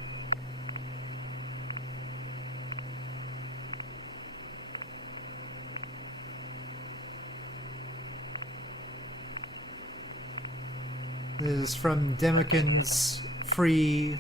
This is from Demikin's free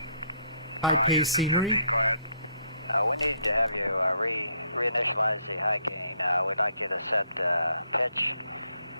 Taipei scenery. We need to have you reinitialize your hiking. We'd like you to set pitch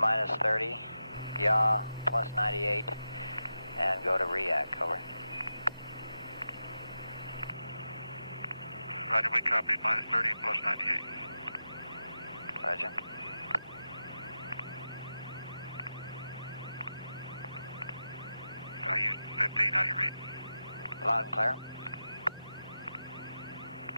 -30, yaw +98, and go to relax.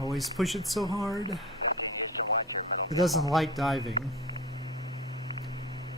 Always push it so hard. It doesn't like diving.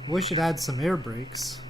Wish it had some air brakes.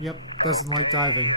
Yep, doesn't like diving.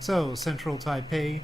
So, Central Taipei.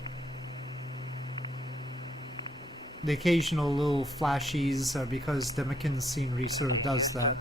The occasional little flashies are because Demikin's scenery sort of does that.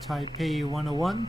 Taipei 101.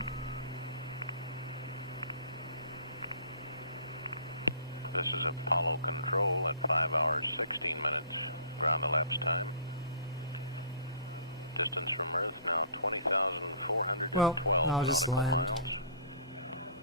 This is Apollo Control at 5 hours, 16 minutes. Ground elapsed 10. Distance from Earth now 20,400. Well, I'll just land.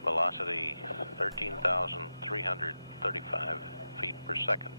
Velocity 13,335 feet per second.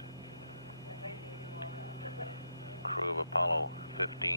Clear Apollo 15.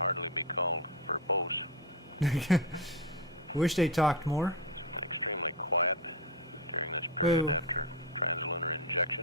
All this big phone for both. Wish they talked more. Extremely quiet during this Woo. translunar injection.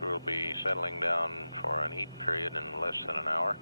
We'll be settling down for a heat period in less than an hour.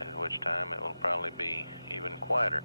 At worst time, it will probably be even quieter.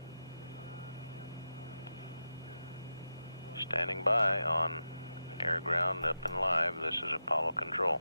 Standing by on air ground open line. This is Apollo Control.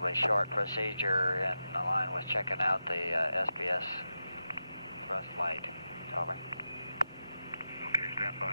relatively short procedure in line with checking out the SPS West flight. Over. Okay, stand by.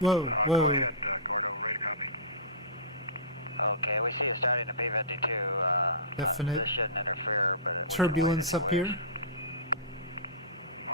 Whoa, whoa. Go ahead, radio copy. Okay, we see you starting to P-52. Definite This shouldn't interfere with it. turbulence up here. I'm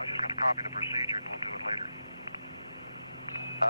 just going to copy the procedure and we'll do it later.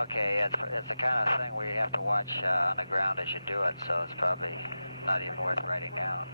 Okay, it's the kind of thing where you have to watch on the ground as you do it, so it's probably not even worth writing down.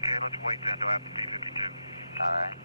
Okay, let's wait then to have the P-52. All right.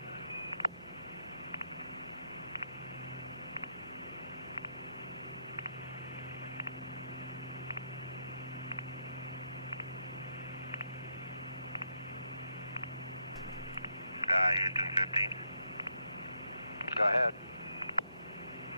Houston 15. Go ahead.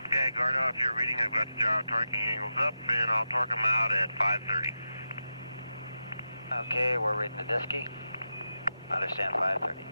Okay, guard off, you're reading a good job. Parking angles up, and I'll park them out at 5:30. Okay, we're reading the disky. Understand 5:30.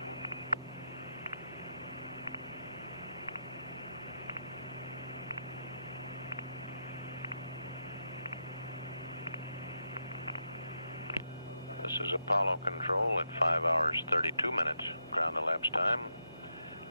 This is Apollo Control at 5 hours 32 minutes on the elapsed time.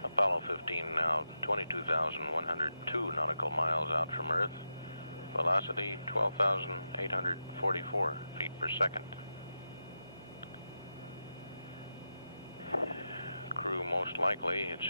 Apollo 15, 22,102 nautical miles out from Earth. Velocity 12,844 feet per second. Most likely, it's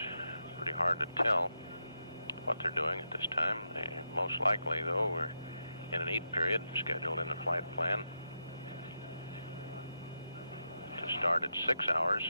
pretty hard to tell what they're doing at this time. Most likely, though, we're in an 8 period schedule of the flight plan. To start at 6 hours.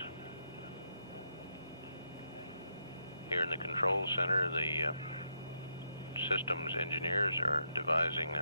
Here in the control center, the systems engineers are devising a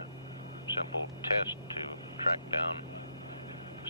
simple test to track down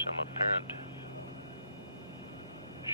some apparent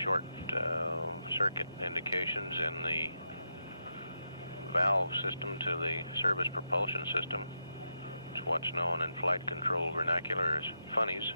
short circuit indications in the valve system to the service propulsion system. It's what's known in flight control vernacular as funnies.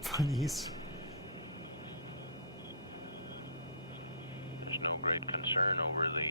Funnies. There's no great concern over the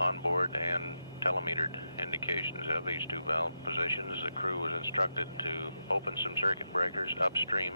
onboard and telemetered indications of these two valve positions. The crew was instructed to open some circuit breakers upstream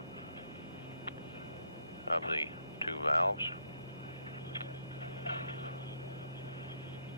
of the two valves.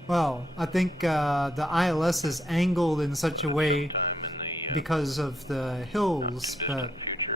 Well, I think the ILS is angled in such a way Time in the because of the hills, but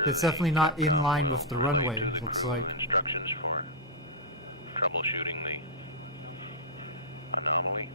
it's definitely not in line with the runway, looks like. instructions for troubleshooting the anomaly.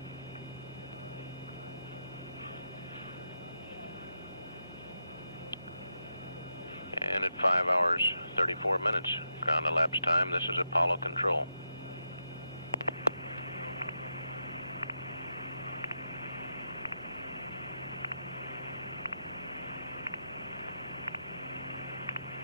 And at 5 hours 34 minutes ground elapsed time, this is Apollo Control.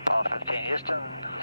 Apollo 15 Houston,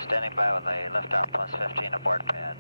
standing by with a liftoff plus 15 aboard pad.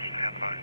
Stand by.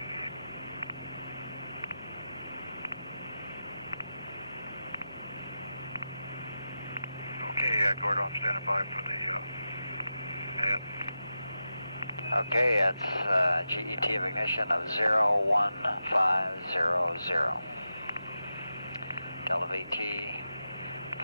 Okay, Gordon, stand by for the pad. Okay, it's GET of ignition of 01500. Delta VT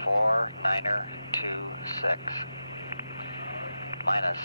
4926 minus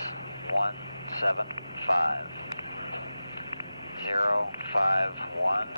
175 05120.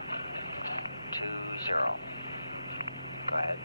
Go ahead.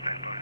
Stand by.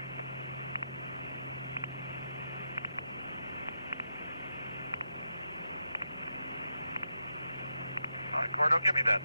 All right, Gordon, give me that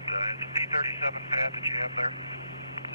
P-37 pad that you have there.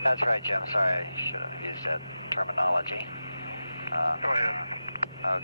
That's right, Jim. Sorry, I should have used that terminology. Go ahead.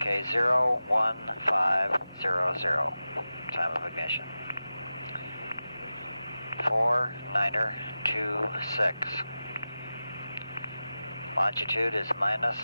Okay, 01500. Time of ignition. 4926. Longitude is minus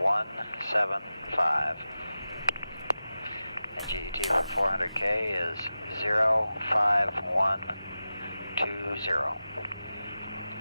175. The GET of 400K is 05120.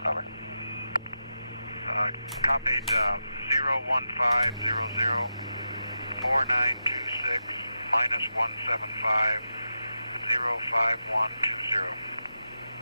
Over. Copied 05120.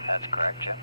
That's correct, Jim.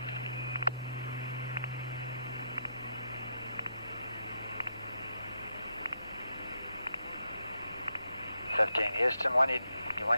Houston, when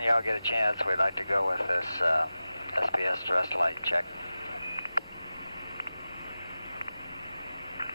y'all get a chance, we'd like to go with this SPS thrust light check.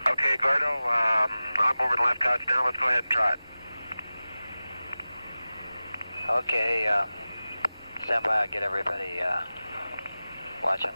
Okay, Gordo, I'm over the left touch now. Let's go ahead and try it. Okay, stand by, get everybody watching.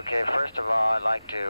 Okay, first of all, I'd like to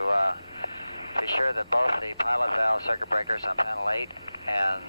be sure that both the pilot valve circuit breakers on panel 8 and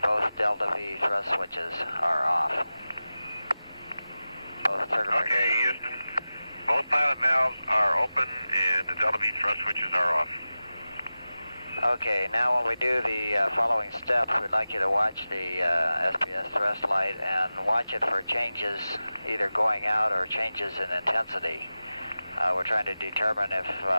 both Delta V thrust switches are off. Okay, Houston. Both pilot valves are open and the Delta V thrust switches are off. Okay, now when we do the following steps, we'd like you to watch the SPS thrust light and watch it for changes, either going out or changes in intensity. We're trying to determine if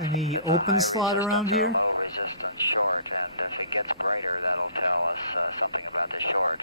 Any open slot around here? low resistance short, and if it gets brighter, that'll tell us something about the short.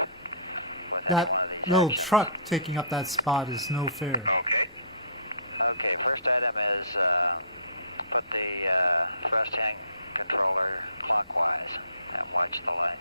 That little truck taking up that spot is no fair. Okay. Okay, first item is put the thrust hang controller clockwise and watch the light.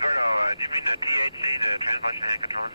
Gordo, do you mean the THC, the transmission hand control?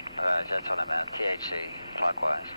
That's what I meant, THC, clockwise.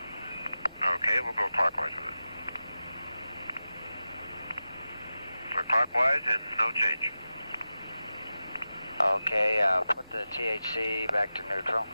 Okay, we'll go clockwise. For clockwise and no change. Okay, put the THC back to neutral.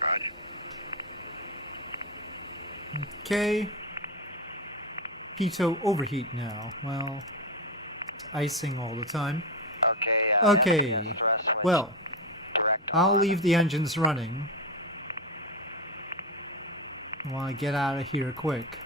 Roger. Okay. Pitot overheat now. Well, it's icing all the time. Okay, Okay. Well, direct I'll leave the engines running. I want to get out of here quick.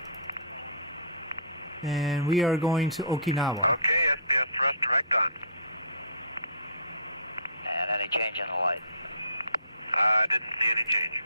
And we are going to Okinawa. Okay, SPS thrust direct on. and any change in the light. Didn't see any change.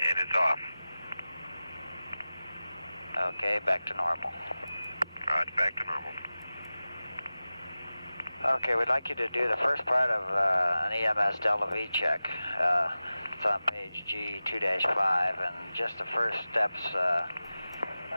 And it's off. Okay, back to normal. It's back to normal. Okay, we'd like you to do the first part of an EMS Delta V check. It's on page G2-5, and just the first steps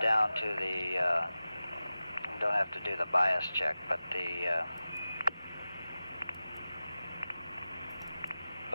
down to the, don't have to do the bias check, but the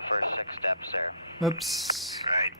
first 6 steps there. Oops. Right.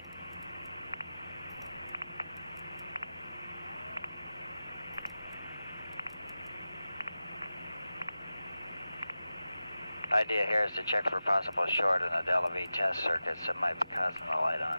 Idea here is to check for possible short in the Delta V test circuits that might be causing the light on.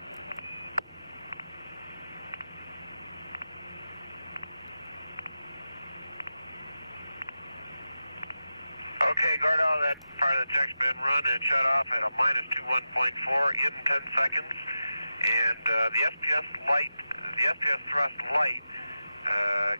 Okay, Gordo, that part of the check's been run and shut off at a minus 21.4 in 10 seconds. And the SPS light, the SPS thrust light,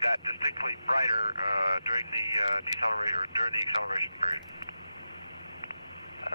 got distinctly brighter during the acceleration period.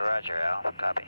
Roger, Al. Copy.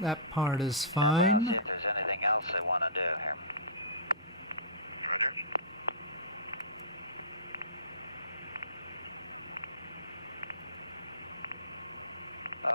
That part is See fine. if there's anything else they want to do here. Roger.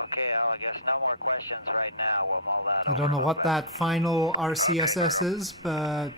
Okay, Al, I guess no more questions right now. We'll mull that I don't know over. what that final RCSS is, but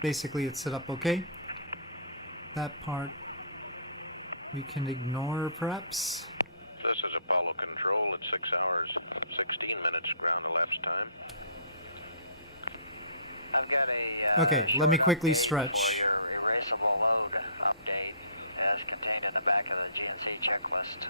basically it's set up okay. That part we can ignore, perhaps. This is Apollo Control at 6 hours, 16 minutes ground elapsed time. I've got a... Okay, let me quickly stretch. Your erasable load update as contained in the back of the GNC checklist.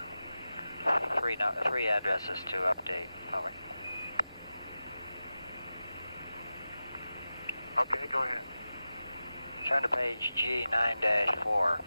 Three addresses to update. Over. Okay, go ahead. Turn to page G9-4.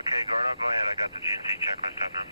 Okay, Gordo, go ahead. I got the GNC checklist up now.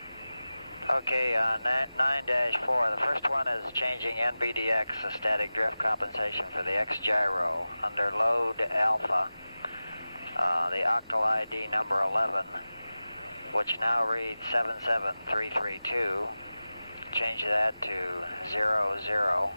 Okay, 9-4. The first one is changing NBDX, a static drift compensation for the X gyro under load alpha. The octal ID number which now reads 77332. Change that to 00377.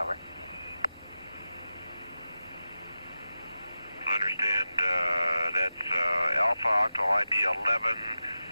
Over. Understand, that's Alpha Octal ID 11,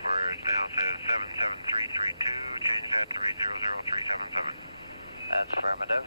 where it now says 77332. Change that to 800377. That's affirmative.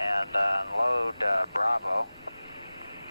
And load Bravo.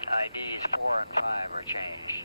IDs 4 and 5 are changed.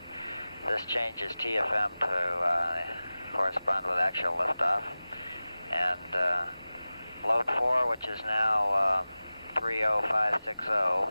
This changes TFM to correspond with actual liftoff. And load 4, which is now 30560,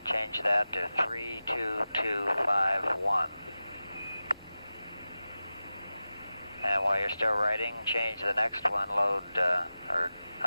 change that to 32251. And while you're still writing, change the next one, load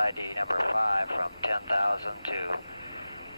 ID number 5 from 10,000 to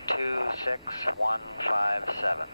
26157.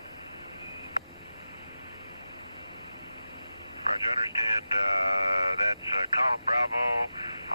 Understand, that's column Bravo,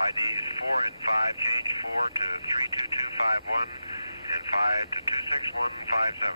IDs 4 and 5, change 4 to 32251, and 5 to 26157.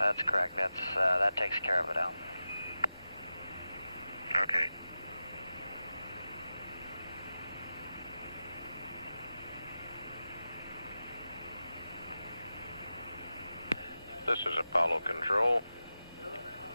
That's correct. That takes care of it out. Okay. This is Apollo Control.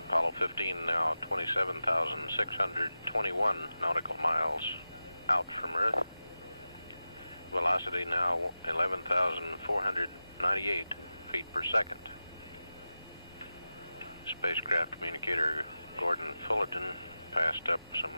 Apollo 15 now 27,621 nautical miles out from Earth. Velocity now 11,498 feet per second. Spacecraft communicator Gordon Fullerton passed up some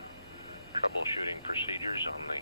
troubleshooting procedures on the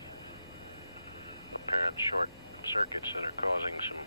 apparent short circuits that are causing some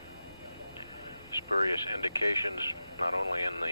spurious indications, not only in the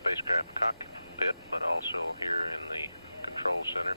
spacecraft cockpit, but also here in the control center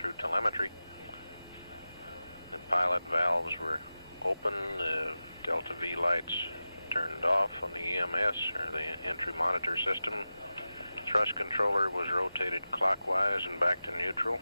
through telemetry. The pilot valves were open, the Delta V lights turned off on the EMS, or the entry monitor system. Thrust controller was rotated clockwise and back to neutral.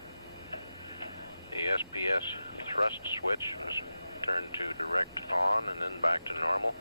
The SPS thrust switch was turned to direct on and then back to normal.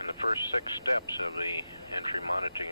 In the first 6 steps of the entry monitor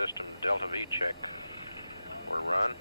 system Delta V check were run.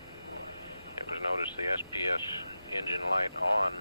It was noticed the SPS engine light on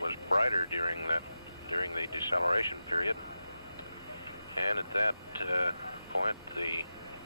was brighter during the deceleration period. And at that point, the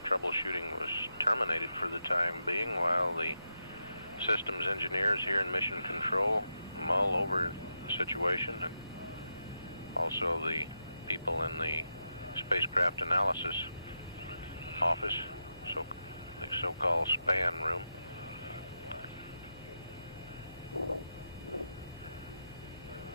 troubleshooting was terminated for the time being, while the systems engineers here in Mission Control mull over the situation, and also the people in the spacecraft analysis office, the so-called span room.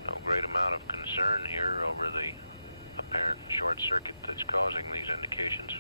No great amount of concern here over the apparent short circuit that's causing these indications.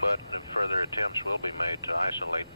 But further attempts will be made to isolate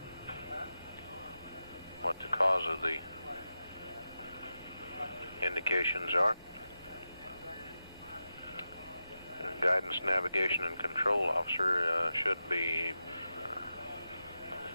what the cause of the indications are. Guidance, Navigation, and Control Officer should be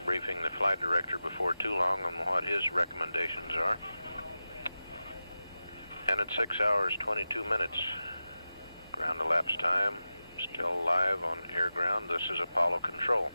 briefing the flight director before too long on what his recommendations are. And at 6 hours, 22 minutes, ground elapsed time, still live on air ground. This is Apollo Control.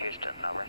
Houston, number.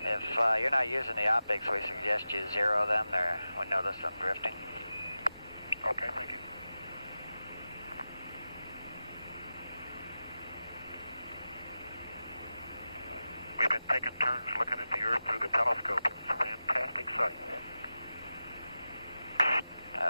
If you're not using the optics, we suggest you zero them there. We notice them drifting. Okay, thank you. We've been taking turns looking at the Earth through the telescope. It's a fantastic set.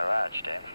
Roger, David.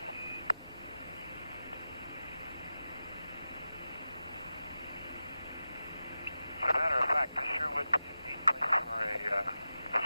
As a matter of fact, we sure would need a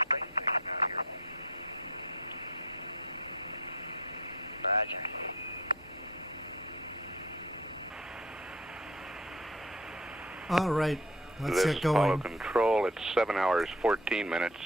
space station out here. Roger. All right, let's This get is Apollo going. Control. It's 7 hours, 14 minutes.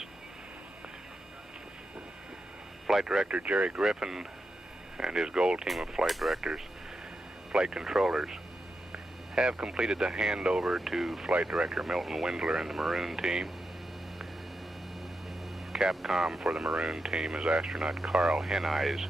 Flight Director Jerry Griffin and his gold team of flight directors, flight controllers, have completed the handover to Flight Director Milton Windler and the Maroon team. Capcom for the Maroon team is astronaut Carl Heneyes.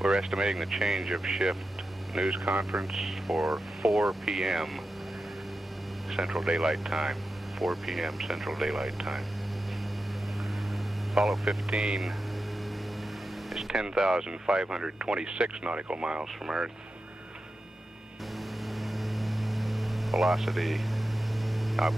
We're estimating the change of shift news conference for 4 p.m. Central Daylight Time. 4 p.m. Central Daylight Time. Apollo 15 is 10,526 nautical miles from Earth. Velocity up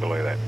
below that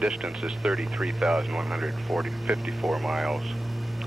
distance is 33,154 miles.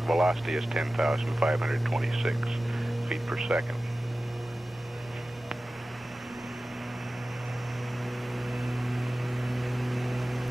Velocity is 10,526 feet per second.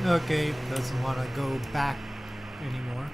Okay, doesn't want to go back anymore.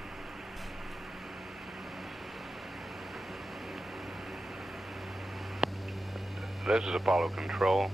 This is Apollo Control.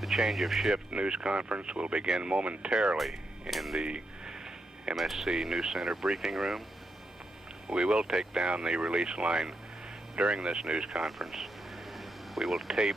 The change of shift news conference will begin momentarily in the MSC News Center briefing room. We will take down the release line during this news conference. We will tape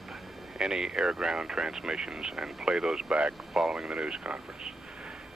any air-ground transmissions and play those back following the news conference.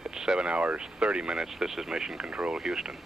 It's 7 hours, 30 minutes. This is Mission Control, Houston.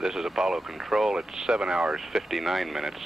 This is Apollo Control. It's 7 hours, 59 minutes.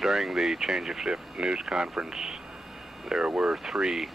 During the change of shift news conference, there were 3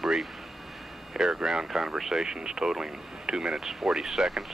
brief air-ground conversations totaling 2 minutes, 40 seconds.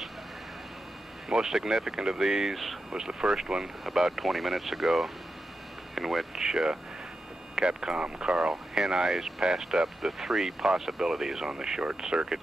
Most significant of these was the first one about 20 minutes ago, in which Capcom Carl Heneyes passed up the 3 possibilities on the short circuit,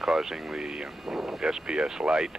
causing the SPS light,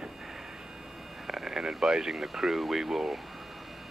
and advising the crew we will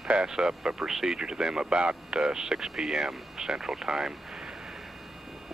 pass up a procedure to them about 6 p.m. Central Time.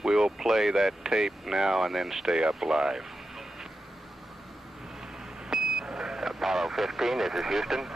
We'll play that tape now and then stay up live. Apollo 15, this is Houston.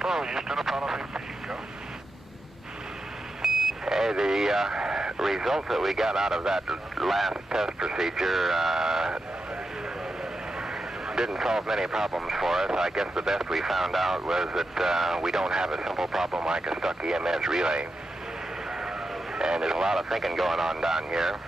Hello, Houston, Apollo 15, go. Hey, the results that we got out of that last test procedure didn't solve many problems for us. I guess the best we found out was that we don't have a simple problem like a stuck EMS relay. And there's a lot of thinking going on down here.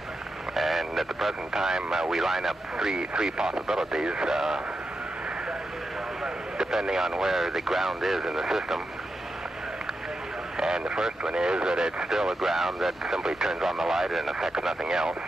And at the present time, we line up three possibilities, depending on where the ground is in the system. And the first one is that it's still a ground that simply turns on the light and affects nothing else.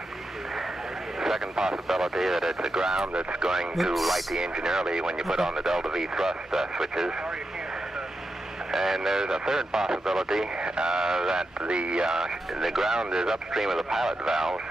Second possibility that it's a ground that's going to light the engine early when you put on the delta V thrust switches. And there's a third possibility that the ground is upstream of the pilot valves,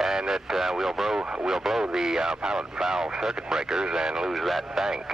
and that we'll blow the pilot valve circuit breakers and lose that bank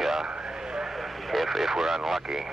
if we're unlucky.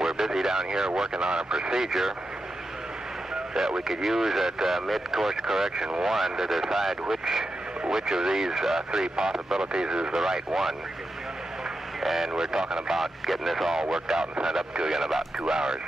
We're busy down here working on a procedure that we could use at mid-course correction 1 to decide which of these 3 possibilities is the right one. And we're talking about getting this all worked out and sent up to you in about 2 hours.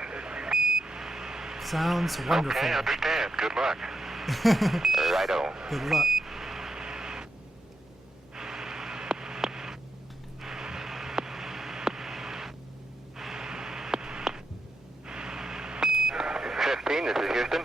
Sounds wonderful. Okay, understand. Good luck. Righto. Good luck. This is Houston.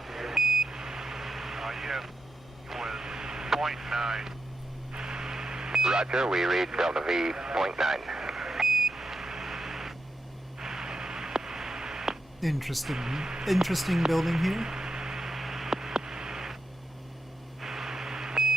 Yes, it was 0.9. Roger, we read Delta V 0.9. Interesting building here.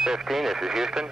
15, this is Houston.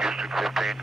Houston 15.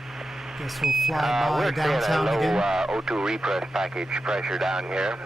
Guess we'll fly by we're downtown seeing a again. low O2 repress package pressure down here.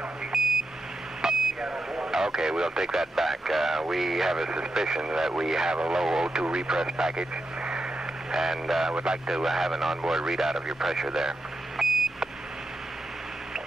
Okay, we'll take that back. We have a suspicion that we have a low O2 repress package, and would like to have an onboard readout of your pressure there.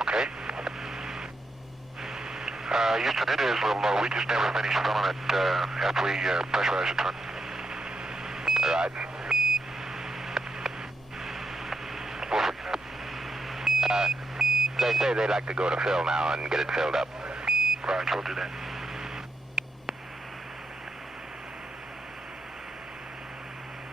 Okay. Houston, it is a little low. We just never finished filling it after we pressurized the turn. garage. They say they'd like to go to fill now and get it filled up. Right, we'll do that.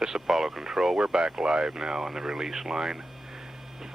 This is Apollo Control. We're back live now on the release line.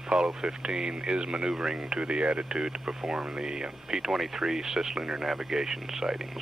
Apollo 15 is maneuvering to the attitude to perform the P-23 cislunar navigation sightings.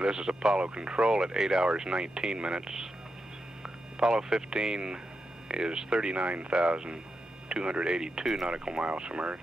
This is Apollo Control at 8 hours 19 minutes. Apollo 15 is 39,282 nautical miles from Earth.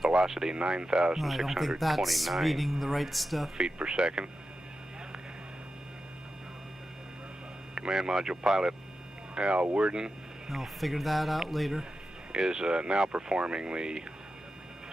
Velocity I don't think that's 9,629 reading the right stuff. feet per second. Command Module Pilot Al Worden I'll figure that out later. is now performing the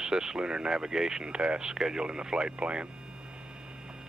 cislunar navigation task scheduled in the flight plan.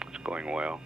It's going well.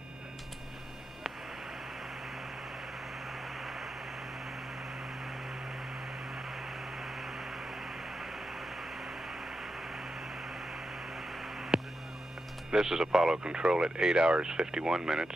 This is Apollo Control at 8 hours 51 minutes.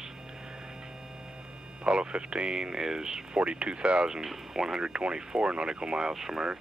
Apollo 15 is 42,124 nautical miles from Earth.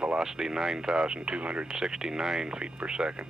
Velocity 9,269 feet per second.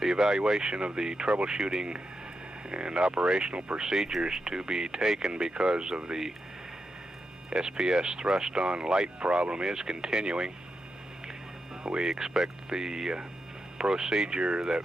The evaluation of the troubleshooting and operational procedures to be taken because of the SPS thrust-on light problem is continuing. We expect the procedure that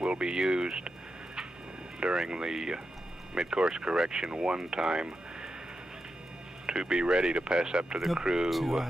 will be used during the mid-course correction 1 time to be ready to pass up to the crew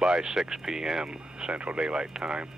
by 6 p.m. Central Daylight Time.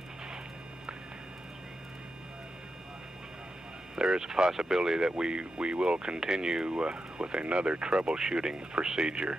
There is a possibility that we will continue with another troubleshooting procedure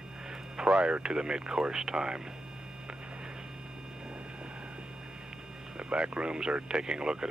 prior to the mid-course time. The back rooms are taking a look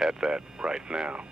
at that right now.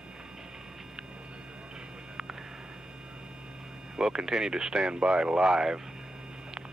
We'll continue to stand by live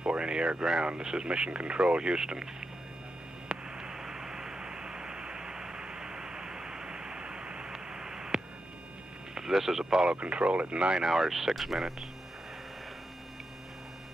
for any air ground. This is Mission Control, Houston. This is Apollo Control at 9 hours 6 minutes.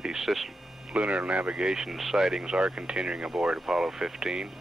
The cislunar navigation sightings are continuing aboard Apollo 15.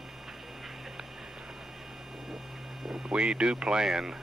We do plan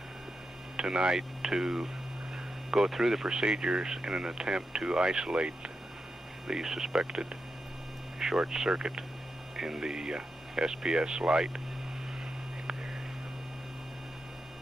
tonight to go through the procedures in an attempt to isolate the suspected short circuit in the SPS light.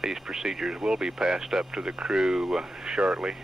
These procedures will be passed up to the crew shortly.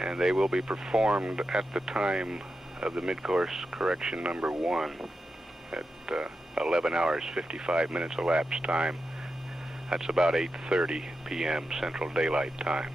And they will be performed at the time of the mid-course correction number 1 at 11 hours 55 minutes elapsed time. That's about 8:30 p.m. Central Daylight Time.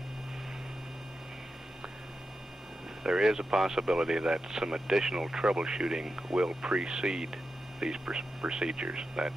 There is a possibility that some additional troubleshooting will precede these procedures. That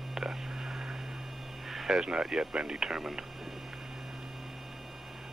has not yet been determined.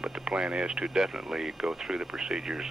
But the plan is to definitely go through the procedures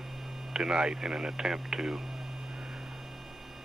tonight in an attempt to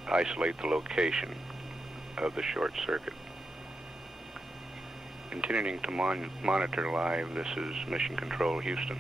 isolate the location of the short circuit. Continuing to monitor live, this is Mission Control, Houston.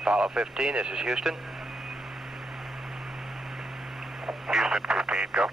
Apollo 15, this is Houston. Houston 15, go.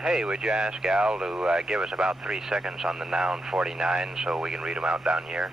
Hey, would you ask Al to give us about 3 seconds on the noun 49 so we can read them out down here?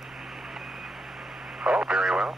Oh, very well.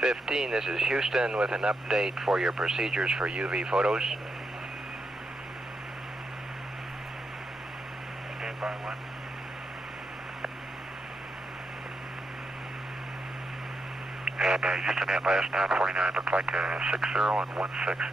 15, this is Houston with an update for your procedures for UV photos. Stand by 1. And Houston, that last 949 looked like a 60 and 16.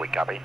We copy.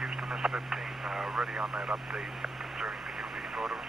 Houston, this 15, ready on that update concerning the UV photos.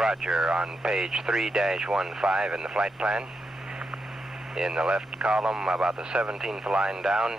Roger, on page 3-15 in the flight plan, in the left column, about the 17th line down,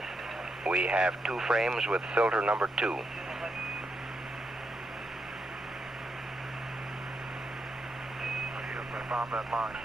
we have 2 frames with filter number 2. Yes, I found that line.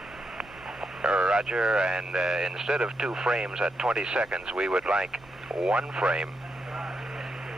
Roger, and instead of 2 frames at 20 seconds, we would like 1 frame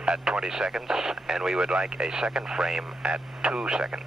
at 20 seconds, and we would like a second frame at 2 seconds.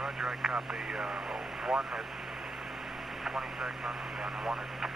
Roger, I copy. 1 at 20 seconds and 1 at 2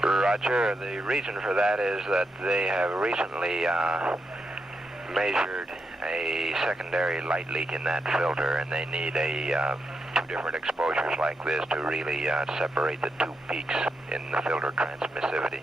seconds. Roger, the reason for that is that they have recently measured a secondary light leak in that filter, and they need 2 different exposures like this to really separate the 2 peaks in the filter transmissivity.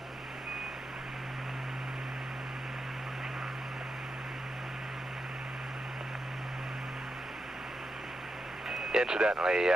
Incidentally,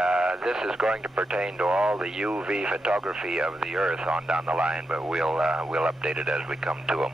this is going to pertain to all the UV photography of the Earth on down the line, but we'll update it as we come to them.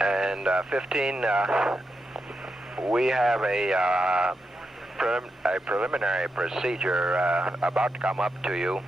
And 15, we have a preliminary procedure about to come up to you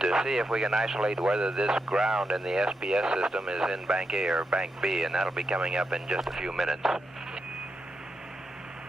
to see if we can isolate whether this ground in the SPS system is in Bank A or Bank B, and that'll be coming up in just a few minutes. Okay,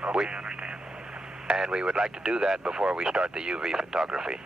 I understand. And we would like to do that before we start the UV photography.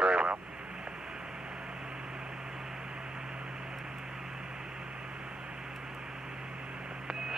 Very well.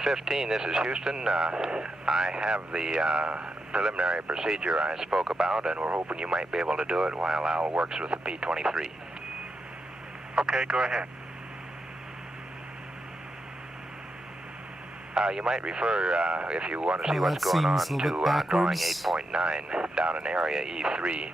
'15, this is Houston. I have the preliminary procedure I spoke about, and we're hoping you might be able to do it while Al works with the P-23. Okay, go ahead. You might refer, if you want to see Oh, what's that going on, seems a little to bit drawing backwards. 8.9 down in area E3.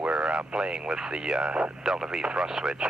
We're playing with the Delta V thrust switch.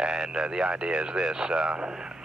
And the idea is this.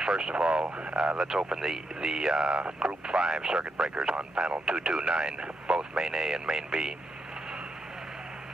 First of all, let's open the Group 5 circuit breakers on panel 229, both main A and main B.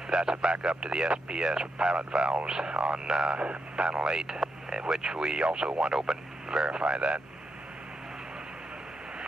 That's a backup to the SPS pilot valves on panel 8, which we also want open. Verify that.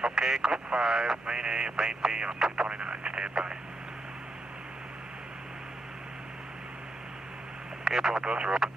Okay, Group 5, main A and main B on 229. Stand by. Okay, both those are open.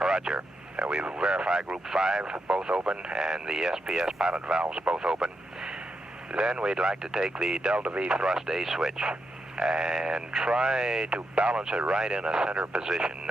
Roger. We've verified Group 5, both open, and the SPS pilot valves both open. Then we'd like to take the Delta V thrust A switch and try to balance it right in a center position.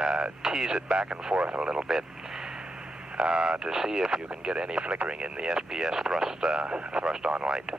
Tease it back and forth a little bit to see if you can get any flickering in the SPS thrust on light.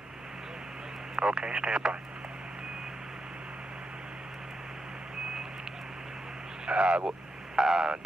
Okay, stand by.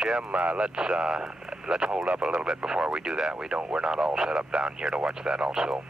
Jim, let's hold up a little bit before we do that. We're not all set up down here to watch that also.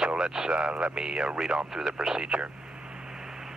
So let me read on through the procedure.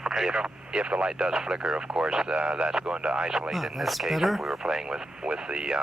Okay, go. If the light does flicker, of course, that's going to isolate. In this that's case, better. if we were playing with the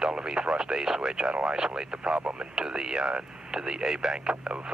Delta V thrust A switch, that'll isolate the problem into the A bank of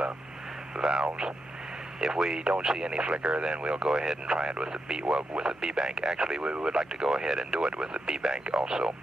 valves. If we don't see any flicker, then we'll go ahead and try it with the B bank. Actually, we would like to go ahead and do it with the B bank also.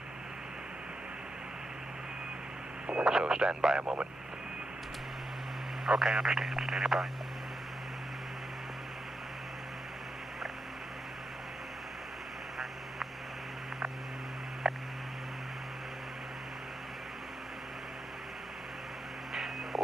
So stand by a moment. Okay, I understand. Standing by.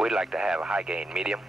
We'd like to have high gain medium.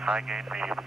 High gain medium.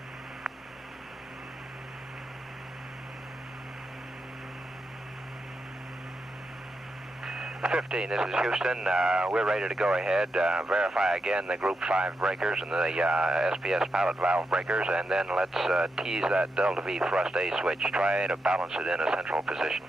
15, this is Houston. We're ready to go ahead. Verify again the Group 5 breakers and the SPS pilot valve breakers, and then let's tease that Delta V thrust A switch. Try to balance it in a central position.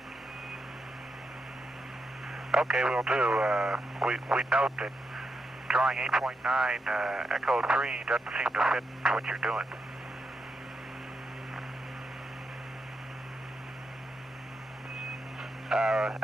Okay, we'll do. We note that drawing 8.9 Echo 3 doesn't seem to fit what you're doing.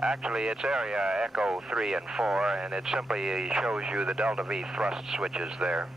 Actually, it's area Echo 3 and 4, and it simply shows you the Delta V thrust switches there.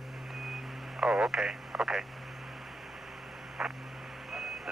Oh, okay, okay.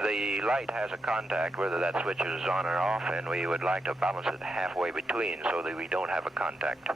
The light has a contact, whether that switch is on or off, and we would like to balance it halfway between so that we don't have a contact.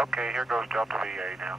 Okay, here goes Delta VA now.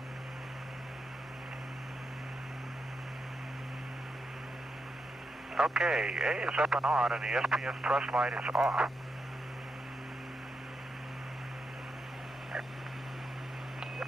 Okay, A is up and on, and the SPS thrust light is off.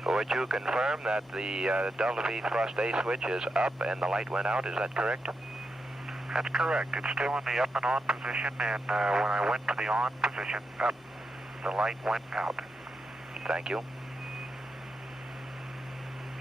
Would you confirm that the Delta V thrust A switch is up and the light went out? Is that correct? That's correct. It's still in the up and on position, and when I went to the on position, up, the light went out. Thank you.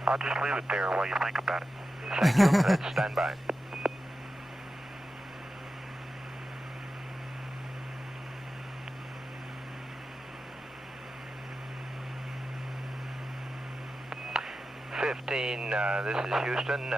I'll just leave it there while you think about it. Thank you. Let's stand by. This is Houston.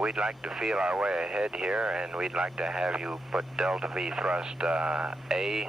We'd like to feel our way ahead here, and we'd like to have you put Delta V thrust A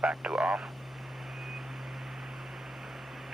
back to off.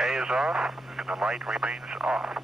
A is off, and the light remains off.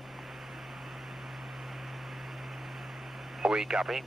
We copy.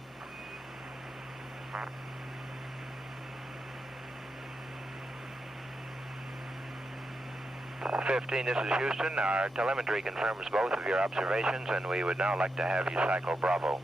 15, this is Houston. Our telemetry confirms both of your observations, and we would now like to have you cycle Bravo.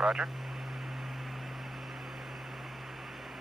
Roger.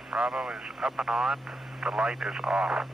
Bravo is up and on. The light is off.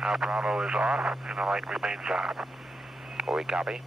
Now Bravo is off, and the light remains off. We copy.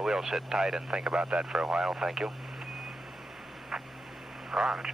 We'll sit tight and think about that for a while. Thank you. Roger.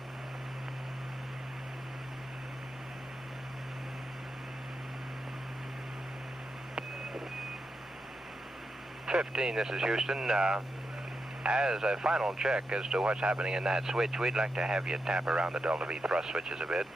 This is Houston. As a final check as to what's happening in that switch, we'd like to have you tap around the Delta V thrust switches a bit,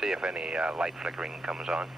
see if any light flickering comes on.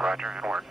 Roger, and work.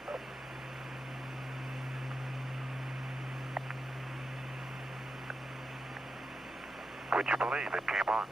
Would you believe it came on?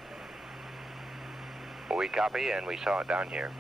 We copy, and we saw it down here.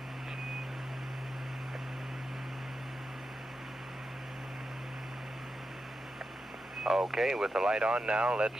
Okay, with the light on now, let's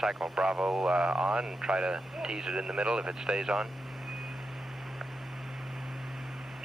cycle Bravo on. Try to tease it in the middle if it stays on.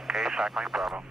Okay, cycling Bravo.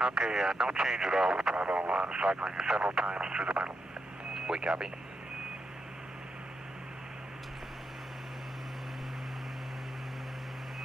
Okay, no change at all with Bravo, cycling several times through the middle. We copy.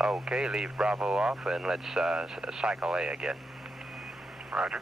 Okay, leave Bravo off and let's cycle A again. Roger.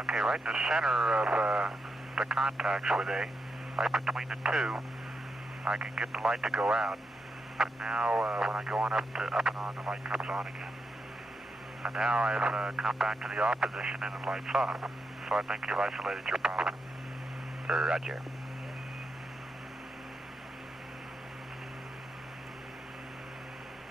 Okay, right in the center of the contacts with A, right between the two, I can get the light to go out. But now, when I go on up and on, the light comes on again. And now I've come back to the off position and the light's off. So I think you've isolated your problem. Roger.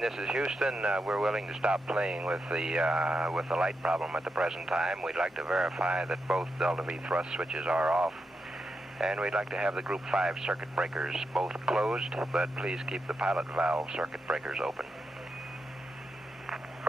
This is Houston. We're willing to stop playing with the light problem at the present time. We'd like to verify that both Delta V thrust switches are off, and we'd like to have the Group 5 circuit breakers both closed, but please keep the pilot valve circuit breakers open.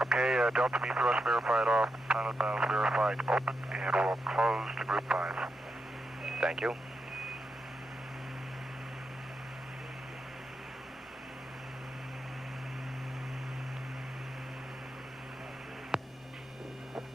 Okay, Delta V thrust verified off, pilot valve verified open, and we'll close the Group 5. Thank you.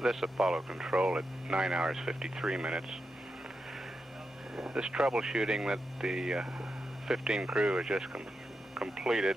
This Apollo Control at 9 hours 53 minutes. This troubleshooting that the 15 crew has just completed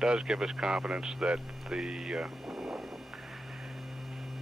does give us confidence that the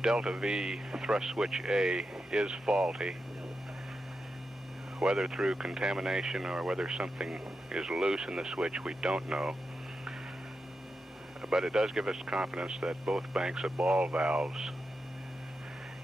Delta V thrust switch A is faulty. Whether through contamination or whether something is loose in the switch, we don't know. But it does give us confidence that both banks of ball valves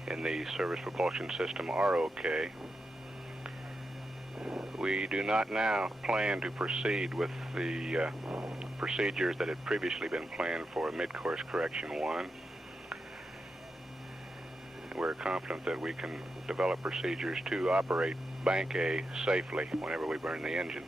in the service propulsion system are okay. We do not now plan to proceed with the procedures that had previously been planned for mid-course correction 1. We're confident that we can develop procedures to operate Bank A safely whenever we burn the engine.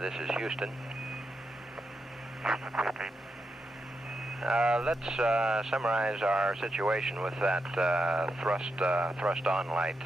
This is Houston. Let's summarize our situation with that thrust on light.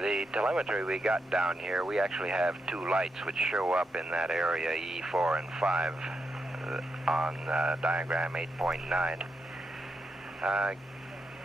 The telemetry we got down here, we actually have 2 lights which show up in that area E4 and 5 on diagram 8.9.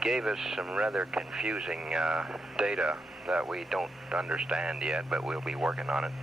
Gave us some rather confusing data that we don't understand yet, but we'll be working on it.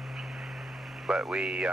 But we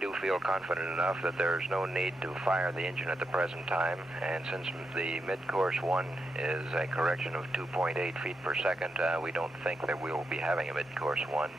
do feel confident enough that there's no need to fire the engine at the present time, and since the mid-course 1 is a correction of 2.8 feet per second, we don't think that we'll be having a mid-course 1.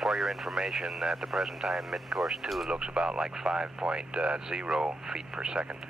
For your information, at the present time, mid-course 2 looks about like 5.0 feet per second.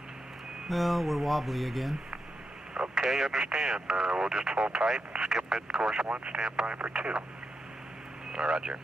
Well, we're wobbly again. Okay, understand. We'll just hold tight and skip mid-course 1, stand by for 2. Roger.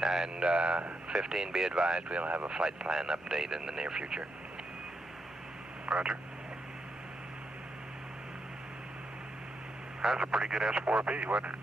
And 15, be advised, we'll have a flight plan update in the near future. Roger. That was a pretty good S4B, wasn't it?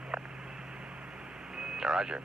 Roger.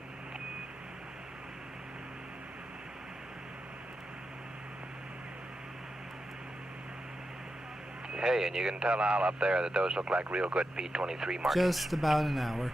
Hey, and you can tell Al up there that those look like real good P-23 markings. Just about an hour.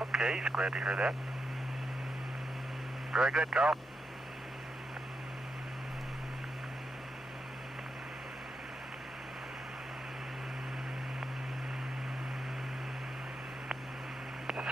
Okay, he's glad to hear that. Very good, Carl.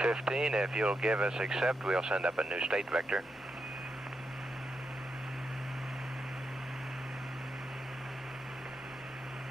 $15, if you'll give us accept, we'll send up a new state vector.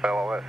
LOS.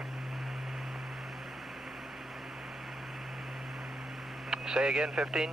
Say again, 15?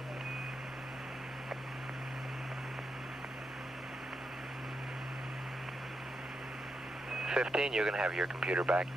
$15, you're going to have your computer back.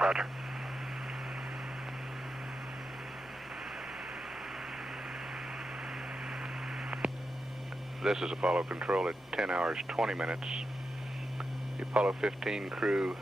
Roger. This is Apollo Control at 10 hours 20 minutes. The Apollo 15 crew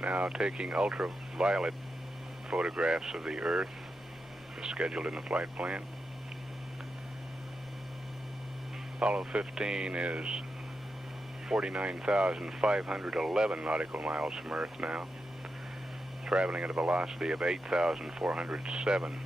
now taking ultraviolet photographs of the Earth as scheduled in the flight plan. Apollo 15 is 49,511 nautical miles from Earth now, traveling at a velocity of 8,407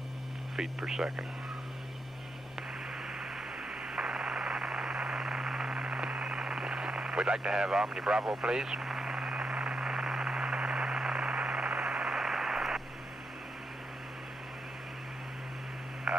feet per second. We'd like to have Omni Bravo, please.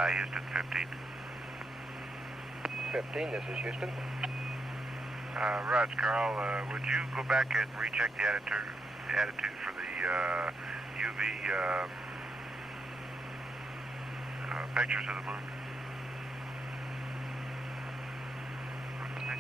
Houston, 15. 15, this is Houston. Raj, Carl, would you go back and recheck the attitude for the UV pictures of the moon?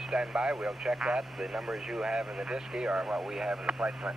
Stand by, we'll check that. The numbers you have in the DSKY are what we have in the flight plan.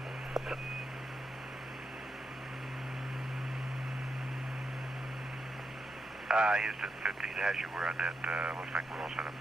Houston, 15, as you were on that, looks like we're all set up.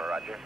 Roger.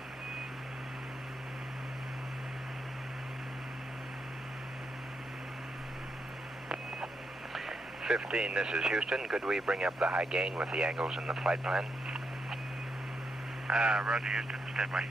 15, this is Houston. Could we bring up the high gain with the angles in the flight plan? Roger, Houston. Stand by.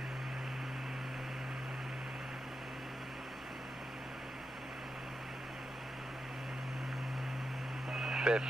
This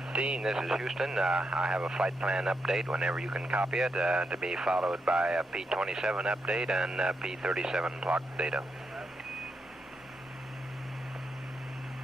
is Houston. I have a flight plan update whenever you can copy it, to be followed by a P27 update and P37 clock data.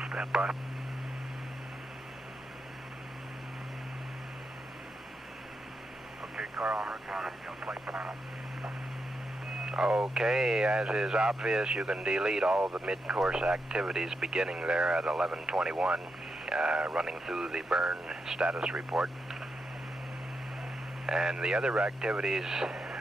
Stand by. Okay, Carl, I'm working on a flight plan. Okay, as is obvious, you can delete all the mid-course activities beginning there at 11:21, running through the burn status report. And the other activities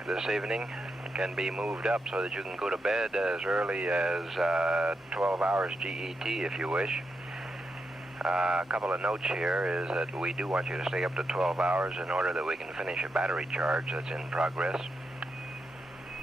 this evening can be moved up so that you can go to bed as early as 12 hours GET if you wish. A couple of notes here is that we do want you to stay up to 12 hours in order that we can finish a battery charge that's in progress.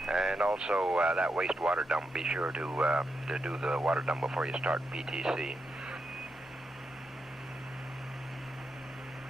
And also that wastewater dump, be sure to do the water dump before you start PTC.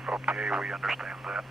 Okay, we understand that.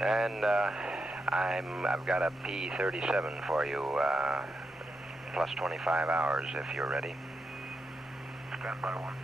And I've got a P37 for you, plus 25 hours if you're ready. Stand by one.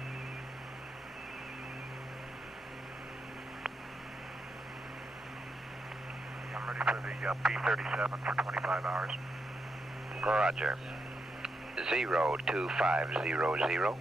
I'm ready for the P37 for 25 hours. Roger. 02500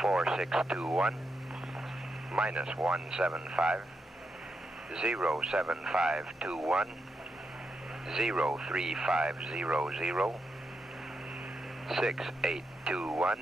4621 minus 175 07521 03500 6821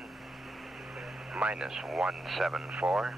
minus 174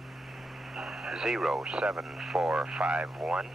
07451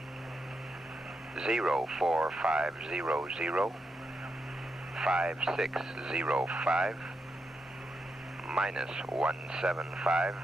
04500 5605 minus 175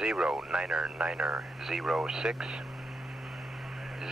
09906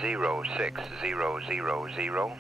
06000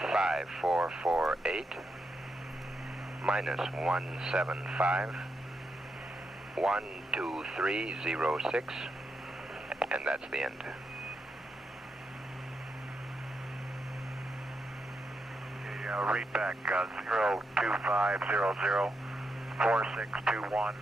5448 minus 175 12306, and that's the end. Read back 02500 4621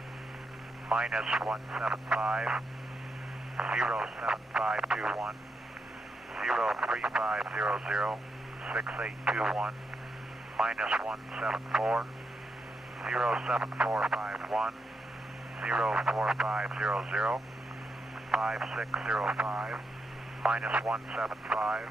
minus 175 07521 03500 6821 minus 174 07451 04500 5605 minus 175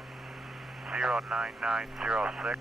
09906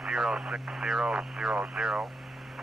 06000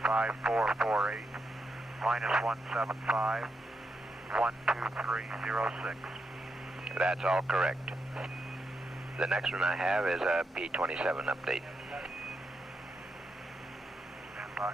5448 minus 175 12306. That's all correct. The next one I have is a P27 update. Stand by.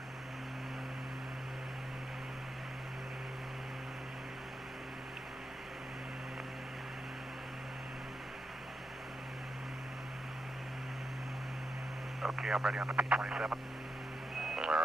Okay, I'm ready on the P27.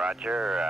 Roger.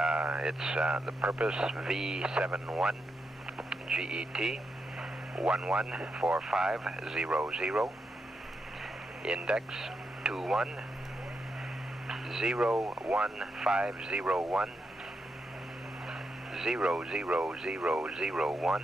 It's the purpose V71 GET 114500. Index 21 01501 00001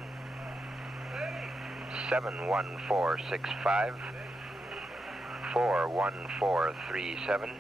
71465 41437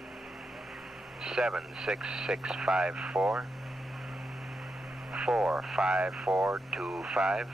76654 45425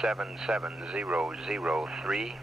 77003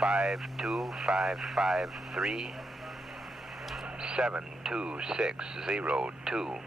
52553 72602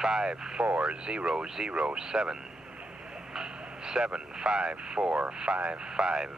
54007 75455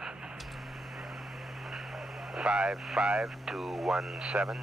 55217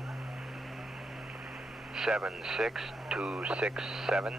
76267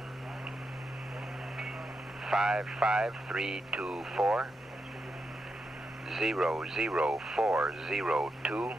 55324 00402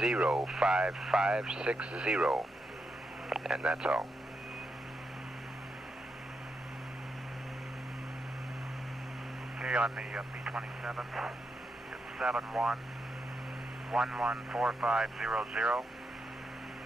05560. And that's all. Okay, on the B-27, it's 71114500,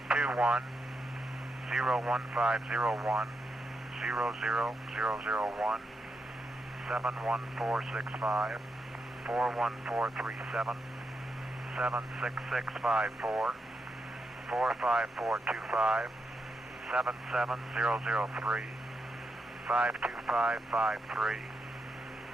21-01501, 00001, 71465, 41437, 76654, 45425, 77003, 52553,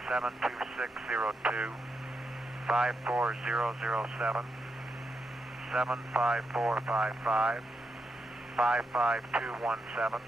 72602, 54007, 75455, 55217,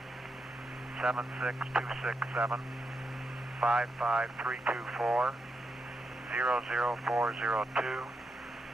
76267, 55324, 00402,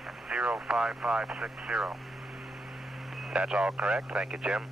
and 05560. That's all correct. Thank you, Jim.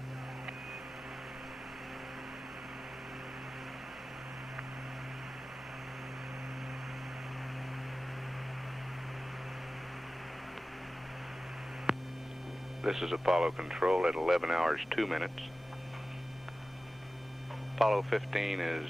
This is Apollo Control at 11 hours 2 minutes. Apollo 15 is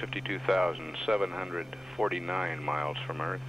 52,749 miles from Earth.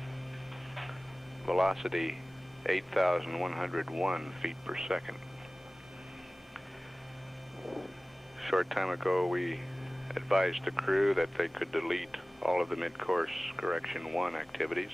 Velocity 8,101 feet per second. A short time ago we advised the crew that they could delete all of the mid-course correction 1 activities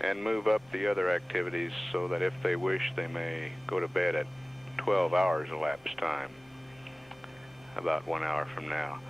and move up the other activities so that if they wish they may go to bed at 12 hours elapsed time, about 1 hour from now.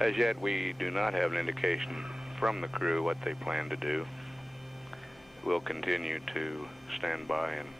As yet we do not have an indication from the crew what they plan to do. We'll continue to stand by and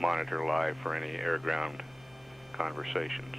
monitor live for any air-ground conversations.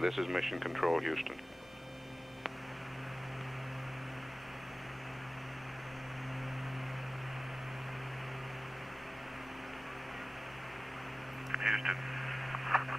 This is Mission Control, Houston.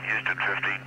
Houston 15.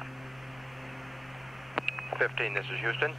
15, this is Houston.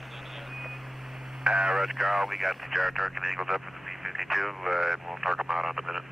Roger, Carl. We got the Jar Turk and Eagles up for the B-52, and we'll turn them out on a minute.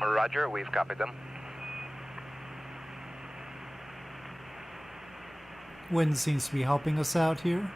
Roger, we've copied them. Wind seems to be helping us out here.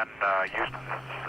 And Houston, this is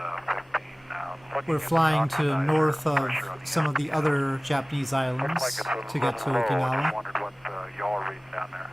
15 now. We're flying to north of some of the other Japanese islands to get to Okinawa. Wondered what y'all are reading down there.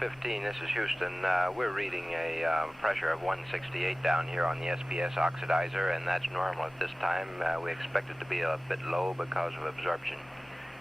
15, this is Houston. We're reading a pressure of 168 down here on the SPS oxidizer, and that's normal at this time. We expect it to be a bit low because of absorption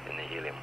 in the helium.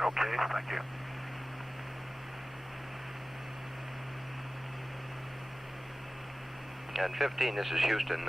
Okay, thank you. And 15, this is Houston.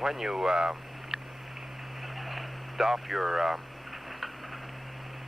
When you doff your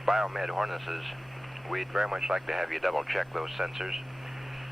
biomed harnesses, we'd very much like to have you double check those sensors.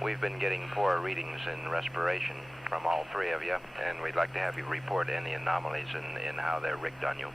We've been getting poor readings in respiration from all three of you, and we'd like to have you report any anomalies in how they're rigged on you.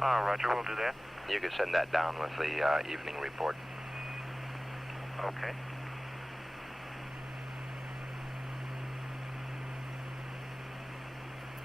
Roger, we'll do that. You could send that down with the evening report. Okay.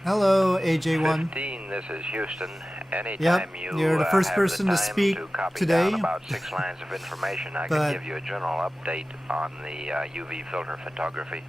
Hello, AJ1. 15, this is Houston. Anytime you're the first person to speak today. Down about 6 lines of information, I can give you a general update on the UV filter photography.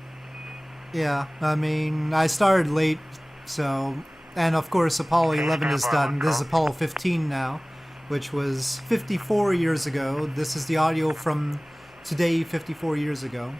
Yeah, I mean, I started late, so... And of course, Apollo 11 is done. This is Apollo 15 now, which was 54 years ago. This is the audio from today, 54 years ago.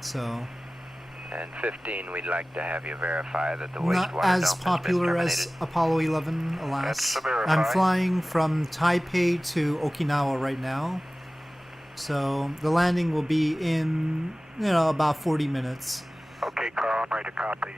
So... And 15, we'd like to have you verify that the wastewater not as popular as Apollo 11, alas. I'm flying from Taipei to Okinawa right now. So the landing will be in, about 40 minutes. Okay, Carl, I'm ready to copy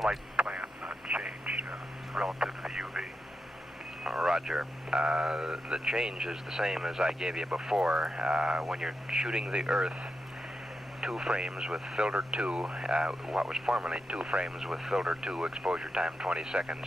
flight plan change relative to the UV. Roger. The change is the same as I gave you before. When you're shooting the Earth, 2 frames with filter 2, what was formerly 2 frames with filter 2, exposure time 20 seconds.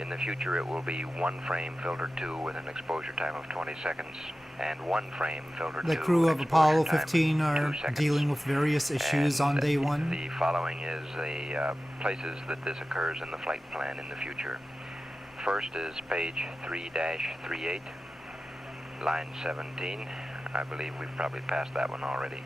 In the future, it will be 1 frame filter 2 with an exposure time of 20 seconds, and 1 frame filter 2. The crew of Apollo exposure time 15 of 2 are seconds. dealing with various issues And on day 1. the following is the places that this occurs in the flight plan in the future. First is page 3-38, line 17. I believe we've probably passed that one already.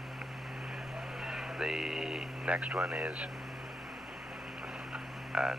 The next one is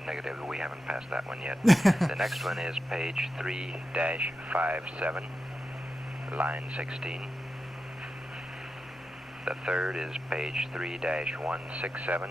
negative, we haven't passed that one yet. The next one is page 3-57, line 16. The third is page 3-167.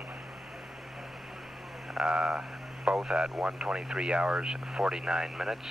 Both at 1:23 hours 49 minutes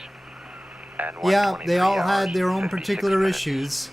and 1:23 Yeah, they all hours, had their own 56 particular minutes. issues.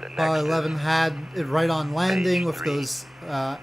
The next Apollo is 11 had it right on landing page with those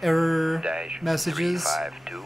error dash messages. 352,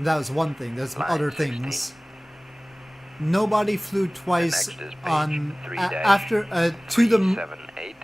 That was one thing. There's line other 16. things. Nobody flew twice next is page on 3 after to the 378,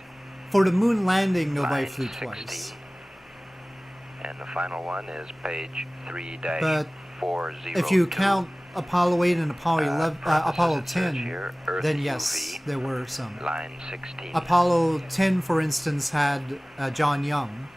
for the moon landing. Nobody line flew 16. twice. And the final one is page But 3-402. if you count Apollo 8 and Apollo 11, Apollo it says 10, here, Earth then UV, yes, there were some. line 16. Apollo 10, for instance, had John Young.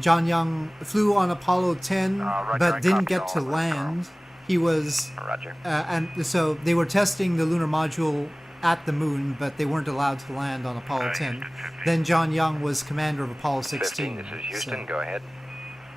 John Young flew on Apollo 10, Roger, but I didn't copy get all to of that, land. He was, Roger. and so they were testing the lunar module at the moon, but they weren't allowed to land on Apollo 10. Then John Young was commander of Apollo 16. 15, this is Houston, so. go ahead.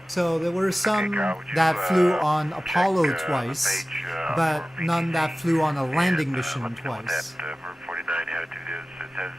So there were some Carl, would you, that flew on check, Apollo the twice, page, but for none that PTC, flew on a landing and, mission let me know what twice. that for 49 attitude is. It says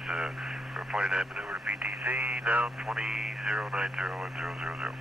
for 49 maneuver to PTC, now 20-090-000.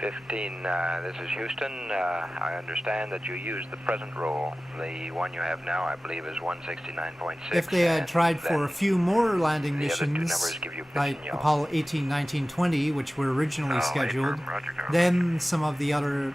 15, this is Houston. I understand that you used the present roll. The one you have now, I believe, is 169.6. If they had and tried for a then few more landing the other two missions, numbers give you like pitch and yaw. Apollo 18, 19, 20, which were originally scheduled, Roger, Carl. then some of the other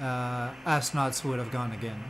astronauts would have gone again.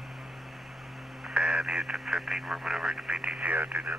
And Houston 15, we're maneuvering to PTC attitude now.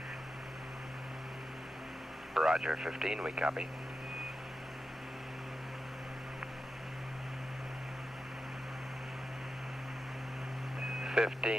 Roger, 15, we copy.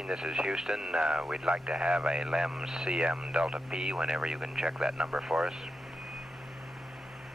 This is Houston. We'd like to have a LEM CM Delta P whenever you can check that number for us.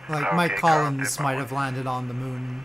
Like Okay, Mike Carl, Collins did my might one. have landed on the moon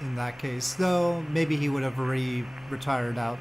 in that case, though maybe he would have already retired out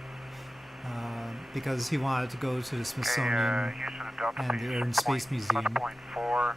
because he wanted to go to the Smithsonian Houston and Delta and P the Air and Space Museum. 1.4,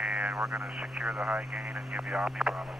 and we're going to secure the high gain and give you Omni Bravo.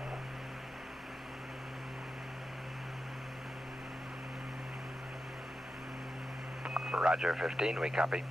Roger, 15, we copy.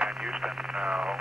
And Houston,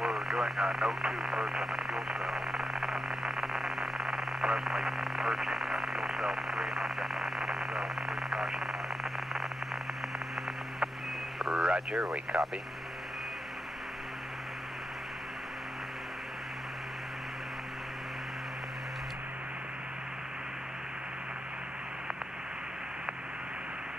we're doing a no 2 purge on the fuel cell. Presently purging fuel cell 3 and I'm getting fuel cell 3 caution light. Roger, we copy.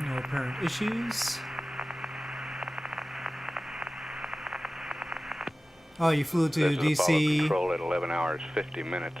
No apparent issues. Oh, you flew to This is Apollo DC. Control at 11 hours 50 minutes.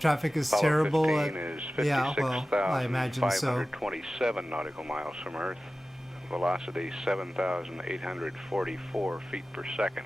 Traffic is Apollo terrible. 15 is Yeah, well, I imagine so. 56,527 nautical miles from Earth. Velocity 7,844 feet per second.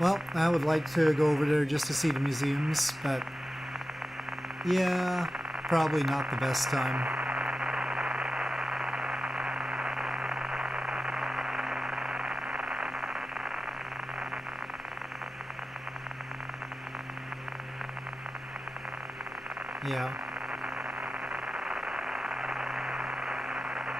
Well, I would like to go over there just to see the museums, but yeah, probably not the best time. Yeah.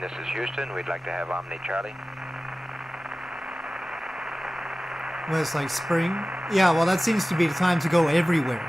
This is Houston. We'd like to have Omni Charlie. Well, it's like spring. Yeah, well, that seems to be the time to go everywhere.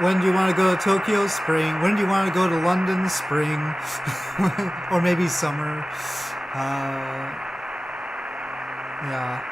when do you want to go to Tokyo? Spring. When do you want to go to London? Spring. Or maybe summer. Yeah.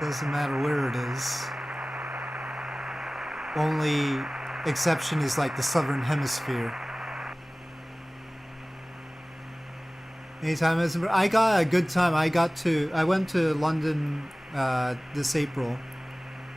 Doesn't matter where it is. Only exception is like the southern hemisphere. Anytime I got a good time. I went to London this April,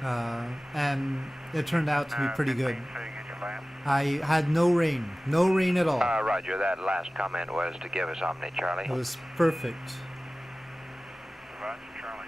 and it turned out to be pretty good. I had no rain at all. Roger, that last comment was to give us Omni Charlie. It was perfect. Roger, Charlie.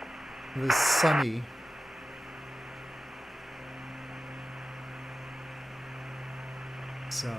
It was sunny. So.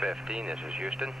This is Houston.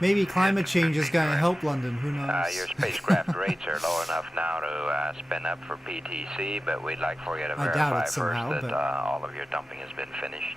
Maybe climate change is going to help London. Who knows? Your spacecraft rates are low enough now to spin up for PTC, but we'd like for you to verify first somehow, that all of your dumping has been finished.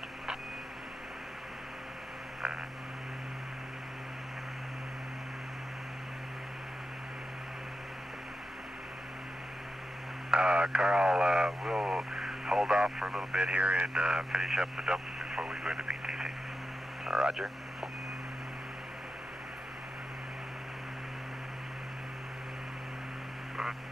Carl, we'll hold off for a little bit here and finish up the dumps before we go into PTC. Roger.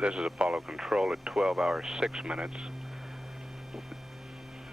This is Apollo Control at 12 hours 6 minutes.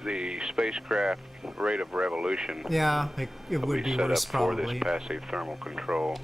The spacecraft rate of revolution Yeah, it would be set worse up for probably. this passive thermal control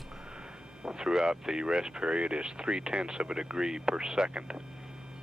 throughout the rest period is 0.3 of a degree per second.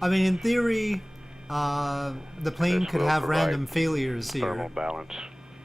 I mean, in theory, the plane This could will have provide random failures thermal here. balance.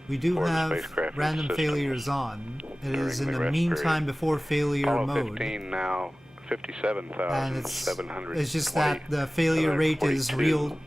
We do for the have spacecraft random systems failures on. It is during in the the rest meantime period. before failure Apollo mode. 15 now And it's 57,720 just that the failure rate is 142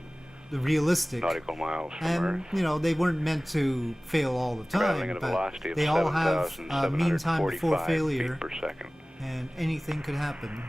realistic. nautical miles from And, Earth. you know, they weren't meant to fail all the Traveling time, at a but velocity of they all have a mean time before 7,745 failure, feet per second. and anything could happen.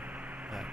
But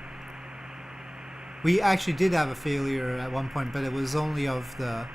we actually did have a failure at one point, but it was only of the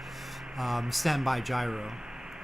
standby gyro,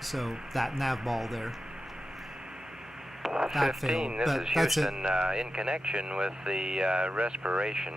so that nav ball there. That 15, failed, this but is that's it. Houston. In connection with the respiration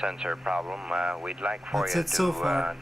sensor problem, we'd like for That's you it to so far.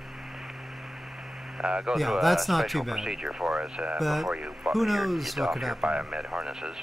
go Yeah, through that's a not special too bad. procedure for us But before you who knows get what off could your happen. biomed harnesses.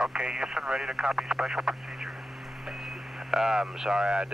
Okay, Houston, ready to copy special procedure. Sorry, I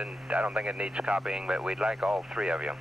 don't think it needs copying, but we'd like all three of you.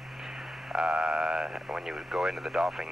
When you go into the doffing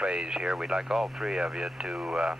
phase here, we'd like all three of you to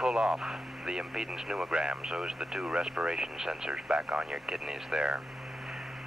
pull off the impedance pneumograms. Those are the two respiration sensors back on your kidneys there.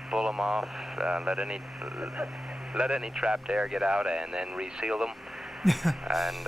Pull them off, let any trapped air get out, and then reseal them. And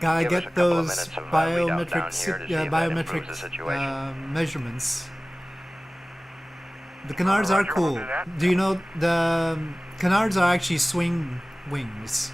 Gotta give us a get couple of those minutes of readout down biometric here to see if that improves biometric the situation. measurements. The canards are Roger, we'll cool. do that. Do you know the canards are actually swing wings?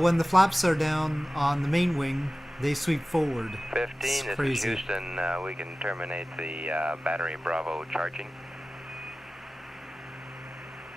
When the flaps are down on the main wing, they sweep forward. 15, It's this is crazy. Houston. We can terminate the battery Bravo charging.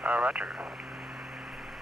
Roger.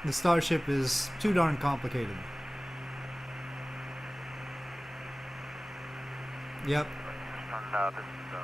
The Starship is too darn complicated. Yep. Houston, this is 15.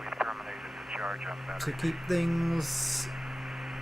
We've terminated the charge on battery. To keep things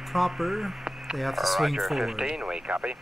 proper, they have to swing Roger, forward. 15, we copy.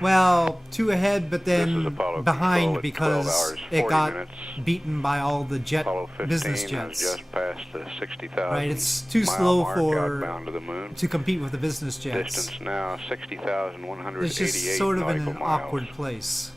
Well, two ahead, but This is then Apollo behind Control at 12 because hours, it 40 got minutes. beaten by all the Apollo 15 business has jets. just passed the 60,000 Right, it's too mile slow mark for outbound to the moon. to compete with the business jets. Distance now 60,188 It's just sort of in nautical an miles. awkward place.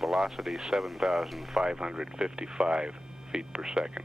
Velocity 7,555 feet per second.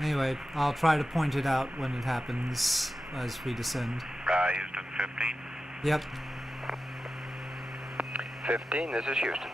Anyway, I'll try to point it out when it happens as we descend. Houston, 15. Yep. 15, this is Houston.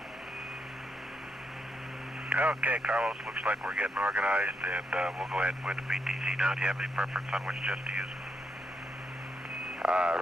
Okay, Carlos, looks like we're getting organized, and we'll go ahead and win the PTC now. Do you have any preference on which jets to use?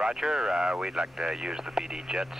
Roger, we'd like to use the BD jets.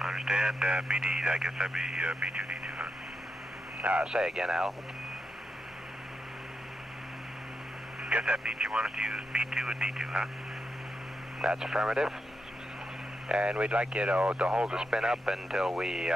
Understand, BD, I guess that'd be B2D2, huh? Say again, Al. guess that means you want us to use B2 and D2, huh? That's affirmative. And we'd like you to hold the spin up until we,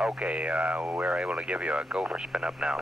okay, we're able to give you a go for spin up now.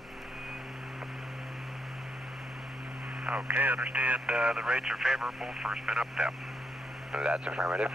Okay, understand the rates are favorable for spin up depth. That's affirmative.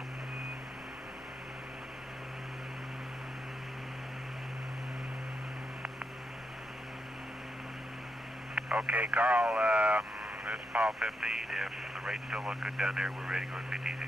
Okay, Carl, this is Apollo 15. If the rates still look good down there, we're ready to go to PTC.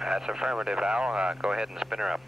That's affirmative, Al. Go ahead and spin her up.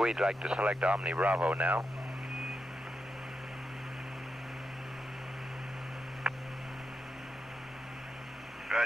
We'd like to select Omni Bravo now.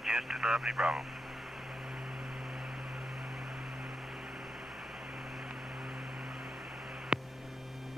Houston, Omni Bravo.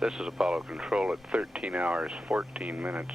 This is Apollo Control at 13 hours, 14 minutes.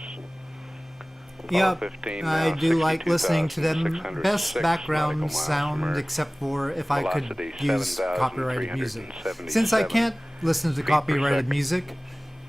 Yeah, 15 I now, do like listening to them. 62,606 Best nautical background miles per sound, hour. except for if I could Velocity, use copyrighted music. Since I 7,377 can't listen to feet per copyrighted second. music,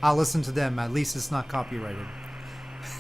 I'll listen to them. At least it's not copyrighted.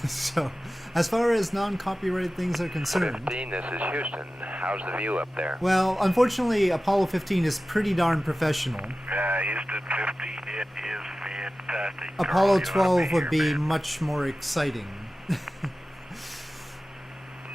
So, as far as non-copyrighted things are concerned, 15, this is Houston. How's the view up there? well, unfortunately, Apollo 15 is pretty darn professional. Houston 15, it is fantastic. Apollo Carl, you oughta 12 would here, be man. much more exciting.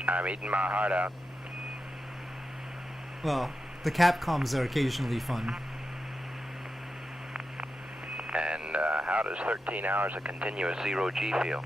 I'm eating my heart out. Well, the Capcoms are occasionally fun. And how does 13 hours of continuous zero-G feel?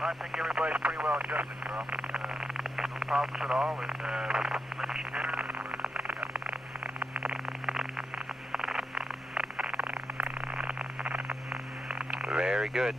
I think everybody's pretty well adjusted, Carl. No problems at all, and we're eating dinner, and we're, Very good.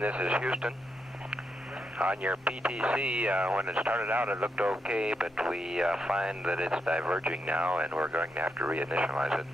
This is Houston. On your PTC, when it started out, it looked okay, but we find that it's diverging now, and we're going to have to reinitialize it.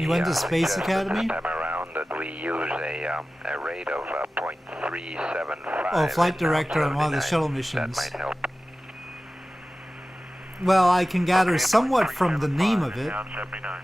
You went to Space suggest Academy? This time around, that we use a rate of 0.375. Oh, flight director on one of the 79. shuttle missions. That might help. Well, I can gather somewhat from the name of it, down 79.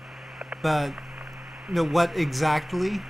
but what exactly?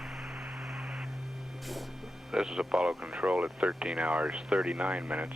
This is Apollo Control at 13 hours, 39 minutes.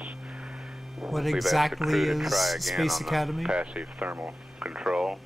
What We've asked the exactly crew to is try again Space on the Academy? passive thermal control.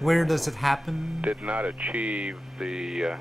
Where does it happen? Did not achieve the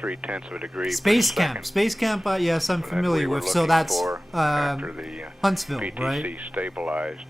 0.3 of a degree Space per Camp. second Space Camp, yes, I'm that familiar we were with. So looking that's for after the Huntsville, PTC right? stabilized.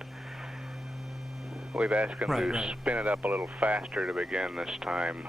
We've asked them Right, to right. spin it up a little faster to begin this time.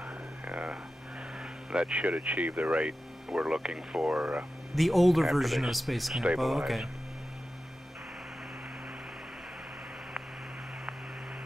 That should achieve the rate we're looking for. The older after version they of Space Camp. stabilize. Oh, okay.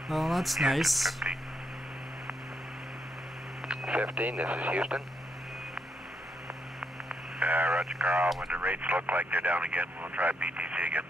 Well, that's nice. 15, this is Houston. Roger, Carl. When the rates look like they're down again, we'll try PTC again.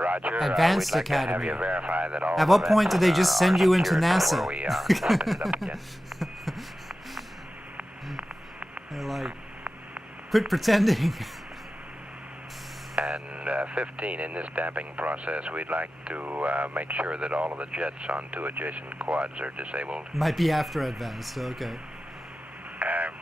Roger. Advanced we'd like to have Academy. you verify that all At what the point do they vents, just are send you into secured NASA? before we, open it up again. They're like, quit pretending. And 15, in this damping process, we'd like to make sure that all of the jets on two adjacent quads are disabled. Might be after advanced, okay.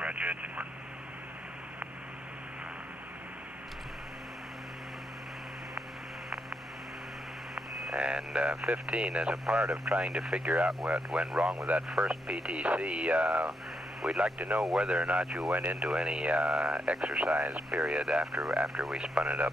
Roger, it's in work. And 15, as a part of trying to figure out what went wrong with that first PTC, we'd like to know whether or not you went into any exercise period after we spun it up.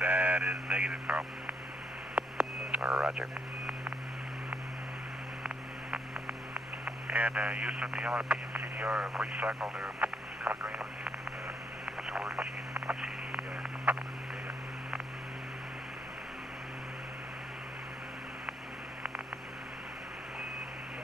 That is negative, Carl. Roger. And Houston, the LRP and CDR have recycled their programs. Give us a word if you see data.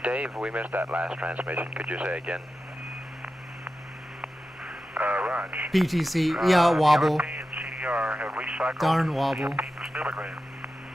Dave, we missed that last transmission. Could you say again? Raj. PTC, yeah, wobble. LRP and CDR have recycled Darn wobble. the snowmogram.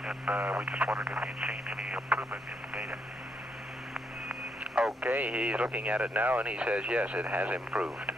And we just wondered if you'd seen any improvement in the data. Okay, he's looking at it now and he says, yes, it has improved.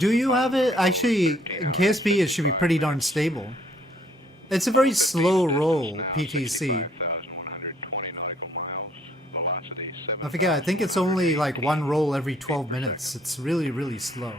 Do you have it? Actually, in KSP, it should be pretty darn stable. It's a very slow roll, PTC. I forget, I think it's only like one roll every 12 minutes. It's really, really slow.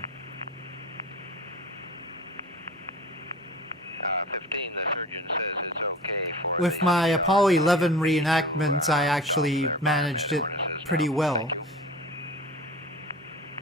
With my Apollo 11 reenactment, I actually managed it pretty well.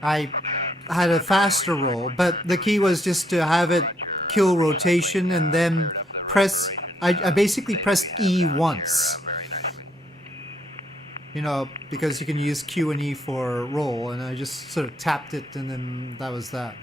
I had a faster roll, but the key was just to have it kill rotation and then press... I basically pressed E once. You know, because you can use Q and E for roll, and I just sort of tapped it and then that was that.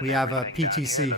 We have a PTC.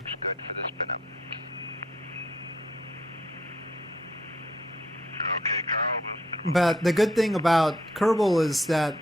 But the good thing about Kerbal is that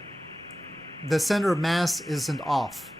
the center of mass isn't off.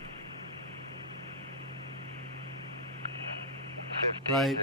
Right?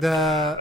The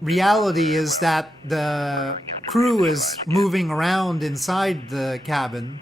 reality is that the crew is moving around inside the cabin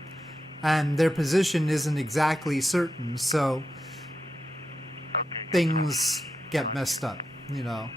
and their position isn't exactly certain, so things get messed up, you know.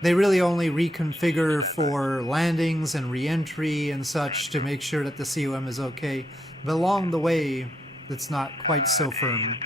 They really only reconfigure for landings and re-entry and such to make sure that the COM is okay, but along the way it's not quite so firm.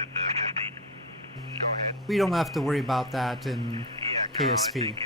We don't have to worry about that in KSP.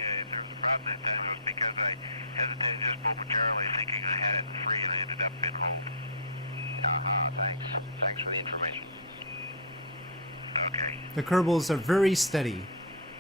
The Kerbals are very steady.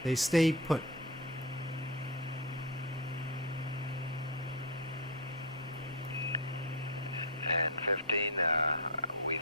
They stay put.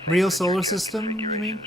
Real solar system, you mean?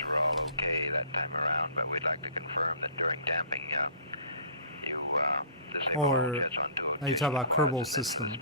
Or are you talking about Kerbal system?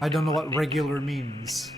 I don't know what regular means.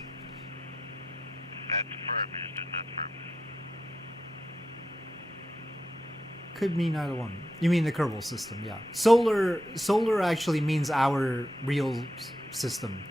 Could mean either one. You mean the Kerbal system, yeah. Solar actually means our real system.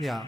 Yeah.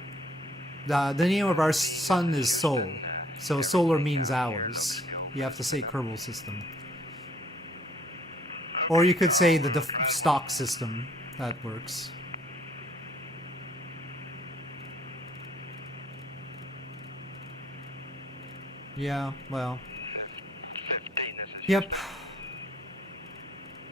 The name of our sun is Sol. So solar means ours. You have to say Kerbal system. Or you could say the stock system. That works. Yeah, well. Yep.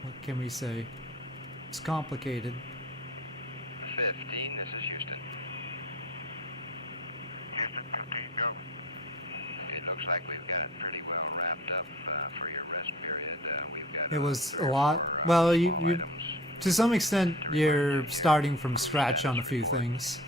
What can we say? It's complicated. 15, this is Houston. Houston 15, go. It looks like we've got it pretty well wrapped up for your rest period. We've got It was a lot. Well, you to some extent, you're starting from scratch on a few things.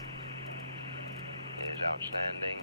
is outstanding.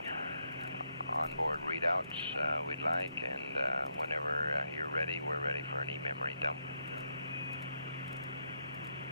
Onboard readouts we'd like, and whenever you're ready, we're ready for any memory dump.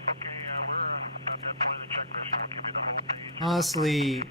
Okay, we're about to play the checklist. Give me the whole page. Honestly,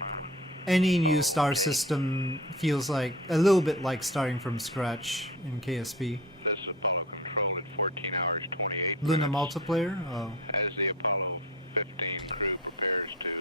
any new star system feels like a little bit like starting from scratch in KSP. This is Apollo Control at 14 hours 28 Luna minutes. multiplayer? Oh. As the Apollo 15 crew prepares to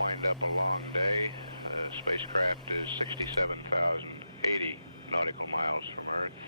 wind up a long day, the spacecraft is 67,080 nautical miles from Earth,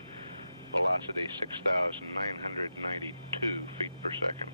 velocity 6,992 feet per second.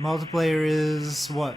Multiplayer is what?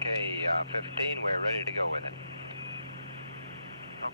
Okay, 15, we're ready to go with it.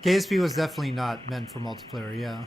KSP was definitely not meant for multiplayer, yeah.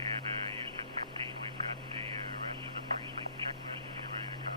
And Houston 15, we've got the rest of the pre-sleep checklist. Get ready to go.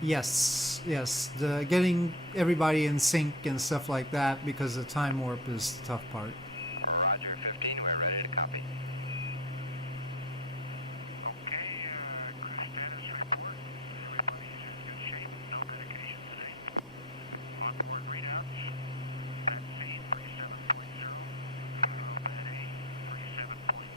Yes, yes. The getting everybody in sync and stuff like that because the time warp is the tough part.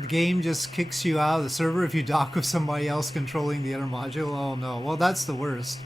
the game just kicks you out of the server if you dock with somebody else controlling the other module. Oh no, well that's the worst.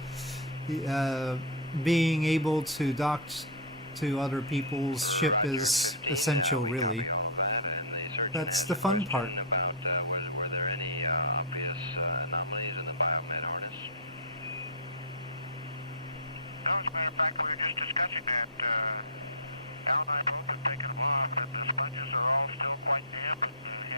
Being able to dock to other people's ship is essential, really. That's the fun part.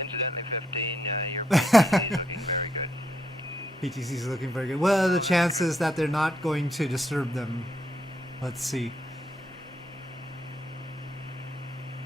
Incidentally, 15, your PTC is looking very good. PTC is looking very good. What are the chances that they're not going to disturb them? Let's see.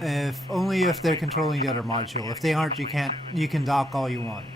If only if they're controlling the other module. If they aren't, you can dock all you want.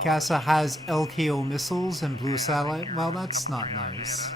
CASA has LKO missiles and blue satellite. Well, that's not nice.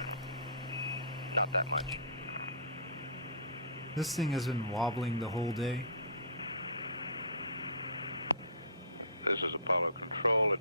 This thing has been wobbling the whole day. This is Apollo Control at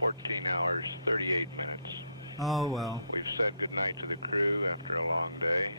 14 hours, 38 minutes. Oh well. We've said goodnight to the crew after a long day.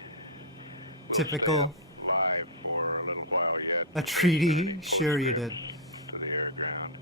We'll Typical. stay live for a little while yet. A treaty? Sure you did. To the air ground.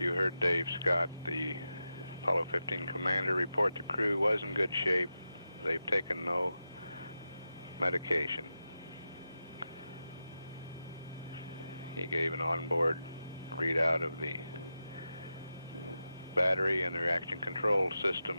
You heard Dave Scott, the Apollo 15 commander, report the crew was in good shape. They've taken no medication. He gave an onboard readout of the battery and the reaction control system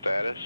status.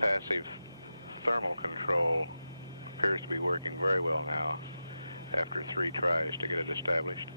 Passive thermal control appears to be working very well now after 3 tries to get it established.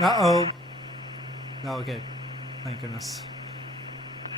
Uh-oh. Oh, okay. Thank goodness.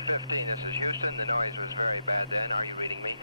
15, this is Houston. The noise was very bad then. Are you reading me?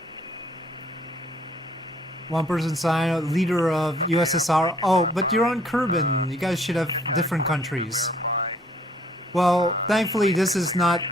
One person signed, leader of USSR. Oh, but you're on Kerbin. You guys should have different countries. Well, thankfully this is not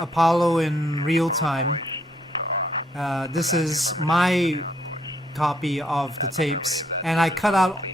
Apollo in real time. This is my copy of the tapes, and I cut out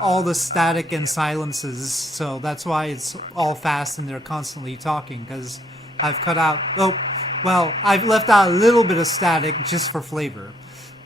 all the static and silences, so that's why it's all fast and they're constantly talking, because I've cut out... Oh, well, I've left out a little bit of static just for flavor,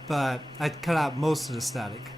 but I cut out most of the static.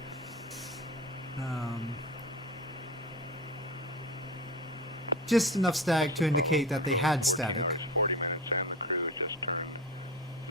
Just enough static to indicate that they had static. 40 minutes and the crew just turned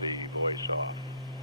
the voice off.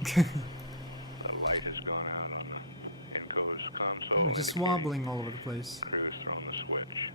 The light has gone out on the Inco's console. We're just wobbling all over the place. The crew's thrown the switch.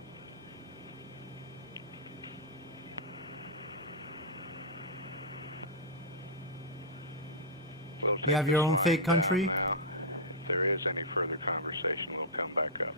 We'll You have your own fake country? If there is any further conversation, we'll come back up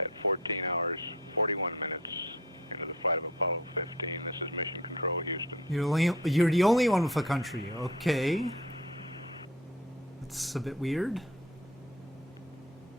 at 14 hours, 41 minutes into the flight of Apollo 15. This is Mission Control, Houston. You're the only one with a country. Okay. That's a bit weird.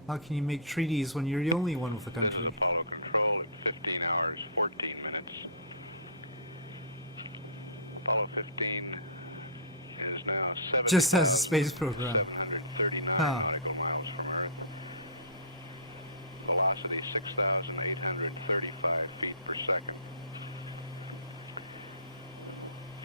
How can you make treaties when you're the only one with a country? This is Apollo Control at 15 hours, 14 minutes. Apollo 15 is now 7. Just as a space program. 739 Huh. nautical miles from Earth. Velocity 6,835 feet per second.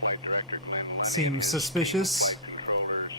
Flight Director Glenn Levy Seems suspicious. and controllers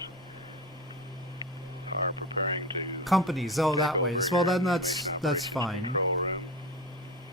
are preparing to Companies, oh, that way. Well, then that's fine. control room.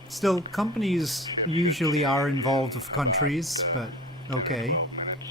Still, companies usually are involved with countries, but okay. 12 minutes.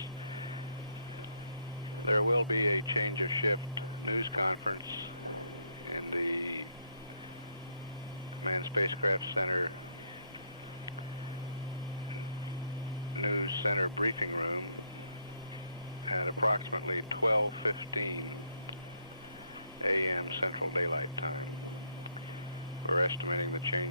There will be a change of shift news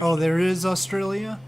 Oh, there is Australia?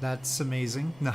That's amazing. No.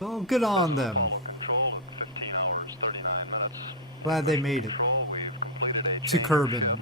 Well, good on them. Glad they made it to Kerbin.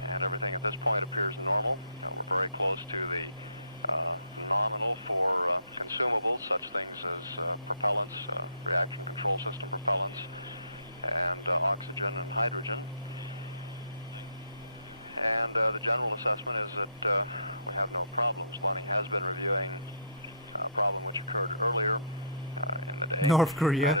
North Korea.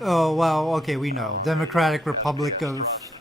Oh, well, okay, we know. Democratic Republic of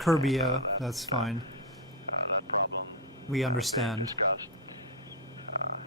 Serbia, that's fine. We understand.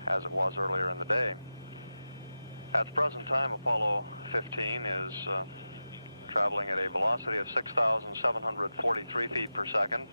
As it was earlier in the day. At the present time, Apollo 15 is traveling at a velocity of 6,743 feet per second.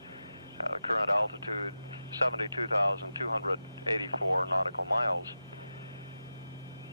Current altitude 72,284 nautical miles.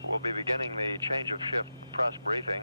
We'll be beginning the change of shift press briefing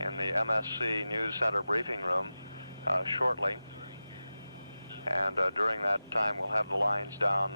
in the MSC News Center briefing room shortly. And during that time, we'll have the lines down.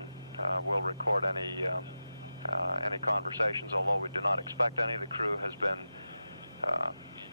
We'll record any conversations, although we do not expect any. The crew has been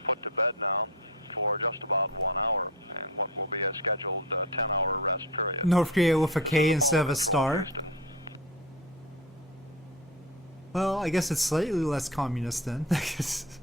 put to bed now for just about 1 hour, and what will be a scheduled 10-hour rest period. North Korea with a K instead of a star. Well, I guess it's slightly less communist then. This is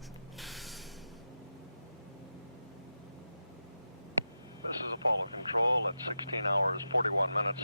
Apollo Control at 16 hours 41 minutes.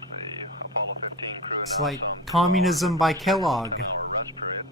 The Apollo 15 crew. It's like communism by Kellogg. Rest period,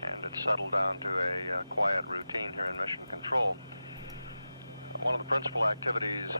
and it's settled down to a quiet routine here in Mission Control. One of the principal activities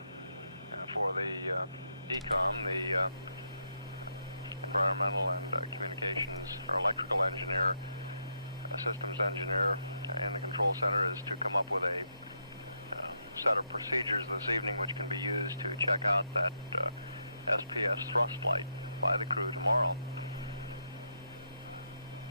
for the econ, the environmental and communications or electrical engineer, the systems engineer, and the control center is to come up with a set of procedures this evening which can be used to check out that SPS thrust light by the crew tomorrow.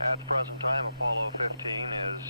At the present time, Apollo 15 is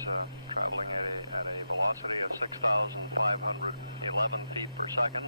traveling at a velocity of 6,511 feet per second,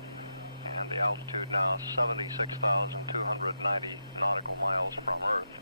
and the altitude now 76,290 nautical miles from Earth.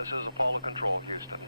This is Apollo Control, Houston.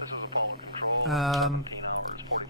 This is Apollo Control.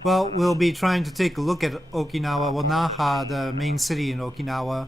Well, we'll be trying to take a look at Okinawa, well, Naha, the main city in Okinawa,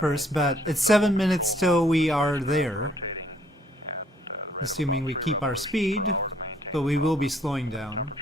first, but it's 7 minutes till we are there. Assuming we keep our speed, but we will be slowing down.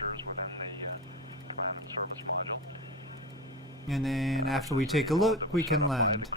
And then after we take a look, we can land.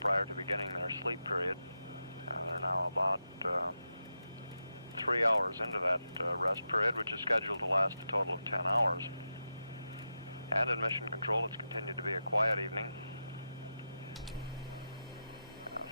Prior to beginning their sleep period, they're now about 3 hours into that rest period, which is scheduled to last a total of 10 hours. And in Mission Control, it's continued to be a quiet evening.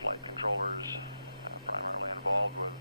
Flight controllers primarily involved with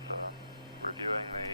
reviewing the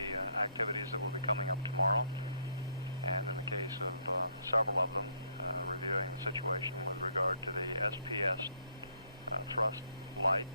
activities that will be coming up tomorrow. And in the case of several of them, reviewing the situation with regard to the SPS thrust light,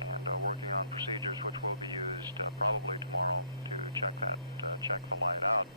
and working on procedures which will be used probably tomorrow to check the light out.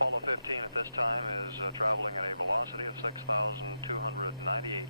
Apollo 15 at this time is traveling at a velocity of 6,298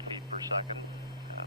feet per second.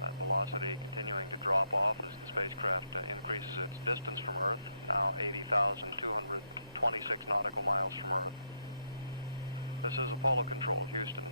That velocity continuing to drop off as the spacecraft increases its distance from Earth, now 80,226 nautical miles from Earth. This is Apollo Control, Houston.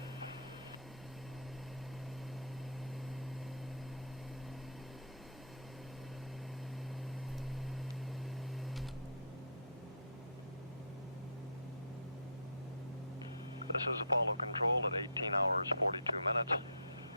This is Apollo Control at 18 hours 42 minutes.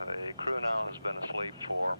The crew now has been asleep for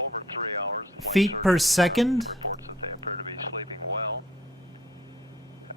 over 3 hours. Feet per second? Reports that they appear to be sleeping well.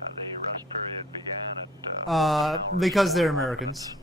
The rest period began at Because they're Americans.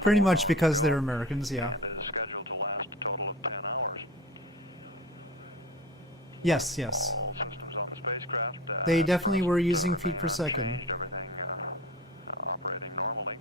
Pretty much because they're Americans, yeah. It is scheduled to last a total of 10 hours. Yes, yes. All systems on the spacecraft. They definitely were using feet per second. Everything operating normally.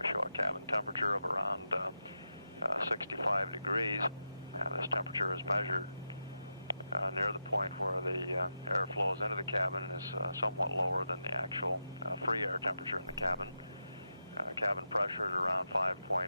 We show a cabin temperature of around 65 degrees. This temperature is measured near the point where the air flows into the cabin is somewhat lower than the actual free air temperature in the cabin. Cabin pressure at around 5.3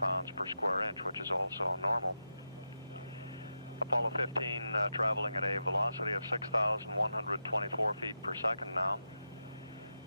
pounds per square inch, which is also normal. Apollo 15 traveling at a velocity of 6,124 feet per second now,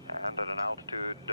and at an altitude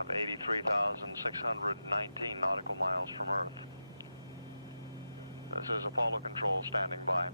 of 83,619 nautical miles from Earth. This is Apollo Control standing by.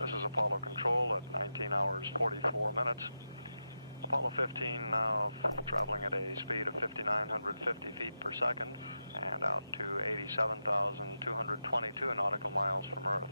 This is Apollo Control at 19 hours 44 minutes. Apollo 15 now traveling at a speed of 5,950 feet per second and out to 87,222 nautical miles from Earth.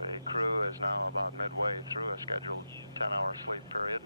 The crew is now about midway through a scheduled 10-hour sleep period.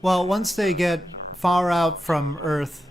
Well, once they get far out from Earth,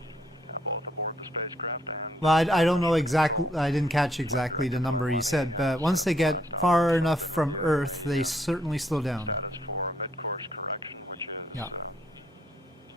Both aboard the spacecraft and well, I don't know exactly, I didn't catch exactly the number he said, but once they get far enough from Earth, they certainly slow down. status for mid-course correction, which is Yeah.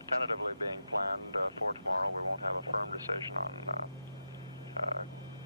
tentatively being planned for tomorrow. We won't have a firm decision on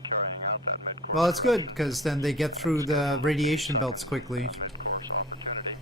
carrying out that mid-course. Well, it's good, because then they get through the radiation belts quickly. Mid-course opportunity.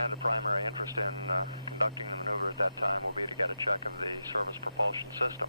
And the primary interest in conducting the maneuver at that time will be to get a check of the service propulsion system.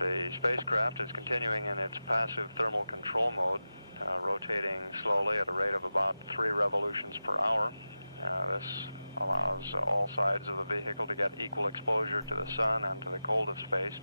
The spacecraft is continuing in its passive thermal control mode, rotating slowly at a rate of about 3 revolutions per hour. This allows all sides of the vehicle to get equal exposure to the sun and to the cold of space,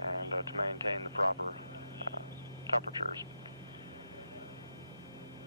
and to maintain the proper temperatures.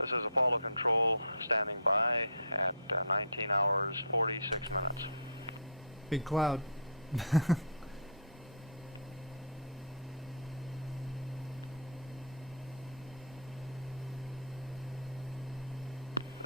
This is Apollo Control standing by at 19 hours 46 minutes. Big cloud. This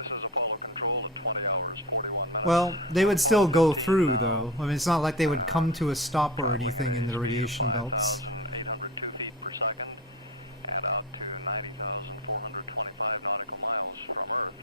is Apollo Control at 20 hours 41 minutes. Well, they would still go through, though. I mean, it's not like they would come to a stop or anything in the radiation belts. 802 feet per second and out to 90,425 nautical miles from Earth.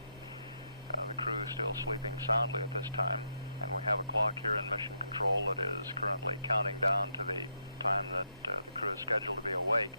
The crew is still sleeping soundly at this time, and we have a clock here in mission control that is currently counting down to the time that the crew is scheduled to be awake,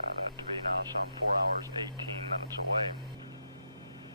to be now some 4 hours 18 minutes away.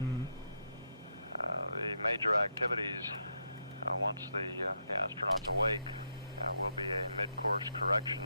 Hmm. The major activities once the astronauts awake will be a mid-course correction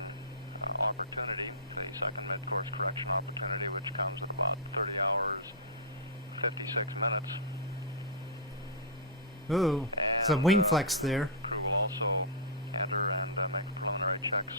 opportunity, the second mid-course correction opportunity, which comes at about 30 hours 56 minutes. Ooh, some wing flex there. Crew will also enter and make preliminary checks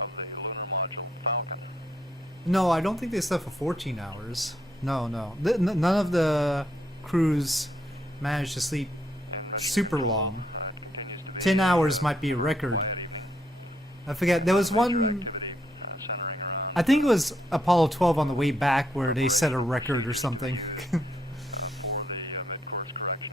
of the lunar module Falcon. No, I don't think they slept for 14 hours. No, no. None of the crews managed to sleep super long. 10 hours might be a record. I forget. There was one... I think it was Apollo 12 on the way back where they set a record or something.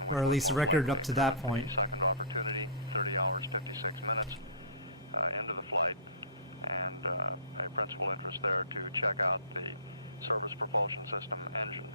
Or at least a record up to that point. Second opportunity, 30 hours 56 minutes into the flight, and a principal interest there to check out the service propulsion system engine.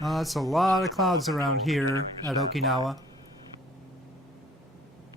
That's a lot of clouds around here at Okinawa.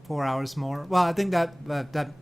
4 hours more. Well, I think that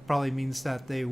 probably means that they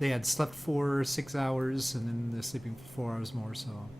had slept for 6 hours and then they're sleeping for 4 hours more. So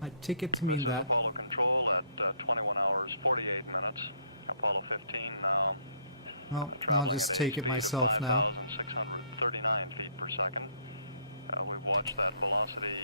I take it to mean that. Apollo Control at 21 hours 48 minutes. Apollo 15 now. Well, I'll just take it myself now. 639 feet per second. We've watched that velocity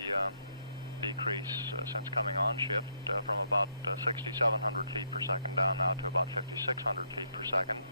decrease since coming on shift from about 6,700 feet per second down now to about 5,600 feet per second.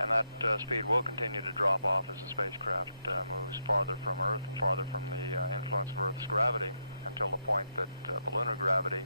And that speed will continue to drop off as the spacecraft moves farther from Earth, farther from the influence of Earth's gravity, until the point that the lunar gravity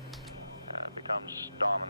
becomes dominant.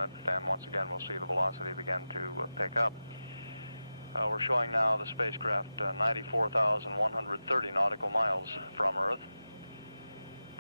spacecraft 94,130 nautical miles from Earth.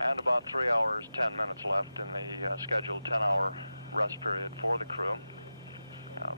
And about 3 hours, 10 minutes left in the scheduled 10-hour rest period for the crew.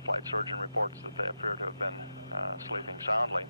Flight surgeon reports that they appear to have been sleeping soundly.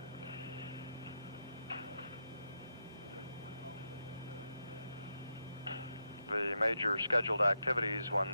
The major scheduled activities when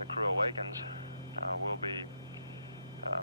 the crew awakens will be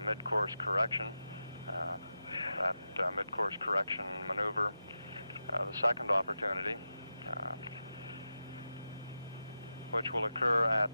mid-course correction. That mid-course correction maneuver, the second opportunity, which will occur at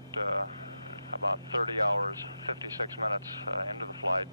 about 30 hours, 56 minutes into the flight.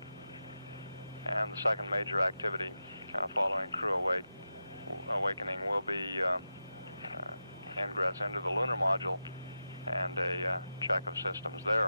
And the second major activity following crew awakening will be ingress into the lunar module and a check of systems there.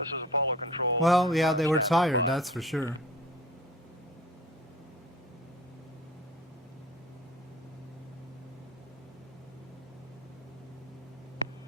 This is Apollo Control. Well, yeah, they were tired, that's for sure.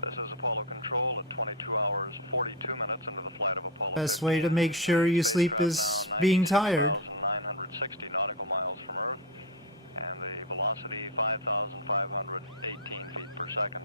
This is Apollo Control at 22 hours, 42 minutes into the flight of Apollo. Best way to make sure you sleep is being tired. 960 nautical miles from Earth, and the velocity 5,518 feet per second.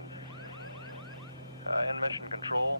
In mission control,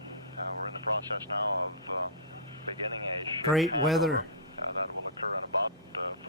we're in the process now of beginning a Great weather. that will occur in about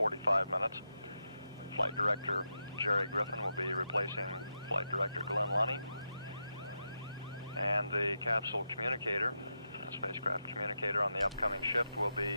45 minutes. Flight Director Jerry Griffin will be replacing Flight Director Glenn Lunny. And the capsule communicator, the spacecraft communicator on the upcoming shift will be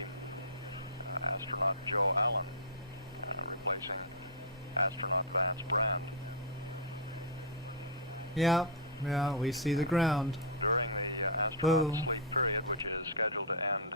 astronaut Joe Allen, replacing astronaut Vance Brand. Yeah, we see the ground. During the astronaut Boom. sleep period, which is scheduled to end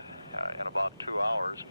in about 2 hours,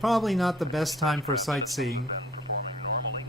Probably not the best time for sightseeing. been performing normally.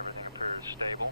Everything appears stable,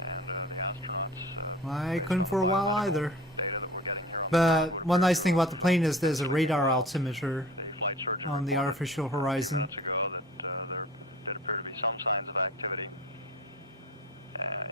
and the astronauts I couldn't for a while either. data that we're getting here on But one nice thing about the plane is there's a radar altimeter the flight surgeon on the artificial horizon. minutes ago that there did appear to be some signs of activity,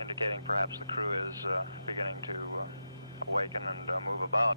indicating perhaps the crew is beginning to awaken and move about.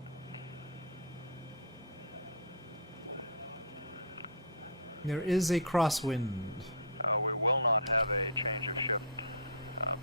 There is a crosswind. We will not have a change of shift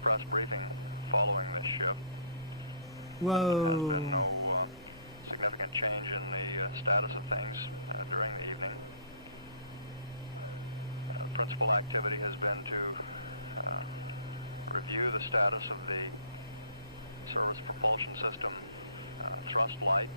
press briefing following this shift. Whoa. No significant change in the status of things during the evening. Principal activity has been to review the status of the service propulsion system, thrust light,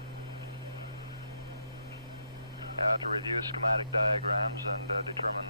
to review schematic diagrams and determine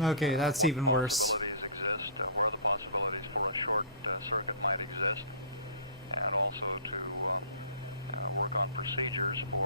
Okay, that's even worse. possibilities exist, where the possibilities for a short circuit might exist, and also to work on procedures for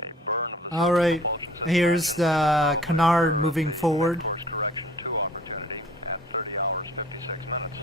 a burn of the Alright, propulsion system. here's the canard moving forward. Course correction 2 opportunity at 30 hours 56 minutes.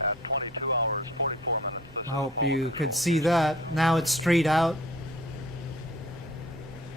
At 22 hours 44 minutes. This I hope you could see that. Now it's straight out.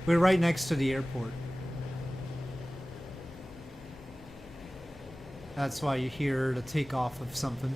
We're right next to the airport. That's why you hear the takeoff of something.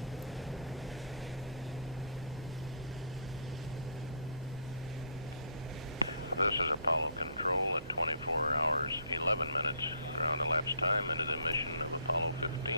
This is Apollo Control at 24 hours, 11 minutes, around elapsed time into the mission of Apollo 15.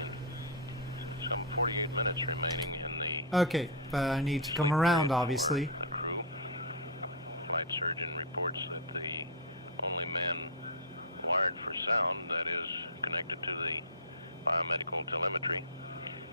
Some 48 minutes remaining in the Okay, but I need to come around, obviously. crew. Flight surgeon reports that the only man wired for sound, that is, connected to the biomedical telemetry,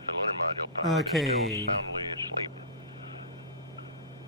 the lunar module Okay. soundly asleep.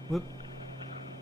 Whoop.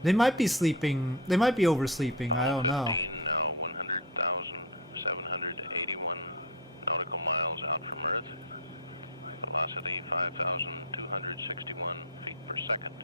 They might be sleeping. They might be oversleeping. I don't know. Now 100,781 nautical miles out from Earth. Velocity 5,261 feet per second.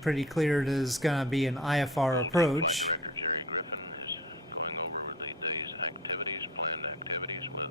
Pretty clear it is gonna be an IFR approach. Flight Director Jerry Griffin is going over the day's activities, planned activities with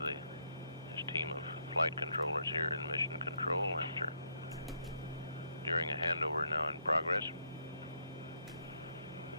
his team of flight controllers here in Mission Control Center. During a handover now in progress,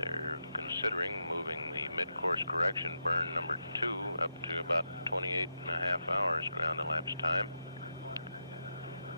they're considering moving the mid-course correction burn number 2 up to about 28.5 hours ground elapsed time,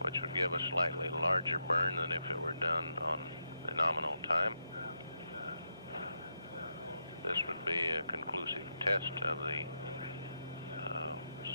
which would give a slightly larger burn than if it were done on a nominal time. This would be a conclusive test of the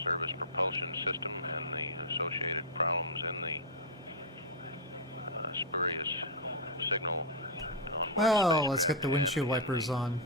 service propulsion system and the associated problems in the spurious signal. Well, let's get the windshield wipers on.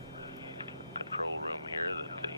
Control room here that the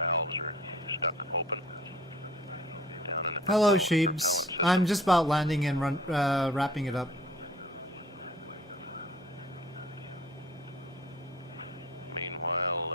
valves are stuck open. Down in the Hello, Sheebs. I'm just about landing and wrapping it up. Meanwhile,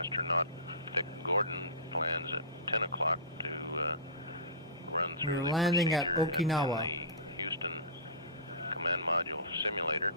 astronaut Dick Gordon plans at 10 o'clock to run through We're the landing at procedure in Okinawa. the Houston Command Module simulator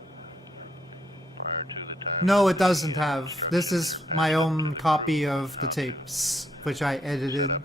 prior to the time. No, it doesn't have. This is my own copy of the tapes, which I edited, For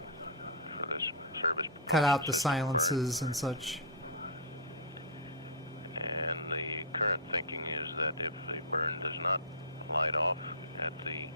this service cut out the silences and such. And the current thinking is that if the burn does not light off at the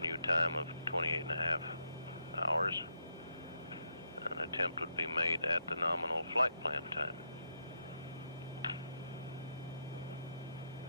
new time of 28.5 hours, an attempt would be made at the nominal flight plan time.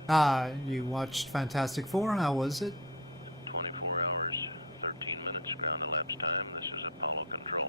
Ah, you watched Fantastic Four? How was it? 24 hours, 13 minutes ground elapsed time. This is Apollo Control.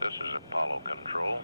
This is Apollo Control.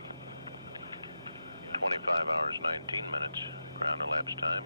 25 hours, 19 minutes ground elapsed time.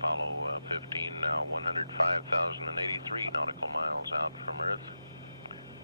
Apollo 15 now 105,083 nautical miles out from Earth.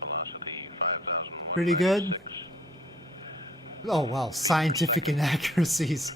Velocity 5,000. Pretty good. Oh, well, scientific inaccuracies.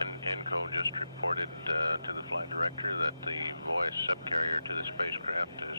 INCO just reported to the flight director that the voice subcarrier to the spacecraft is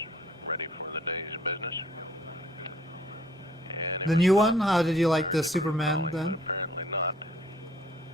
ready for the day's business. And The new one? How did you like the Superman then? apparently not.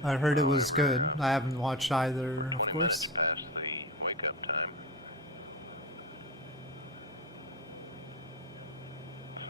I heard it was good. I haven't watched either, of 20 course. minutes past the wake-up time. So,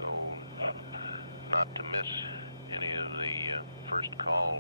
not to miss any of the first call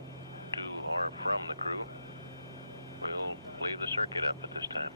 to or from the crew, we'll leave the circuit up at this time.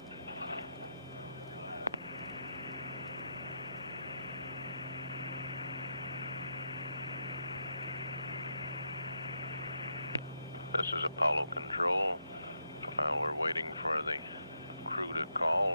This is Apollo Control. We're waiting for the crew to call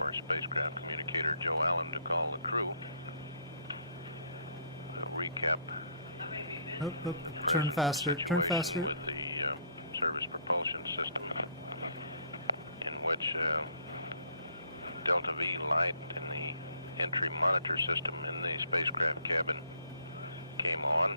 or spacecraft communicator Joe Allen to call the crew. Recap. Oh, turn faster, turn faster. With the service propulsion system, in which Delta V light in the entry monitor system in the spacecraft cabin came on,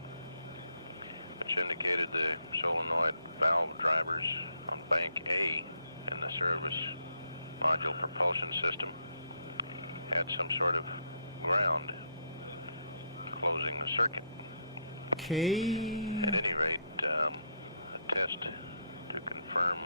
which indicated the solenoid valve drivers on bank A in the service module propulsion system had some sort of ground closing the circuit. Okay. At any rate, a test to confirm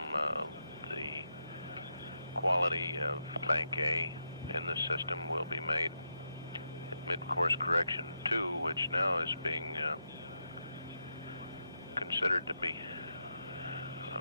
the quality of bank A in the system will be made. Mid-course correction 2, which now is being considered to be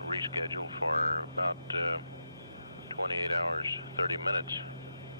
rescheduled for about 28 hours, 30 minutes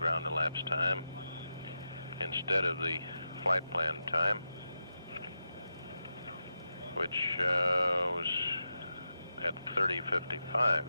ground elapsed time instead of the flight plan time, which was at 30:55.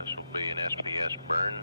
This will be an SPS burn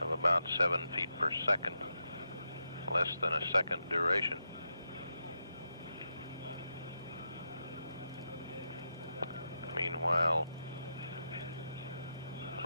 of about 7 feet per second, less than a second duration. Meanwhile,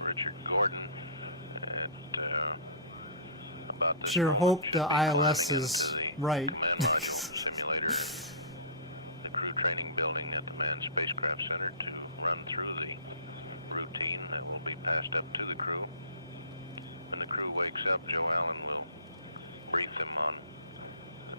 Richard Gordon at about the Sure hope the ILS is right. Command Module simulator, the crew training building at the Manned Spacecraft Center to run through the routine that will be passed up to the crew. When the crew wakes up, Joe Allen will brief them on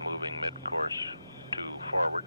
moving mid-course 2 forward.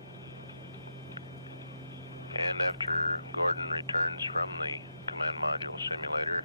And after Gordon returns from the Command Module simulator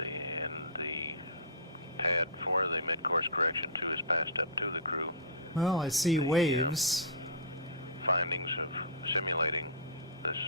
and the pad for the mid-course correction 2 is passed up to the crew. Well, I see waves. Findings of simulating this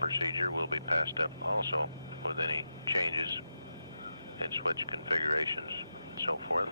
procedure will be passed up also with any changes in switch configurations and so forth.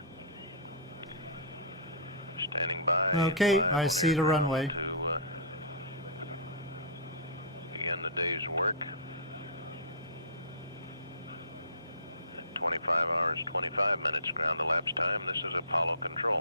Standing by. Okay, I see the runway. To begin the day's work. 25 hours, 25 minutes ground elapsed time. This is Apollo Control.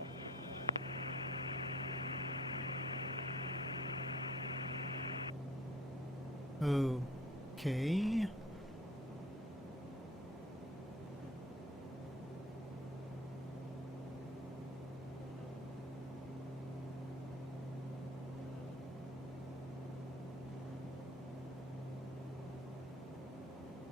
Okay.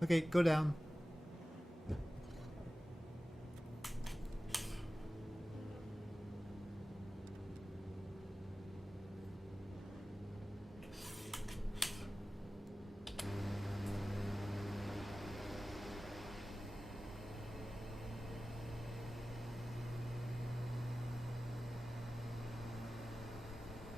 Okay, go down.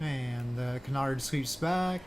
And the canard sweeps back.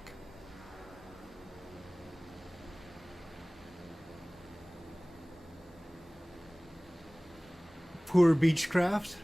Poor Beechcraft.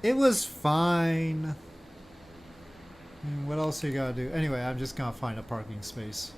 It was fine. What else you gotta do? Anyway, I'm just gonna find a parking space.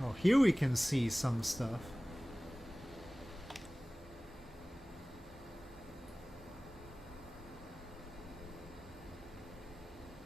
Oh, here we can see some stuff.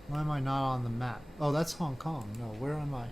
Why am I not on the map? Oh, that's Hong Kong. No, where am I?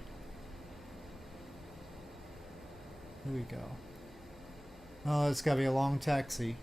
Here we go. Oh, it's gotta be a long taxi.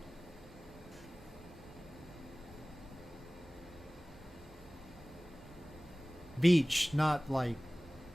Beach, not like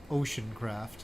ocean craft.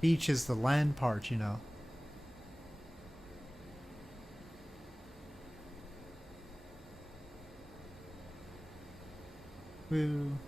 Beach is the land part, you know.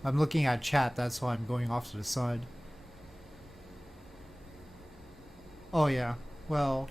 I'm looking at chat, that's why I'm going off to the side. Oh yeah, well,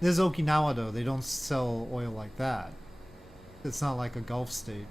this is Okinawa though, they don't sell oil like that. It's not like a Gulf state.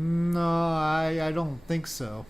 No, I don't think so.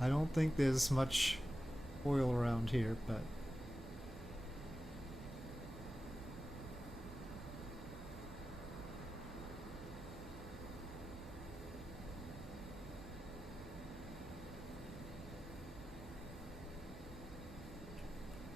I don't think there's much oil around here, but...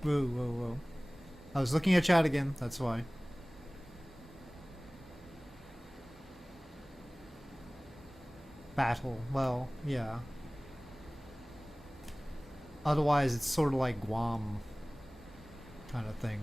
Whoa, whoa, whoa. I was looking at chat again, that's why. Battle, well, yeah. Otherwise, it's sort of like Guam kind of thing.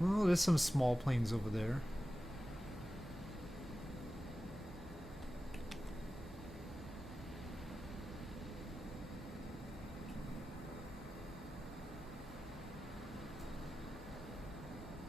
Well, there's some small planes over there.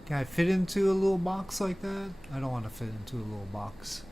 Can I fit into a little box like that? I don't want to fit into a little box.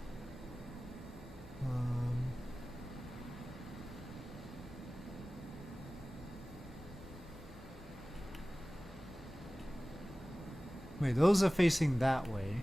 Wait, those are facing that way.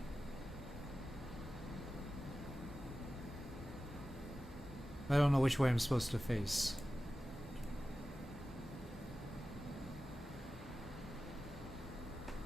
I don't know which way I'm supposed to face.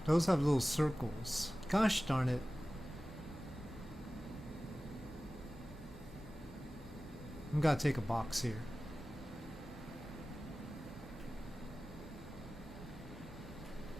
Those have little circles. Gosh darn it. I'm gonna take a box here.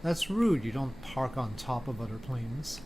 That's rude. You don't park on top of other planes.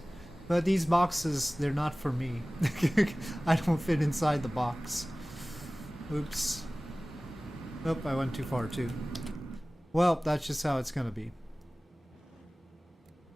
But these boxes, they're not for me. I don't fit inside the box. Oops. Nope, I went too far too. Well, that's just how it's gonna be.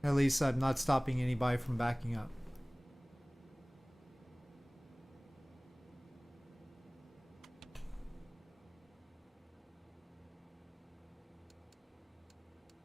At least I'm not stopping anybody from backing up.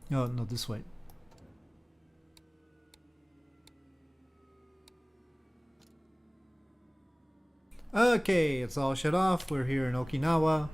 Oh, no, this way. Okay, it's all shut off. We're here in Okinawa.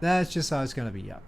That's just how it's gonna be, yeah.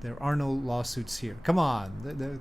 There are no lawsuits here. Come on. The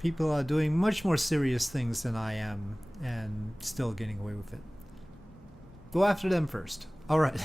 people are doing much more serious things than I am and still getting away with it. Go after them first. Alright.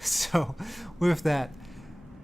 So, with that,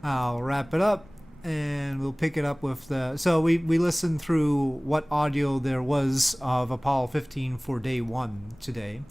I'll wrap it up. And we'll pick it up with the... So we listened through what audio there was of Apollo 15 for day 1 today.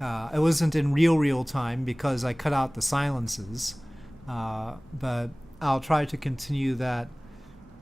It wasn't in real time because I cut out the silences. But I'll try to continue that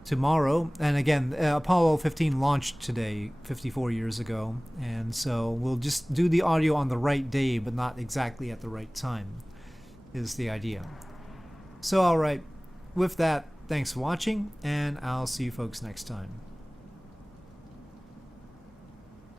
tomorrow. And again, Apollo 15 launched today, 54 years ago. And so we'll just do the audio on the right day, but not exactly at the right time, is the idea. So alright, with that, thanks for watching, and I'll see you folks next time.